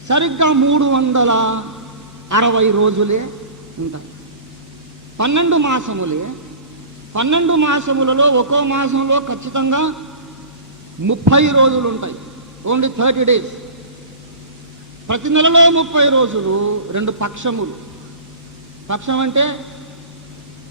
సరిగ్గా 360 రోజులే ఉంటాయి. 12 మాసములే. 12 మాసములలో ఒక్కో మాసంలో ఖచ్చితంగా 30 రోజులు ఉంటాయి. Only 30 days. ప్రతి నెలలో 30 రోజులు. 2 పక్షములు. పక్షం అంటే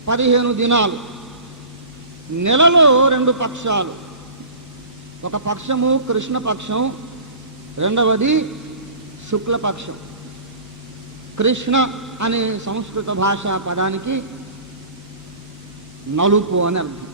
15 దినాలు. నెలలో 2 పక్షాలు. ఒక పక్షము కృష్ణపక్షం, రెండవది శుక్లపక్షం. కృష్ణ అనే సంస్కృత భాషా పదానికి నలుపు అని అర్థం.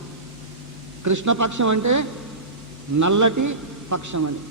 కృష్ణపక్షం అంటే నల్లటి పక్షం అని.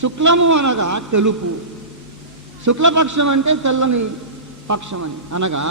శుక్లము అనగా తెలుపు. శుక్లపక్షం అంటే తెల్లని పక్షం అని. అనగా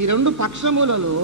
ఈ 2 పక్షములలో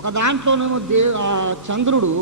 ఒక దాంట్లోనేమో చంద్రుడు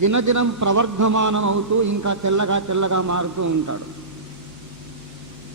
దినదినం ప్రవర్ధమానం అవుతూ ఇంకా తెల్లగా మారుతూ ఉంటాడు.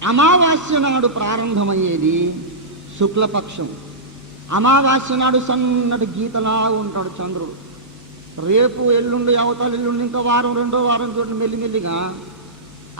అమావాస్య నాడు ప్రారంభమయ్యేది శుక్లపక్షం. అమావాస్య నాడు సన్నటి గీతలా ఉంటాడు చంద్రుడు. రేపు ఎల్లుండి అవతల ఎల్లుండి ఇంకా వారం, 2వ వారం చోట్ల మెల్లిమెల్లిగా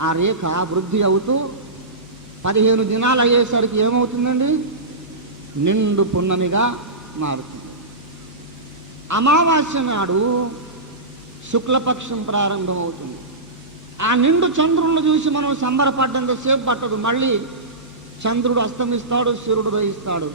ఆ రేఖ వృద్ధి అవుతూ 15 దినాలు అయ్యేసరికి ఏమవుతుందండి? నిండు పున్నమిగా మారుతుంది. అమావాస్య నాడు శుక్లపక్షం ప్రారంభమవుతుంది. ఆ నిండు చంద్రులను చూసి మనం సంబరపడ్డంతసేపు పట్టదు, మళ్ళీ చంద్రుడు అస్తమిస్తాడు, సూర్యుడు ఉదయిస్తాడు.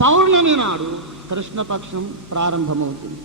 పౌర్ణమి నాడు కృష్ణపక్షం ప్రారంభమవుతుంది.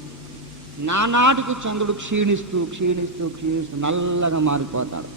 నానాటికి చంద్రుడు క్షీణిస్తూ క్షీణిస్తూ క్షీణిస్తూ నల్లగా మారిపోతాడు.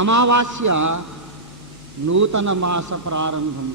అమావాస్య నూతన మాస ప్రారంభం.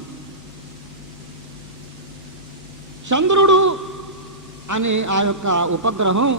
చంద్రుడు అనే ఆ యొక్క ఉపగ్రహం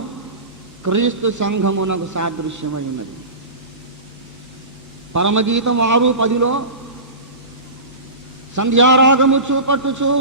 క్రీస్తు సంఘమునకు సాదృశ్యమై ఉన్నది. పరమగీతం 6:10 సంధ్యారాగము చూపట్టుచు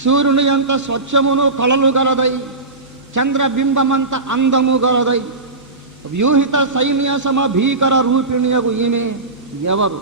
సూర్యుని ఎంత స్వచ్ఛమును కళలు గలదై, చంద్రబింబమంత అందము గలదై, వ్యూహిత సైన్య సమ భీకర రూపిణియగు ఈమె ఎవరు?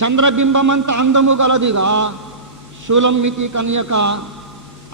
చంద్రబింబమంత అందము గలదిగా షూలమ్మితి కన్యక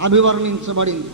అభివర్ణించబడింది.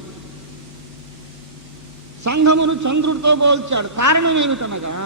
సంఘమును చంద్రుడితో పోల్చాడు. కారణం ఏమిటనగా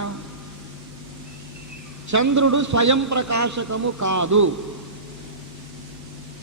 చంద్రుడు స్వయం ప్రకాశకము కాదు.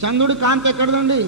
చంద్రుడి కాంతి ఎక్కడదండి?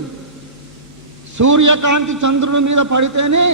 సూర్యకాంతి చంద్రుడి మీద పడితేనే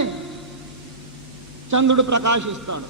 చంద్రుడు ప్రకాశిస్తాడు.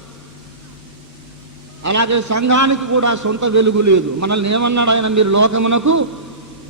అలాగే సంఘానికి కూడా సొంత వెలుగు లేదు. మనల్ని ఏమన్నాడు ఆయన? మీరు లోకమునకు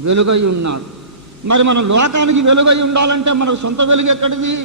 వెలుగై ఉన్నాడు. మరి మన లోకానికి వెలుగై ఉండాలంటే మనకు సొంత వెలుగు ఎక్కడిది?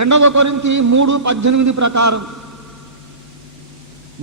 2 కొరింథీ 3:18 ప్రకారం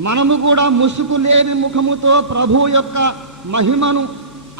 మనము కూడా ముసుగు లేని ముఖముతో ప్రభు యొక్క మహిమను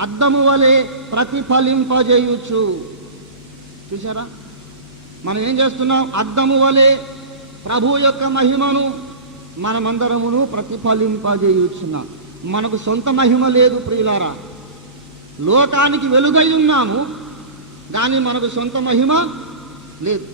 అద్దము వలె ప్రతిఫలింపజేయచ్చు. చూసారా, మనం ఏం చేస్తున్నాం? అద్దము వలె ప్రభు యొక్క మహిమను మనమందరమును ప్రతిఫలింపజేయుచున్నాం. మనకు సొంత మహిమ లేదు ప్రియులారా. లోకానికి వెలుగై ఉన్నాము, కానీ మనకు సొంత మహిమ లేదు.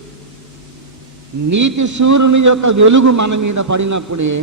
నీతి సూర్యుని యొక్క వెలుగు మన మీద పడినప్పుడే,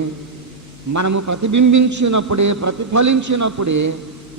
మనము ప్రతిబింబించినప్పుడే, ప్రతిఫలించినప్పుడే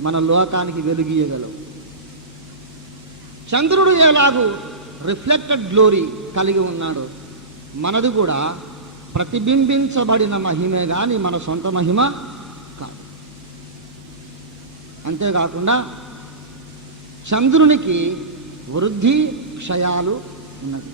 మన లోకానికి వెలుగియగలవు. చంద్రుడు ఎలాగూ రిఫ్లెక్టెడ్ గ్లోరీ కలిగి ఉన్నాడు, మనది కూడా ప్రతిబింబించబడిన మహిమే గాని మన సొంత మహిమ కాదు. అంతేకాకుండా చంద్రునికి వృద్ధి క్షయాలు ఉన్నది.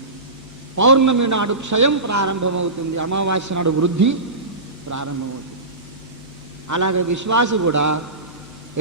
పౌర్ణమి నాడు క్షయం ప్రారంభమవుతుంది, అమావాస్య నాడు వృద్ధి ప్రారంభమవుతుంది. అలాగే విశ్వాసి కూడా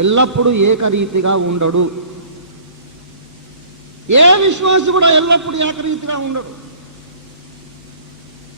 ఎల్లప్పుడూ ఏకరీతిగా ఉండడు. ఏ విశ్వాసి కూడా ఎల్లప్పుడూ ఏకరీతిగా ఉండడు.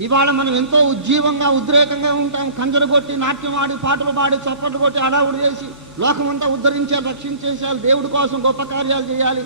ఇవాళ మనం ఎంతో ఉజ్జీవంగా ఉద్రేకంగా ఉంటాం. కంజరు కొట్టి, నాట్యం ఆడి, పాటలు పాడి, చప్పట్లు కొట్టి, అడావుడు చేసి లోకమంతా ఉద్ధరించాలి, రక్షించేసేయాలి, దేవుడి కోసం గొప్ప కార్యాలు చేయాలి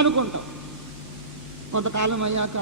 అనుకుంటాం. కొంతకాలం అయ్యాక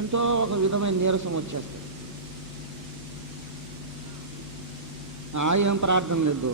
ఎంతో ఒక విధమైన నీరసం వచ్చేస్తుంది. ఏం ప్రార్థన లేదు,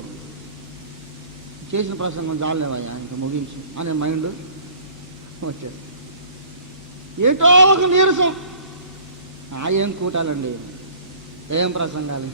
చేసిన ప్రసంగం చాలేవయ్యా ఇంకా ముగించు అనే మైండ్ వచ్చేస్తుంది. ఏటో ఒక నీరసం. ఏం కూటాలండి, ఏం ప్రసంగాలు.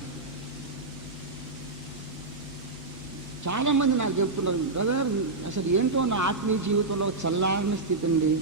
చాలా మంది నాకు చెప్తున్నారు, బ్రదర్ అసలు ఏంటో నా ఆత్మీయ జీవితంలో చల్లారిన స్థితి ఉంది,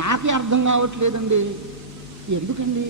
నాకే అర్థం కావట్లేదండి. ఎందుకండి?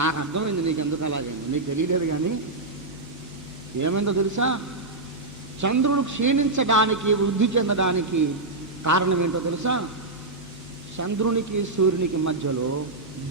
నాకు అర్థమైంది, నీకు ఎందుకు అలాగండి, నీకు తెలియలేదు. కానీ ఏమైందో తెలుసా? చంద్రుడు క్షీణించడానికి, వృద్ధి చెందడానికి కారణం ఏంటో తెలుసా? చంద్రునికి సూర్యునికి మధ్యలో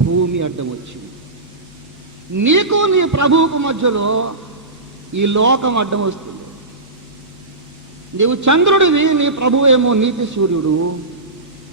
భూమి అడ్డం వచ్చింది. నీకు నీ ప్రభువుకు మధ్యలో ఈ లోకం అడ్డం వస్తుంది. నీవు చంద్రుడివి, నీ ప్రభువు ఏమో నీతి సూర్యుడు.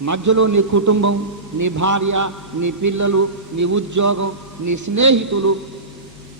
మధ్యలో నీ కుటుంబం, నీ భార్య, నీ పిల్లలు, నీ ఉద్యోగం, నీ స్నేహితులు,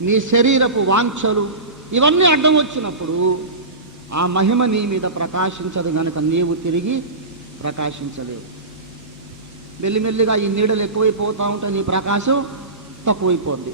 నీ శరీరపు వాంఛలు ఇవన్నీ అడ్డం వచ్చినప్పుడు ఆ మహిమ నీ మీద ప్రకాశించదు గనుక నీవు తిరిగి ప్రకాశించలేవు. మెల్లిమెల్లిగా ఈ నీడలు ఎక్కువైపోతూ ఉంటే నీ ప్రకాశం తక్కువైపోద్ది.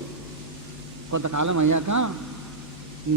కొంతకాలం అయ్యాక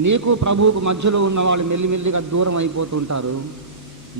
నీకు ప్రభువుకు మధ్యలో ఉన్నవాళ్ళు మెల్లిమెల్లిగా దూరం అయిపోతుంటారు.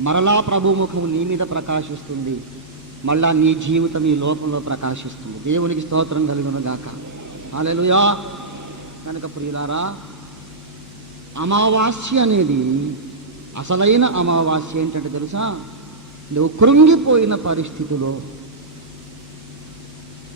మరలా ప్రభు ముఖం నీ మీద ప్రకాశిస్తుంది. మళ్ళా నీ జీవితం ఈ లోకంలో ప్రకాశిస్తుంది. దేవునికి స్తోత్రం కలుగును గాక. హల్లెలూయా. కనుక ప్రియులారా, అమావాస్య అనేది అసలైన అమావాస్య ఏంటంటే తెలుసా? నువ్వు కృంగిపోయిన పరిస్థితిలో,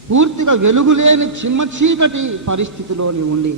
పూర్తిగా వెలుగులేని చిమ్మ చీకటి పరిస్థితిలో నీవు ఉండి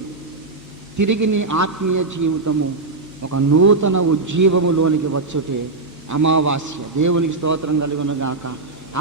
తిరిగి నీ ఆత్మీయ జీవితము ఒక నూతన ఉజ్జీవములోనికి వచ్చుటే అమావాస్య. దేవునికి స్తోత్రం కలుగునుగాక.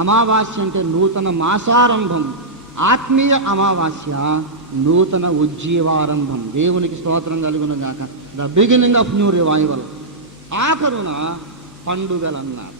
అమావాస్య అంటే నూతన మాసారంభం. ఆత్మీయ అమావాస్య నూతన ఉజ్జీవారంభం. దేవునికి స్తోత్రం కలుగునుగాక. The beginning of new revival. ఆఖరున పండుగలన్నారు.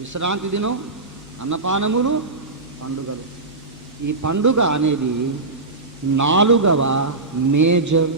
విశ్రాంతి దినం, అన్నపానములు, పండుగలు. ఈ పండుగ అనేది 4వ మేజర్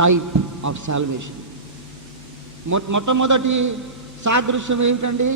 టైప్ ఆఫ్ సాల్వేషన్. మొట్టమొదటి సాదృశ్యం ఏమిటండి?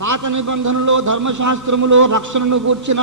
పాత నిబంధనలో ధర్మశాస్త్రములో రక్షణను గూర్చిన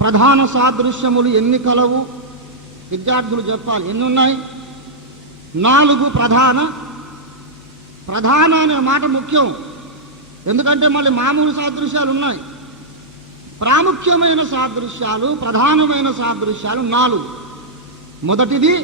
ప్రధాన సాదృశ్యములు ఎన్ని కలవు? విద్యార్థులు చెప్పాలి. ఎన్ని ఉన్నాయి? 4 ప్రధాన అనే మాట ముఖ్యం. ఎందుకంటే మళ్ళీ మామూలు సాదృశ్యాలు ఉన్నాయి. ప్రాముఖ్యమైన సాదృశ్యాలు, ప్రధానమైన సాదృశ్యాలు 4. మొదటిది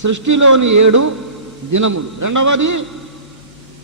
సృష్టిలోని 7 దినములు. రెండవది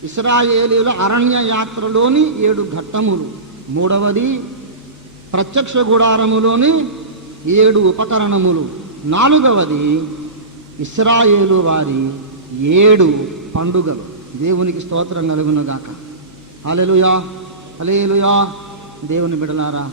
ఇశ్రాయేలీయుల అరణ్య యాత్రలోని 7 ఘట్టములు. మూడవది ప్రత్యక్ష గుడారములోని 7 ఉపకరణములు. 4వది ఇశ్రాయేలు వారి 7 పండుగలు. దేవునికి స్తోత్రం కలుగునుగాక. హల్లెలూయా, హల్లెలూయా. దేవుని బిడ్డలారా,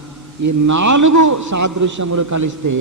ఈ 4 సాదృశ్యములు కలిస్తే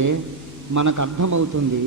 మనకు అర్థమవుతుంది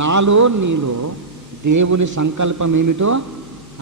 నాలో నీలో దేవుని సంకల్పం ఏమిటో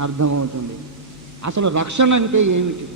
అర్థమవుతుంది. అసలు రక్షణ అంటే ఏమిటి?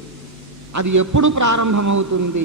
అది ఎప్పుడు ప్రారంభమవుతుంది?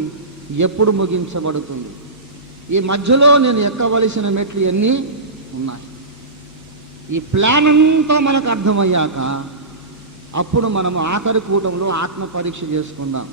ఎప్పుడు ముగించబడుతుంది? ఈ మధ్యలో నేను ఎక్కవలసిన మెట్లు ఎన్ని ఉన్నాయి? ఈ ప్లాన్ అంతా మనకు అర్థమయ్యాక అప్పుడు మనము ఆఖరి కూటంలో ఆత్మ పరీక్ష చేసుకుందాం.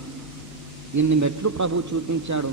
ఇన్ని మెట్లు ప్రభు చూపించాడు,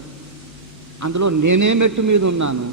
అందులో నేనే మెట్టు మీద ఉన్నాను,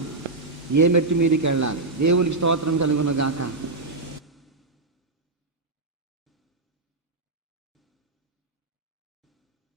ఏ మెట్టు మీదకి వెళ్ళాలి? దేవునికి స్తోత్రం కలుగునుగాక.